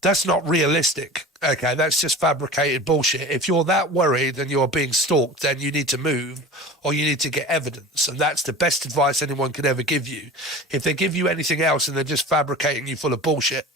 That's not realistic. Okay, that's just fabricated bullshit. If you're that worried and you're being stalked, then you need to move or you need to get evidence. And that's the best advice anyone could ever give you. If they give you anything else and they're just fabricating you full of bullshit,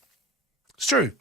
it's true.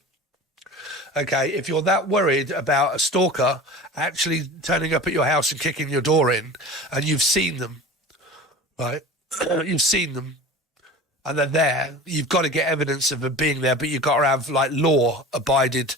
Okay, if you're that worried about a stalker actually turning up at your house and kicking your door in and you've seen them, right? You've seen them. And they're there, you've got to get evidence of them being there, but you've got to have like law-abided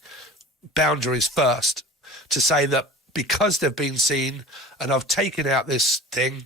boundaries first to say that because they've been seen and I've taken out this thing,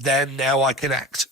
then now I can act.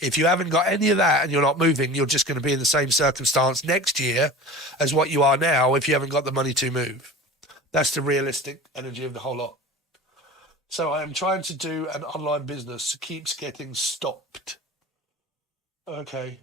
If you haven't got any of that and you're not moving, you're just going to be in the same circumstance next year as what you are now if you haven't got the money to move. That's the realistic energy of the whole lot. So I am trying to do an online business. It keeps getting stopped. Okay,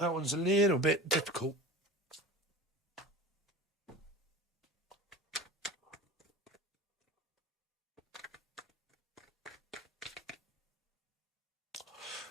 that one's a little bit difficult.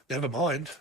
Never mind.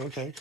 Okay.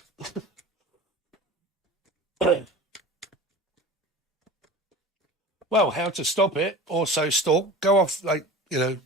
Well, how to stop it? Also stalk. Go off, like, you know.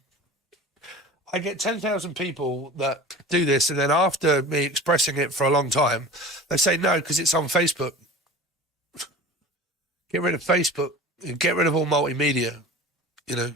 I get 10,000 people that do this, and then after me expressing it for a long time, they say no because it's on Facebook. Get rid of Facebook and get rid of all multimedia, you know.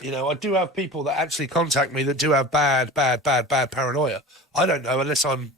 You know, I do have people that actually contact me that do have bad paranoia. I don't know unless I'm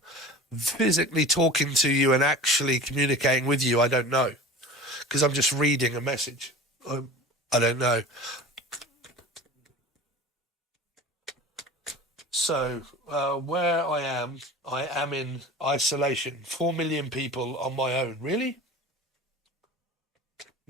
physically talking to you and actually communicating with you. I don't know. Because I'm just reading a message. I don't know. So, where I am in isolation. 4 million people on my own. Really?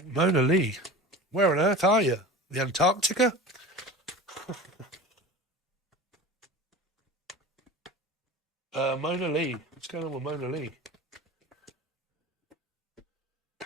Mona Lee, where on earth are you? The Antarctica? Mona Lee. What's going on with Mona Lee?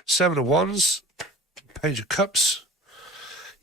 7 of Wands, Page of Cups.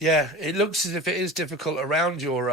Yeah, it looks as if it is difficult around your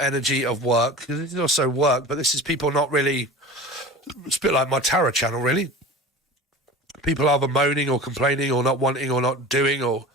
energy of work, because this is also work, but this is people not really. It's a bit like my tarot channel, really. People either moaning or complaining or not wanting or not doing or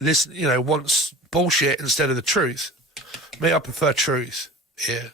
listen, you know, wants bullshit instead of the truth. Me, I prefer truth here.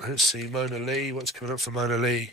Let's see, Mona Lee. What's coming up for Mona Lee?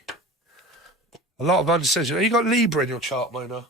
A lot of undecision. You got Libra in your chart, Mona.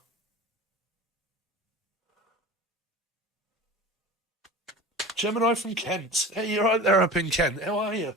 Gemini from Kent. Hey, you're right there up in Kent. How are you?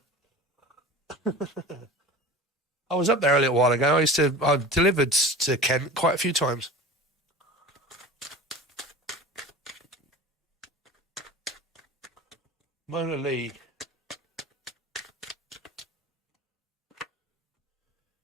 I was up there a little while ago. I've delivered to Kent quite a few times. Mona Lee.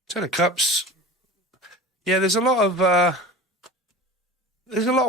10 of Cups. Yeah, there's a lot of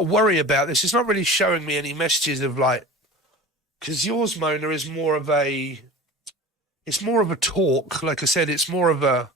worry about this. It's not really showing me any messages of like, because yours, Mona, is more of a talk. Like I said, it's more of a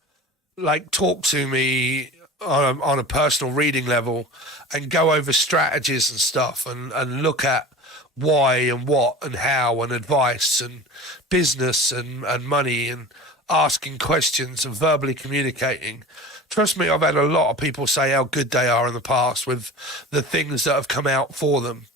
like talk to me on a personal reading level and go over strategies and stuff and look at why and what and how and advice and business and money and asking questions and verbally communicating. Trust me, I've had a lot of people say how good they are in the past with the things that have come out for them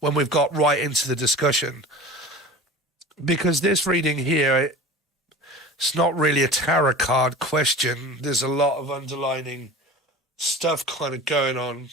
when we've got right into the discussion. Because this reading here, it's not really a tarot card question. There's a lot of underlining stuff kind of going on.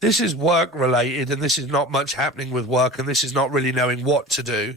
This is work related, and this is not much happening with work, and this is not really knowing what to do.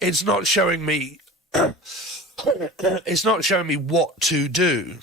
It's not showing me it's not showing me what to do.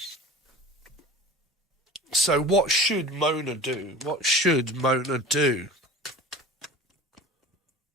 So what should Mona do? What should Mona do?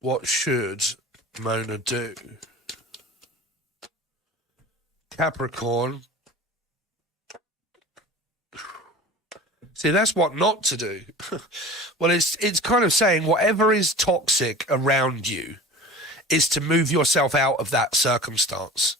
What should Mona do? Capricorn. See, that's what not to do. Well, it's kind of saying whatever is toxic around you is to move yourself out of that circumstance.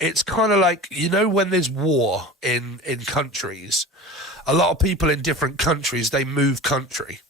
It's kind of like, you know, when there's war in countries, a lot of people in different countries, they move country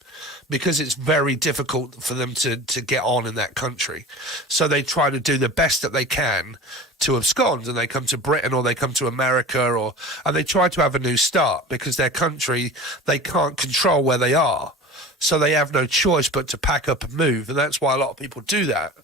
because it's very difficult for them to get on in that country. So they try to do the best that they can to abscond, and they come to Britain or they come to America, and they try to have a new start because their country, they can't control where they are. So they have no choice but to pack up and move. And that's why a lot of people do that.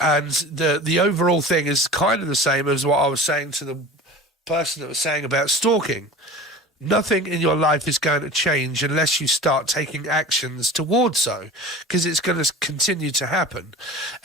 And the overall thing is kind of the same as what I was saying to the person that was saying about stalking. Nothing in your life is going to change unless you start taking actions towards so, because it's going to continue to happen.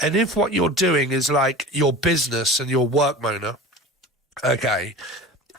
And if what you're doing is like your business and your work, Mona, okay,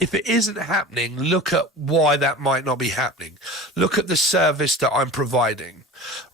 if it isn't happening, look at why that might not be happening. Look at the service that I'm providing,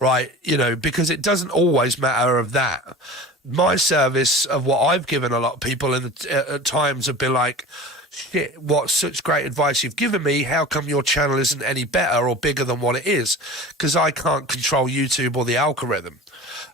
right? You know, because it doesn't always matter of that. My service of what I've given a lot of people at times have been like, shit, what such great advice you've given me. How come your channel isn't any better or bigger than what it is? Because I can't control YouTube or the algorithm,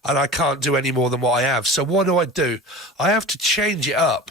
and I can't do any more than what I have. So what do? I have to change it up.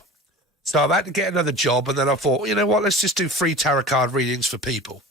So I've had to get another job, and then I thought, you know what, let's just do free tarot card readings for people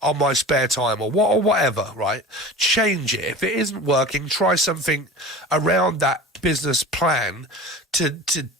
on my spare time or whatever, right? Change it. If it isn't working, try something around that business plan to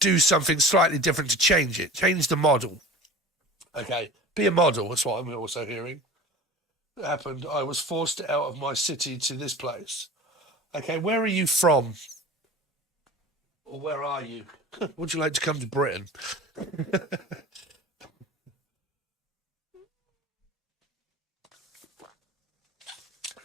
do something slightly different to change it. Change the model. Okay, be a model. That's what I'm also hearing. It happened. I was forced out of my city to this place. Okay, where are you from? Or where are you? Would you like to come to Britain?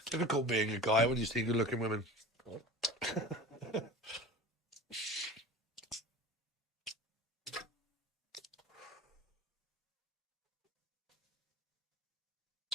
Difficult being a guy when you see good-looking women.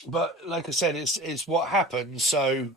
But like I said, it's what happened. So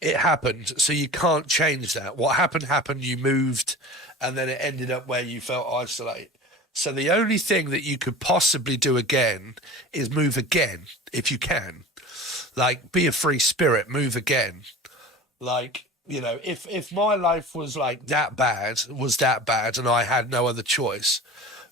it happened. So you can't change that. What happened. You moved, and then it ended up where you felt isolated. So the only thing that you could possibly do again is move again, if you can. Like, be a free spirit, move again. Like, you know, if my life was like that bad, and I had no other choice,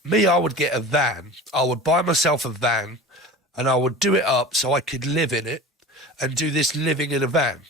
I would get a van. I would buy myself a van, and I would do it up so I could live in it and do this living in a van.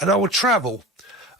And I would travel.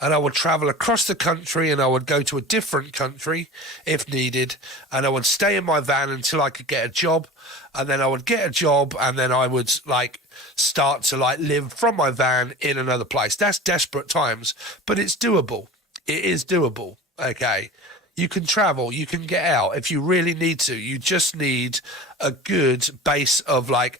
And I would travel across the country, and I would go to a different country if needed. And I would stay in my van until I could get a job. And then I would get a job, and then I would like start to like live from my van in another place. That's desperate times, but it's doable. It is doable. Okay. You can travel, you can get out if you really need to. You just need a good base of like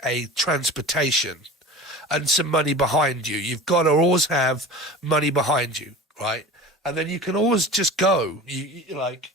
a transportation and some money behind you. You've got to always have money behind you, right? And then you can always just go. You like,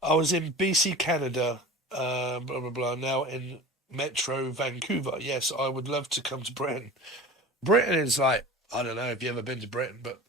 I was in BC, Canada, blah, blah, blah, now in Metro Vancouver. Yes, I would love to come to Britain. Britain is like, I don't know if you've ever been to Britain, but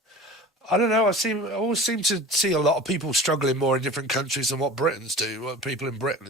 I don't know. I always seem to see a lot of people struggling more in different countries than what Britons do. What people in Britain,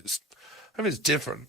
I mean, it's different.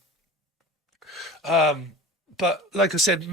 But like I said,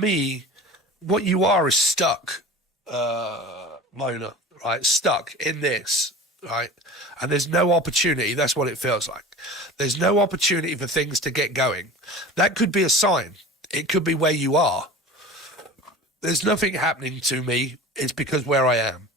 what you are is stuck, Mona, right? Stuck in this, right? And there's no opportunity. That's what it feels like. There's no opportunity for things to get going. That could be a sign. It could be where you are. There's nothing happening to me. It's because where I am.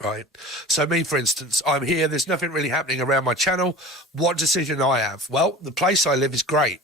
Right. So me, for instance, I'm here. There's nothing really happening around my channel. What decision I have? Well, the place I live is great.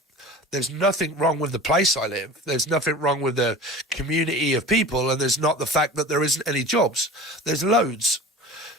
There's nothing wrong with the place I live. There's nothing wrong with the community of people. And there's not the fact that there isn't any jobs. There's loads.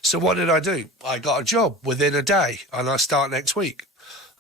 So what did I do? I got a job within a day, and I start next week.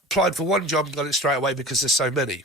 Applied for one job and got it straight away because there's so many.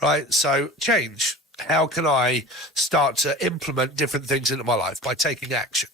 Right. So change. How can I start to implement different things into my life? By taking action.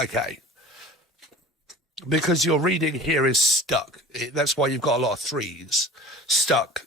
Okay, because your reading here is stuck. That's why you've got a lot of threes. Stuck,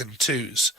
and twos.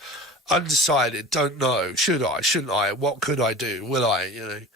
Undecided, don't know. Should I, shouldn't I? What could I do? Will I,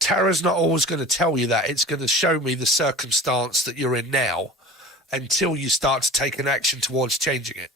Tarot's not always going to tell you that. It's going to show me the circumstance that you're in now until you start to take an action towards changing it.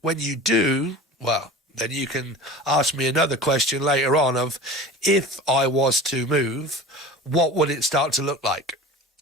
When you do, well, then you can ask me another question later on of, if I was to move, what would it start to look like?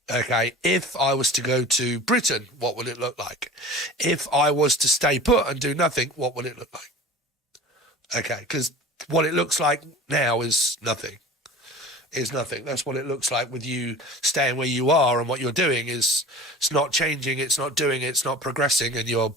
Okay, if I was to go to Britain, what would it look like? If I was to stay put and do nothing, what would it look like? Okay, because what it looks like now is nothing. Is nothing. That's what it looks like with you staying where you are, and what you're doing is, it's not changing, it's not doing, it's not progressing, and you're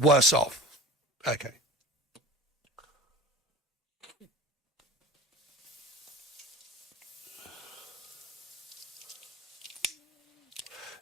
worse off. Okay.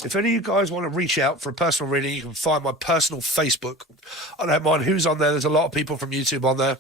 If any of you guys want to reach out for a personal reading, you can find my personal Facebook. I don't mind who's on there. There's a lot of people from YouTube on there.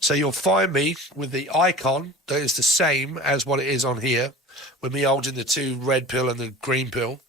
So you'll find me with the icon that is the same as what it is on here, with me holding the 2 red pill and the green pill.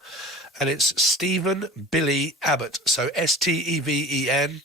And it's Stephen Billy Abbott. So STEVEN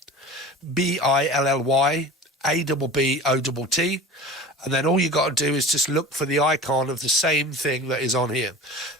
BILLY ABBOTT. And then all you got to do is just look for the icon of the same thing that is on here.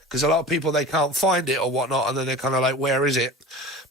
Because a lot of people, they can't find it or whatnot, and then they're kind of like, where is it?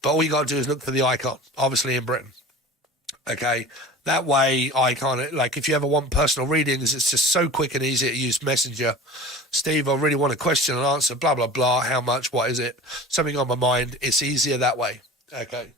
But all you got to do is look for the icon, obviously in Britain. Okay, that way I can't, like, if you ever want personal readings, it's just so quick and easy to use Messenger. Steve, I really want a question and answer, blah, blah, blah, how much, what is it? Something on my mind. It's easier that way. Okay.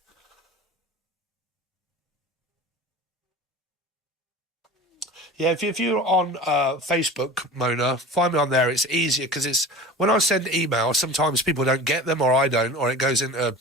Yeah, if you're on Facebook, Mona, find me on there. It's easier because it's, when I send emails, sometimes people don't get them, or I don't, or it goes into,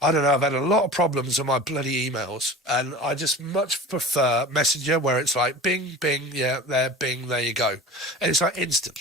I don't know, I've had a lot of problems with my bloody emails, and I just much prefer Messenger, where it's like bing, bing, yeah, there, bing, there you go. And it's like instant.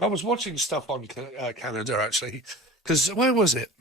I was watching stuff on Canada, actually, because where was it?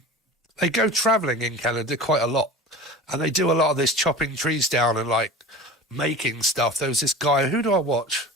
They go travelling in Canada quite a lot, and they do a lot of this chopping trees down and like making stuff. There was this guy, who do I watch?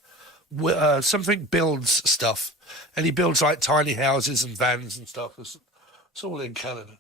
Something builds stuff, and he builds like tiny houses and vans and stuff. It's all in Canada.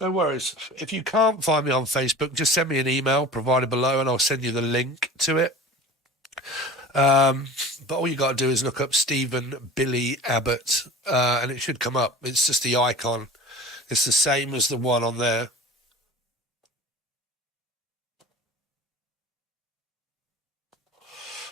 No worries. If you can't find me on Facebook, just send me an email provided below, and I'll send you the link to it. But all you got to do is look up Stephen Billy Abbott, and it should come up. It's just the icon. It's the same as the one on there.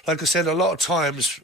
Like I said, a lot of times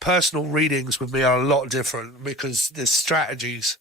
personal readings with me are a lot different because there's strategies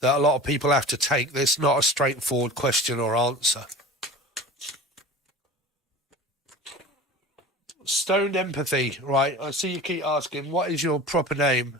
that a lot of people have to take. There's not a straightforward question or answer. Stoned empathy, right? I see you keep asking, what is your proper name?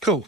Cool.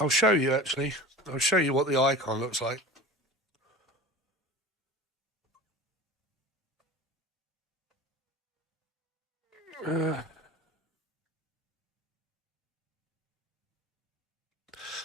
I'll show you, actually. I'll show you what the icon looks like.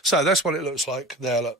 So that's what it looks like there, look.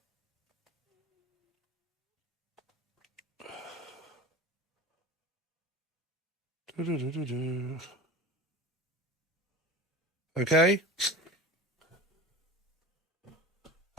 Okay.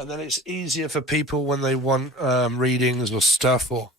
And then it's easier for people when they want readings or stuff or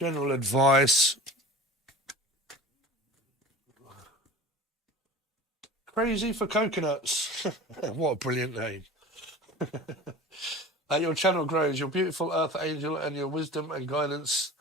general advice. Crazy for coconuts. What a brilliant name. Your channel grows. Your beautiful earth angel and your wisdom and guidance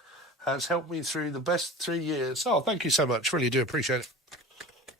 has helped me through the best 3 years. Oh, thank you so much. Really do appreciate it.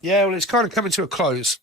Yeah, well, it's kind of coming to a close.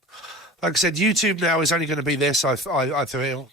Like I said, YouTube now is only going to be this, I feel.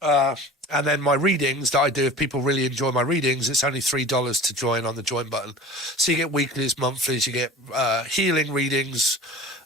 And then my readings that I do, if people really enjoy my readings, it's only $3 to join on the join button. So you get weeklies, monthlies, you get healing readings,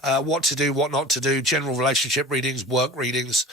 what to do, what not to do, general relationship readings, work readings.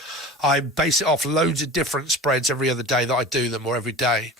I base it off loads of different spreads every other day that I do them, or every day.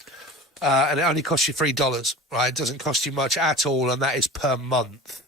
And it only costs you $3, right? It doesn't cost you much at all, and that is per month.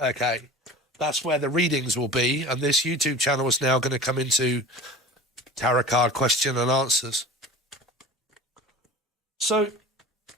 Okay. That's where the readings will be. And this YouTube channel is now going to come into tarot card question and answers. So,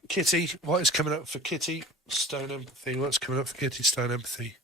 Kitty, what is coming up for Kitty? Stone empathy. What's coming up for Kitty? Stone empathy.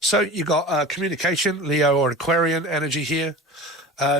So you got communication, Leo or Aquarian energy here.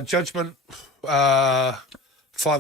Judgment, Five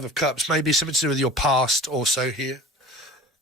of Cups. Maybe something to do with your past also here.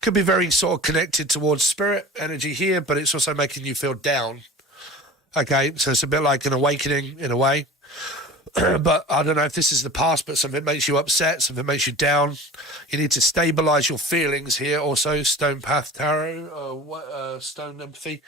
Could be very sort of connected towards spirit energy here, but it's also making you feel down. Okay, so it's a bit like an awakening in a way. But I don't know if this is the past, but something makes you upset, something makes you down. You need to stabilize your feelings here. Also, Stone Path Tarot, Stone Empathy.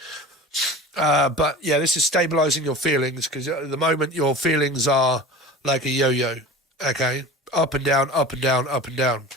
But yeah, this is stabilizing your feelings because at the moment your feelings are like a yo-yo. Okay, up and down, up and down, up and down.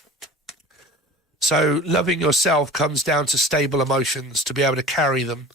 So loving yourself comes down to stable emotions to be able to carry them.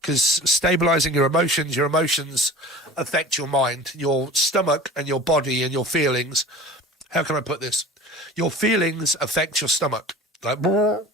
Because stabilizing your emotions affect your mind, your stomach and your body and your feelings. How can I put this? Your feelings affect your stomach. Like, are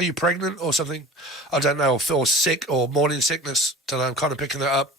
you pregnant or something? I don't know, or feel sick or morning sickness. Don't know, I'm kind of picking that up.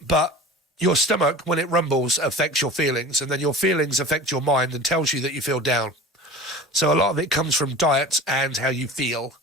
But your stomach, when it rumbles, affects your feelings, and then your feelings affect your mind and tells you that you feel down. So a lot of it comes from diet and how you feel.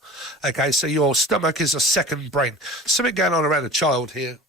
Okay, so your stomach is a second brain. Something going on around a child here.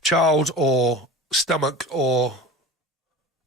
Child or stomach or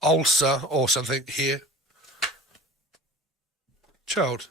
ulcer or something here. Child.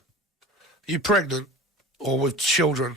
Are you pregnant or with children?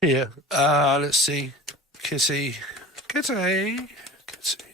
Here. Let's see. Kitty. Kitty. Kitty.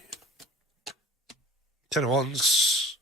10 of Wands.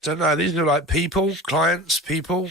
Don't know. These are like people, clients, people.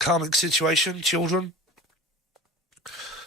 Karmic situation, children.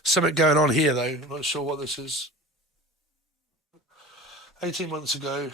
Something going on here, though. I'm not sure what this is. 18 months ago.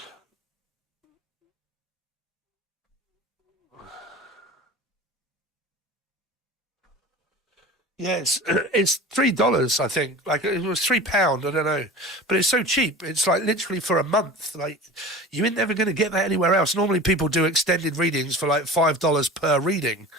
Yeah, it's $3, I think. Like it was £3, I don't know, but it's so cheap. It's like literally for a month. Like you ain't never going to get that anywhere else. Normally, people do extended readings for like $5 per reading,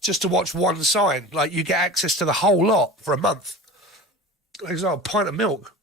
just to watch one sign. Like you get access to the whole lot for a month. Like it's like a pint of milk.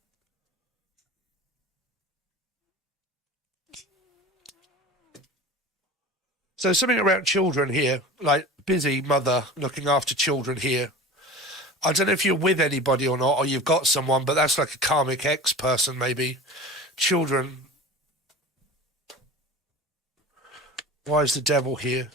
So something around children here, like busy mother looking after children here. I don't know if you're with anybody or not, or you've got someone, but that's like a karmic ex person, maybe. Children. Why is the devil here?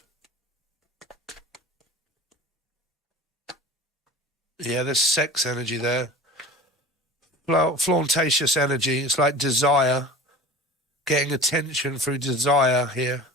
Yeah, there's sex energy there. Flauntatious energy. It's like desire. Getting attention through desire here.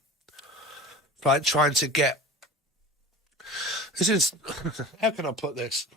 Like trying to get. This is. How can I put this?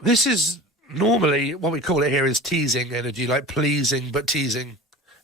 This is normally what we call it here is teasing energy, like pleasing but teasing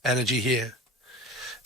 energy here.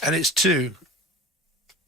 And it's two,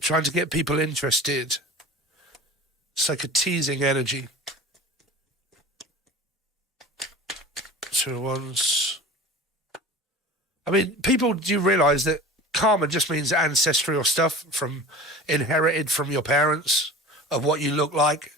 trying to get people interested. It's like a teasing energy. 2 of Wands. I mean, people do realise that karma just means ancestral stuff from inherited from your parents of what you look like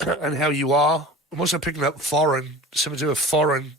and how you are. I'm also picking up foreign, something to do with foreign,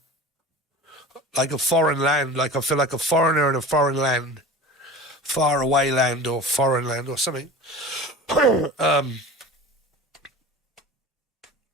like a foreign land. Like I feel like a foreigner in a foreign land, far away land or foreign land or something.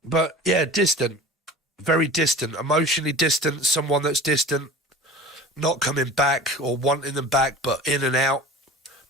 But yeah, distant, very distant, emotionally distant, someone that's distant. Not coming back or wanting them back, but in and out,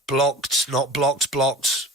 blocked, not blocked, blocked.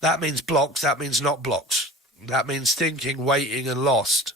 That means blocked, that means not blocked. That means thinking, waiting, and lost.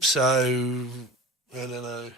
So, I don't know.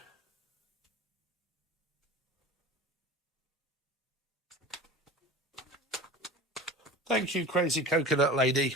Thank you, crazy coconut lady.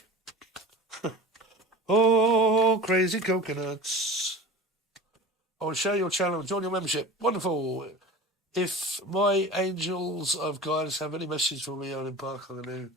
Oh, crazy coconuts. I will share your channel and join your membership. Wonderful. If my angels of guidance have any message for me, I'll embark on a new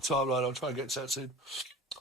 timeline. I'll try and get to that soon.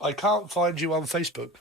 I can't find you on Facebook.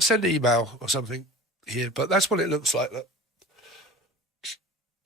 Send an email or something here, but that's what it looks like. Look.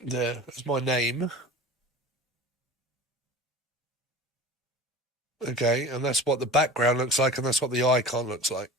There, that's my name. Okay, and that's what the background looks like, and that's what the icon looks like.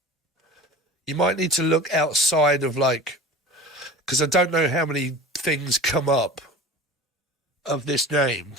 You might need to look outside of like, because I don't know how many things come up of this name.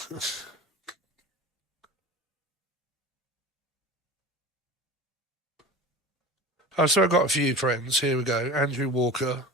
Oh, so I've got a few friends. Here we go. Andrew Walker.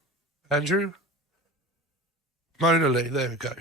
Andrew? Mona Lee. There we go.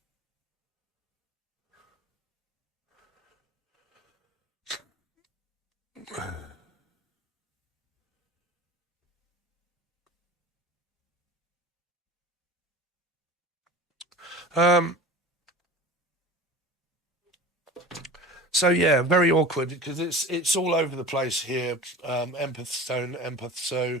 So yeah, very awkward because it's all over the place here. Empath stone, empath. So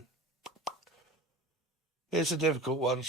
it's a difficult one.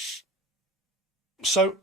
So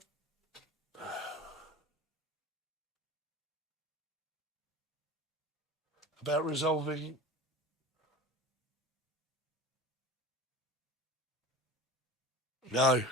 about resolving. No,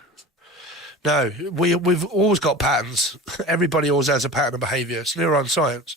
no, we've always got patterns. Everybody always has a pattern of behaviour. It's neuroscience.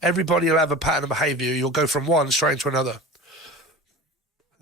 Everybody will have a pattern of behaviour. You'll go from one straight into another.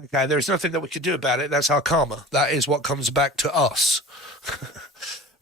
Okay, there's nothing that we can do about it. That's our karma. That is what comes back to us.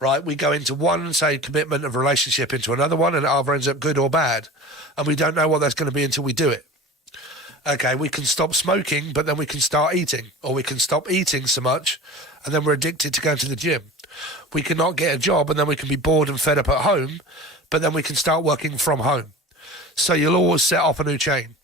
Right? We go into one, say, commitment of relationship into another one, and it either ends up good or bad. And we don't know what that's going to be until we do it. Okay, we can stop smoking, but then we can start eating. Or we can stop eating so much, and then we're addicted to going to the gym. We cannot get a job, and then we can be bored and fed up at home, but then we can start working from home. So you'll always set off a new chain.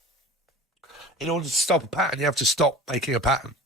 In order to stop a pattern, you have to stop making a pattern.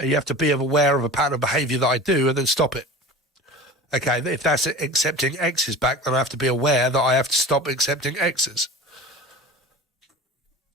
You have to be aware of a pattern of behaviour that I do and then stop it. Okay, if that's accepting X's back, then I have to be aware that I have to stop accepting X's.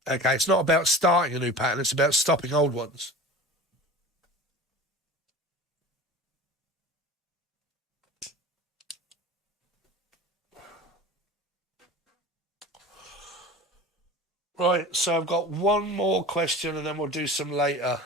Okay, it's not about starting a new pattern, it's about stopping old ones. Right, so I've got one more question and then we'll do some later.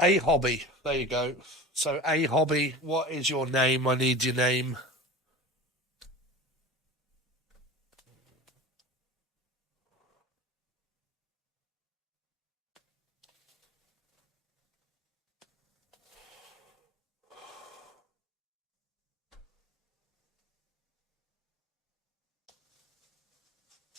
A hobby. There you go. So, a hobby. What is your name? I need your name.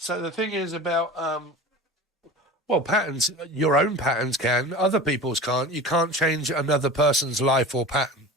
So the thing is about well, patterns. Your own patterns can. Other people's can't. You can't change another person's life or pattern.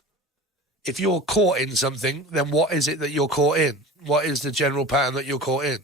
If you're caught in something, then what is it that you're caught in? What is the general pattern that you're caught in?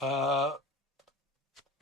Uh,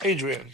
Adrian.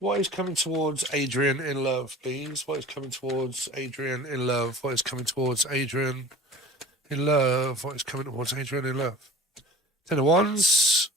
What is coming towards Adrian in love, please? What is coming towards Adrian in love? What is coming towards Adrian in love? What is coming towards Adrian in love? Ten of Wands.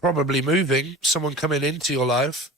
Probably moving. Someone coming into your life.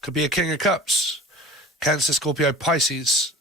Could be a King of Cups. Cancer, Scorpio, Pisces.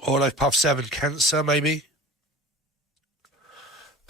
Or like Puff 7, Cancer, maybe.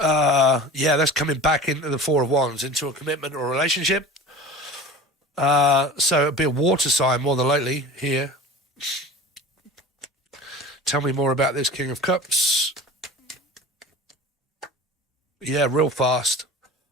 Yeah, that's coming back into the Four of Wands, into a commitment or a relationship. So it'd be a water sign more than likely here. Tell me more about this King of Cups. Yeah, real fast.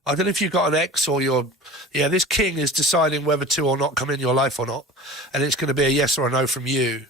I don't know if you've got an ex or you're... Yeah, this king is deciding whether to or not come in your life or not. And it's going to be a yes or a no from you.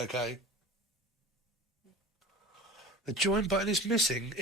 Okay. The join button is missing.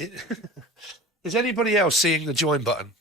Is anybody else seeing the join button?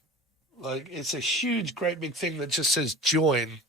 Like, it's a huge, great big thing that just says join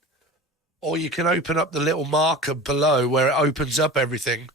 or you can open up the little marker below where it opens up everything,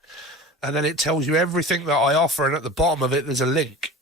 and then it tells you everything that I offer, and at the bottom of it there's a link.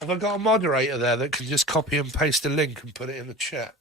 Have I got a moderator there that can just copy and paste a link and put it in the chat?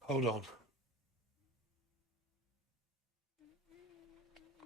Hold on.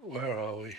Where are we?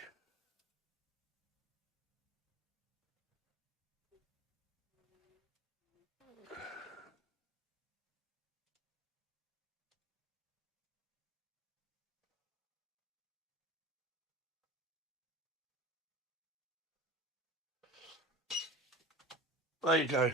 There you go.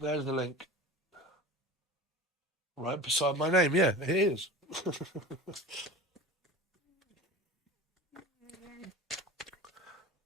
There's the link. Right beside my name. Yeah, it is.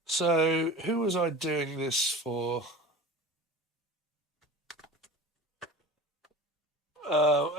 So, who was I doing this for?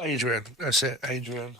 Adrian. That's it, Adrian.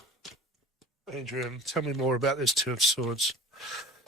Adrian, tell me more about this Two of Swords.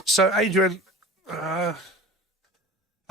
So, Adrian, have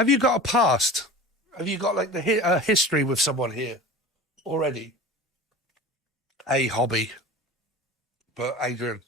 you got a past? Have you got like the history with someone here already? A hobby. But, Adrian,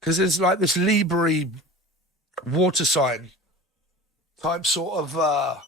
because there's like this Libra water sign type sort of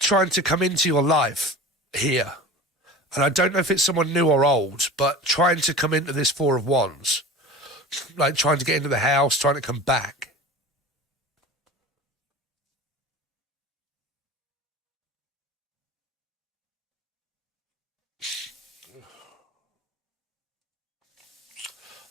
trying to come into your life here. And I don't know if it's someone new or old, but trying to come into this Four of Wands, like trying to get into the house, trying to come back.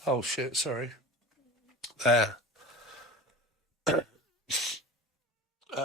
Oh shit, sorry. There.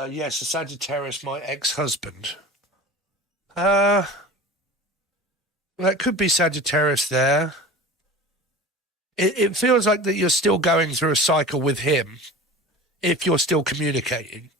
Yes, a Sagittarius, my ex-husband. That could be Sagittarius there. It feels like that you're still going through a cycle with him, if you're still communicating.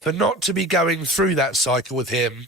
For not to be going through that cycle with him,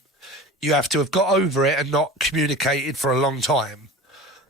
you have to have got over it and not communicated for a long time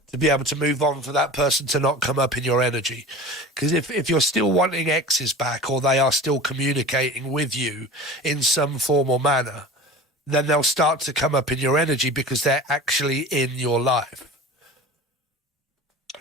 to be able to move on, for that person to not come up in your energy. Because if you're still wanting exes back, or they are still communicating with you in some form or manner, then they'll start to come up in your energy because they're actually in your life.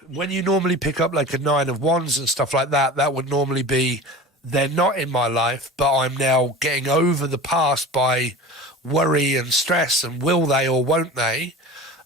When you normally pick up like a Nine of Wands and stuff like that, that would normally be, they're not in my life, but I'm now getting over the past by worry and stress, and will they or won't they?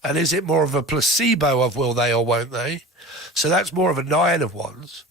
And is it more of a placebo of will they or won't they? So that's more of a Nine of Wands.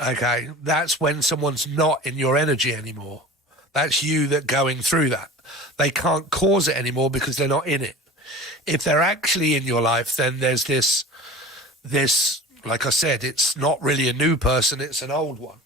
Okay, that's when someone's not in your energy anymore. That's you that going through that. They can't cause it anymore because they're not in it. If they're actually in your life, then there's this, like I said, it's not really a new person, it's an old one.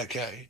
Okay.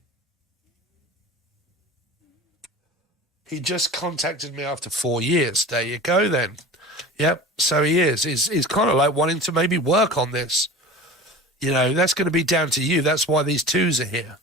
He just contacted me after 4 years. There you go then. Yep, so he is. He's kind of like wanting to maybe work on this. You know, that's going to be down to you. That's why these twos are here.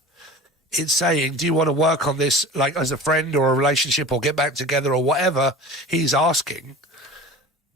It's saying, do you want to work on this like as a friend or a relationship or get back together or whatever he's asking?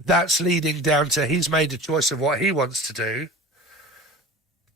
That's leading down to he's made a choice of what he wants to do.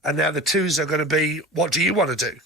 And now the twos are going to be, what do you want to do?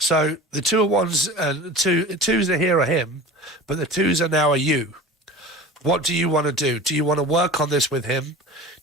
So the Two of Wands and twos are here are him, but the twos are now are you. What do you want to do? Do you want to work on this with him?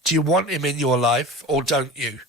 Do you want him in your life or don't you?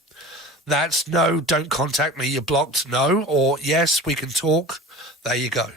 That's no, don't contact me, you're blocked, no, or yes, we can talk. There you go.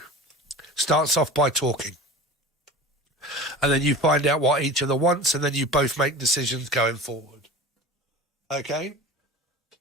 Starts off by talking. And then you find out what each other wants, and then you both make decisions going forward. Okay?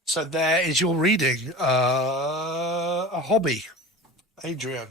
So there is your reading. A hobby. Adrian.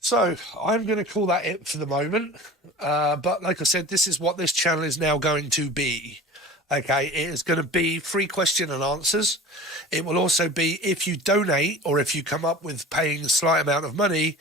So I'm going to call that it for the moment. But like I said, this is what this channel is now going to be. Okay, it is going to be free question and answers. It will also be, if you donate or if you come up with paying a slight amount of money,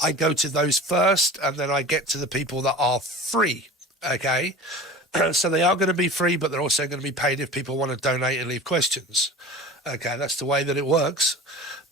I go to those first and then I get to the people that are free. Okay, so they are going to be free, but they're also going to be paid if people want to donate and leave questions. Okay, that's the way that it works.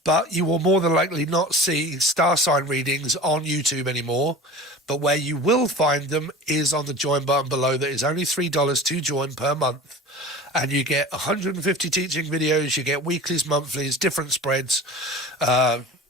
But you will more than likely not see star sign readings on YouTube anymore. But where you will find them is on the join button below. That is only $3 to join per month. And you get 150 teaching videos, you get weeklies, monthlies, different spreads,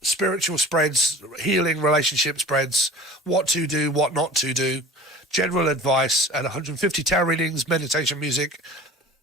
spiritual spreads, healing relationship spreads, what to do, what not to do, general advice, and 150 tarot readings, meditation music,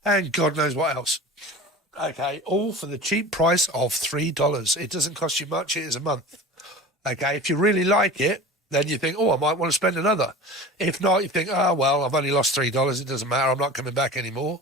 and God knows what else. Okay, all for the cheap price of $3. It doesn't cost you much, it is a month. Okay, if you really like it, then you think, oh, I might want to spend another. If not, you think, oh, well, I've only lost $3, it doesn't matter, I'm not coming back anymore.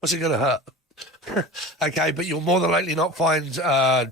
What's it going to hurt? Okay, but you'll more than likely not find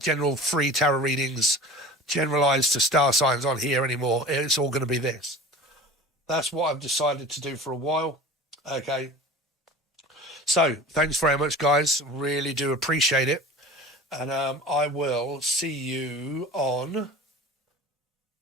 general free tarot readings generalized to star signs on here anymore. It's all going to be this. That's what I've decided to do for a while. Okay. So thanks very much, guys. Really do appreciate it. And I will see you on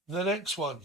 the next one.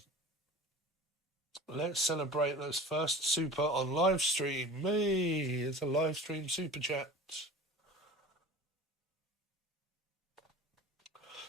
Let's celebrate those first super on live stream. Me, it's a live stream super chat.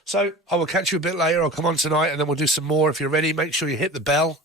So I will catch you a bit later. I'll come on tonight and then we'll do some more. If you're ready, make sure you hit the bell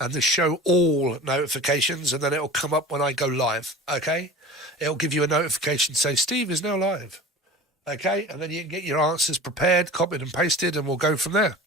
and the show all notifications, and then it'll come up when I go live. Okay, it'll give you a notification say Steve is now live. Okay, and then you can get your answers prepared, copied and pasted, and we'll go from there.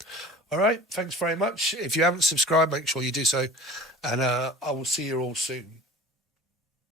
All right, thanks very much. If you haven't subscribed, make sure you do so, and I will see you all soon.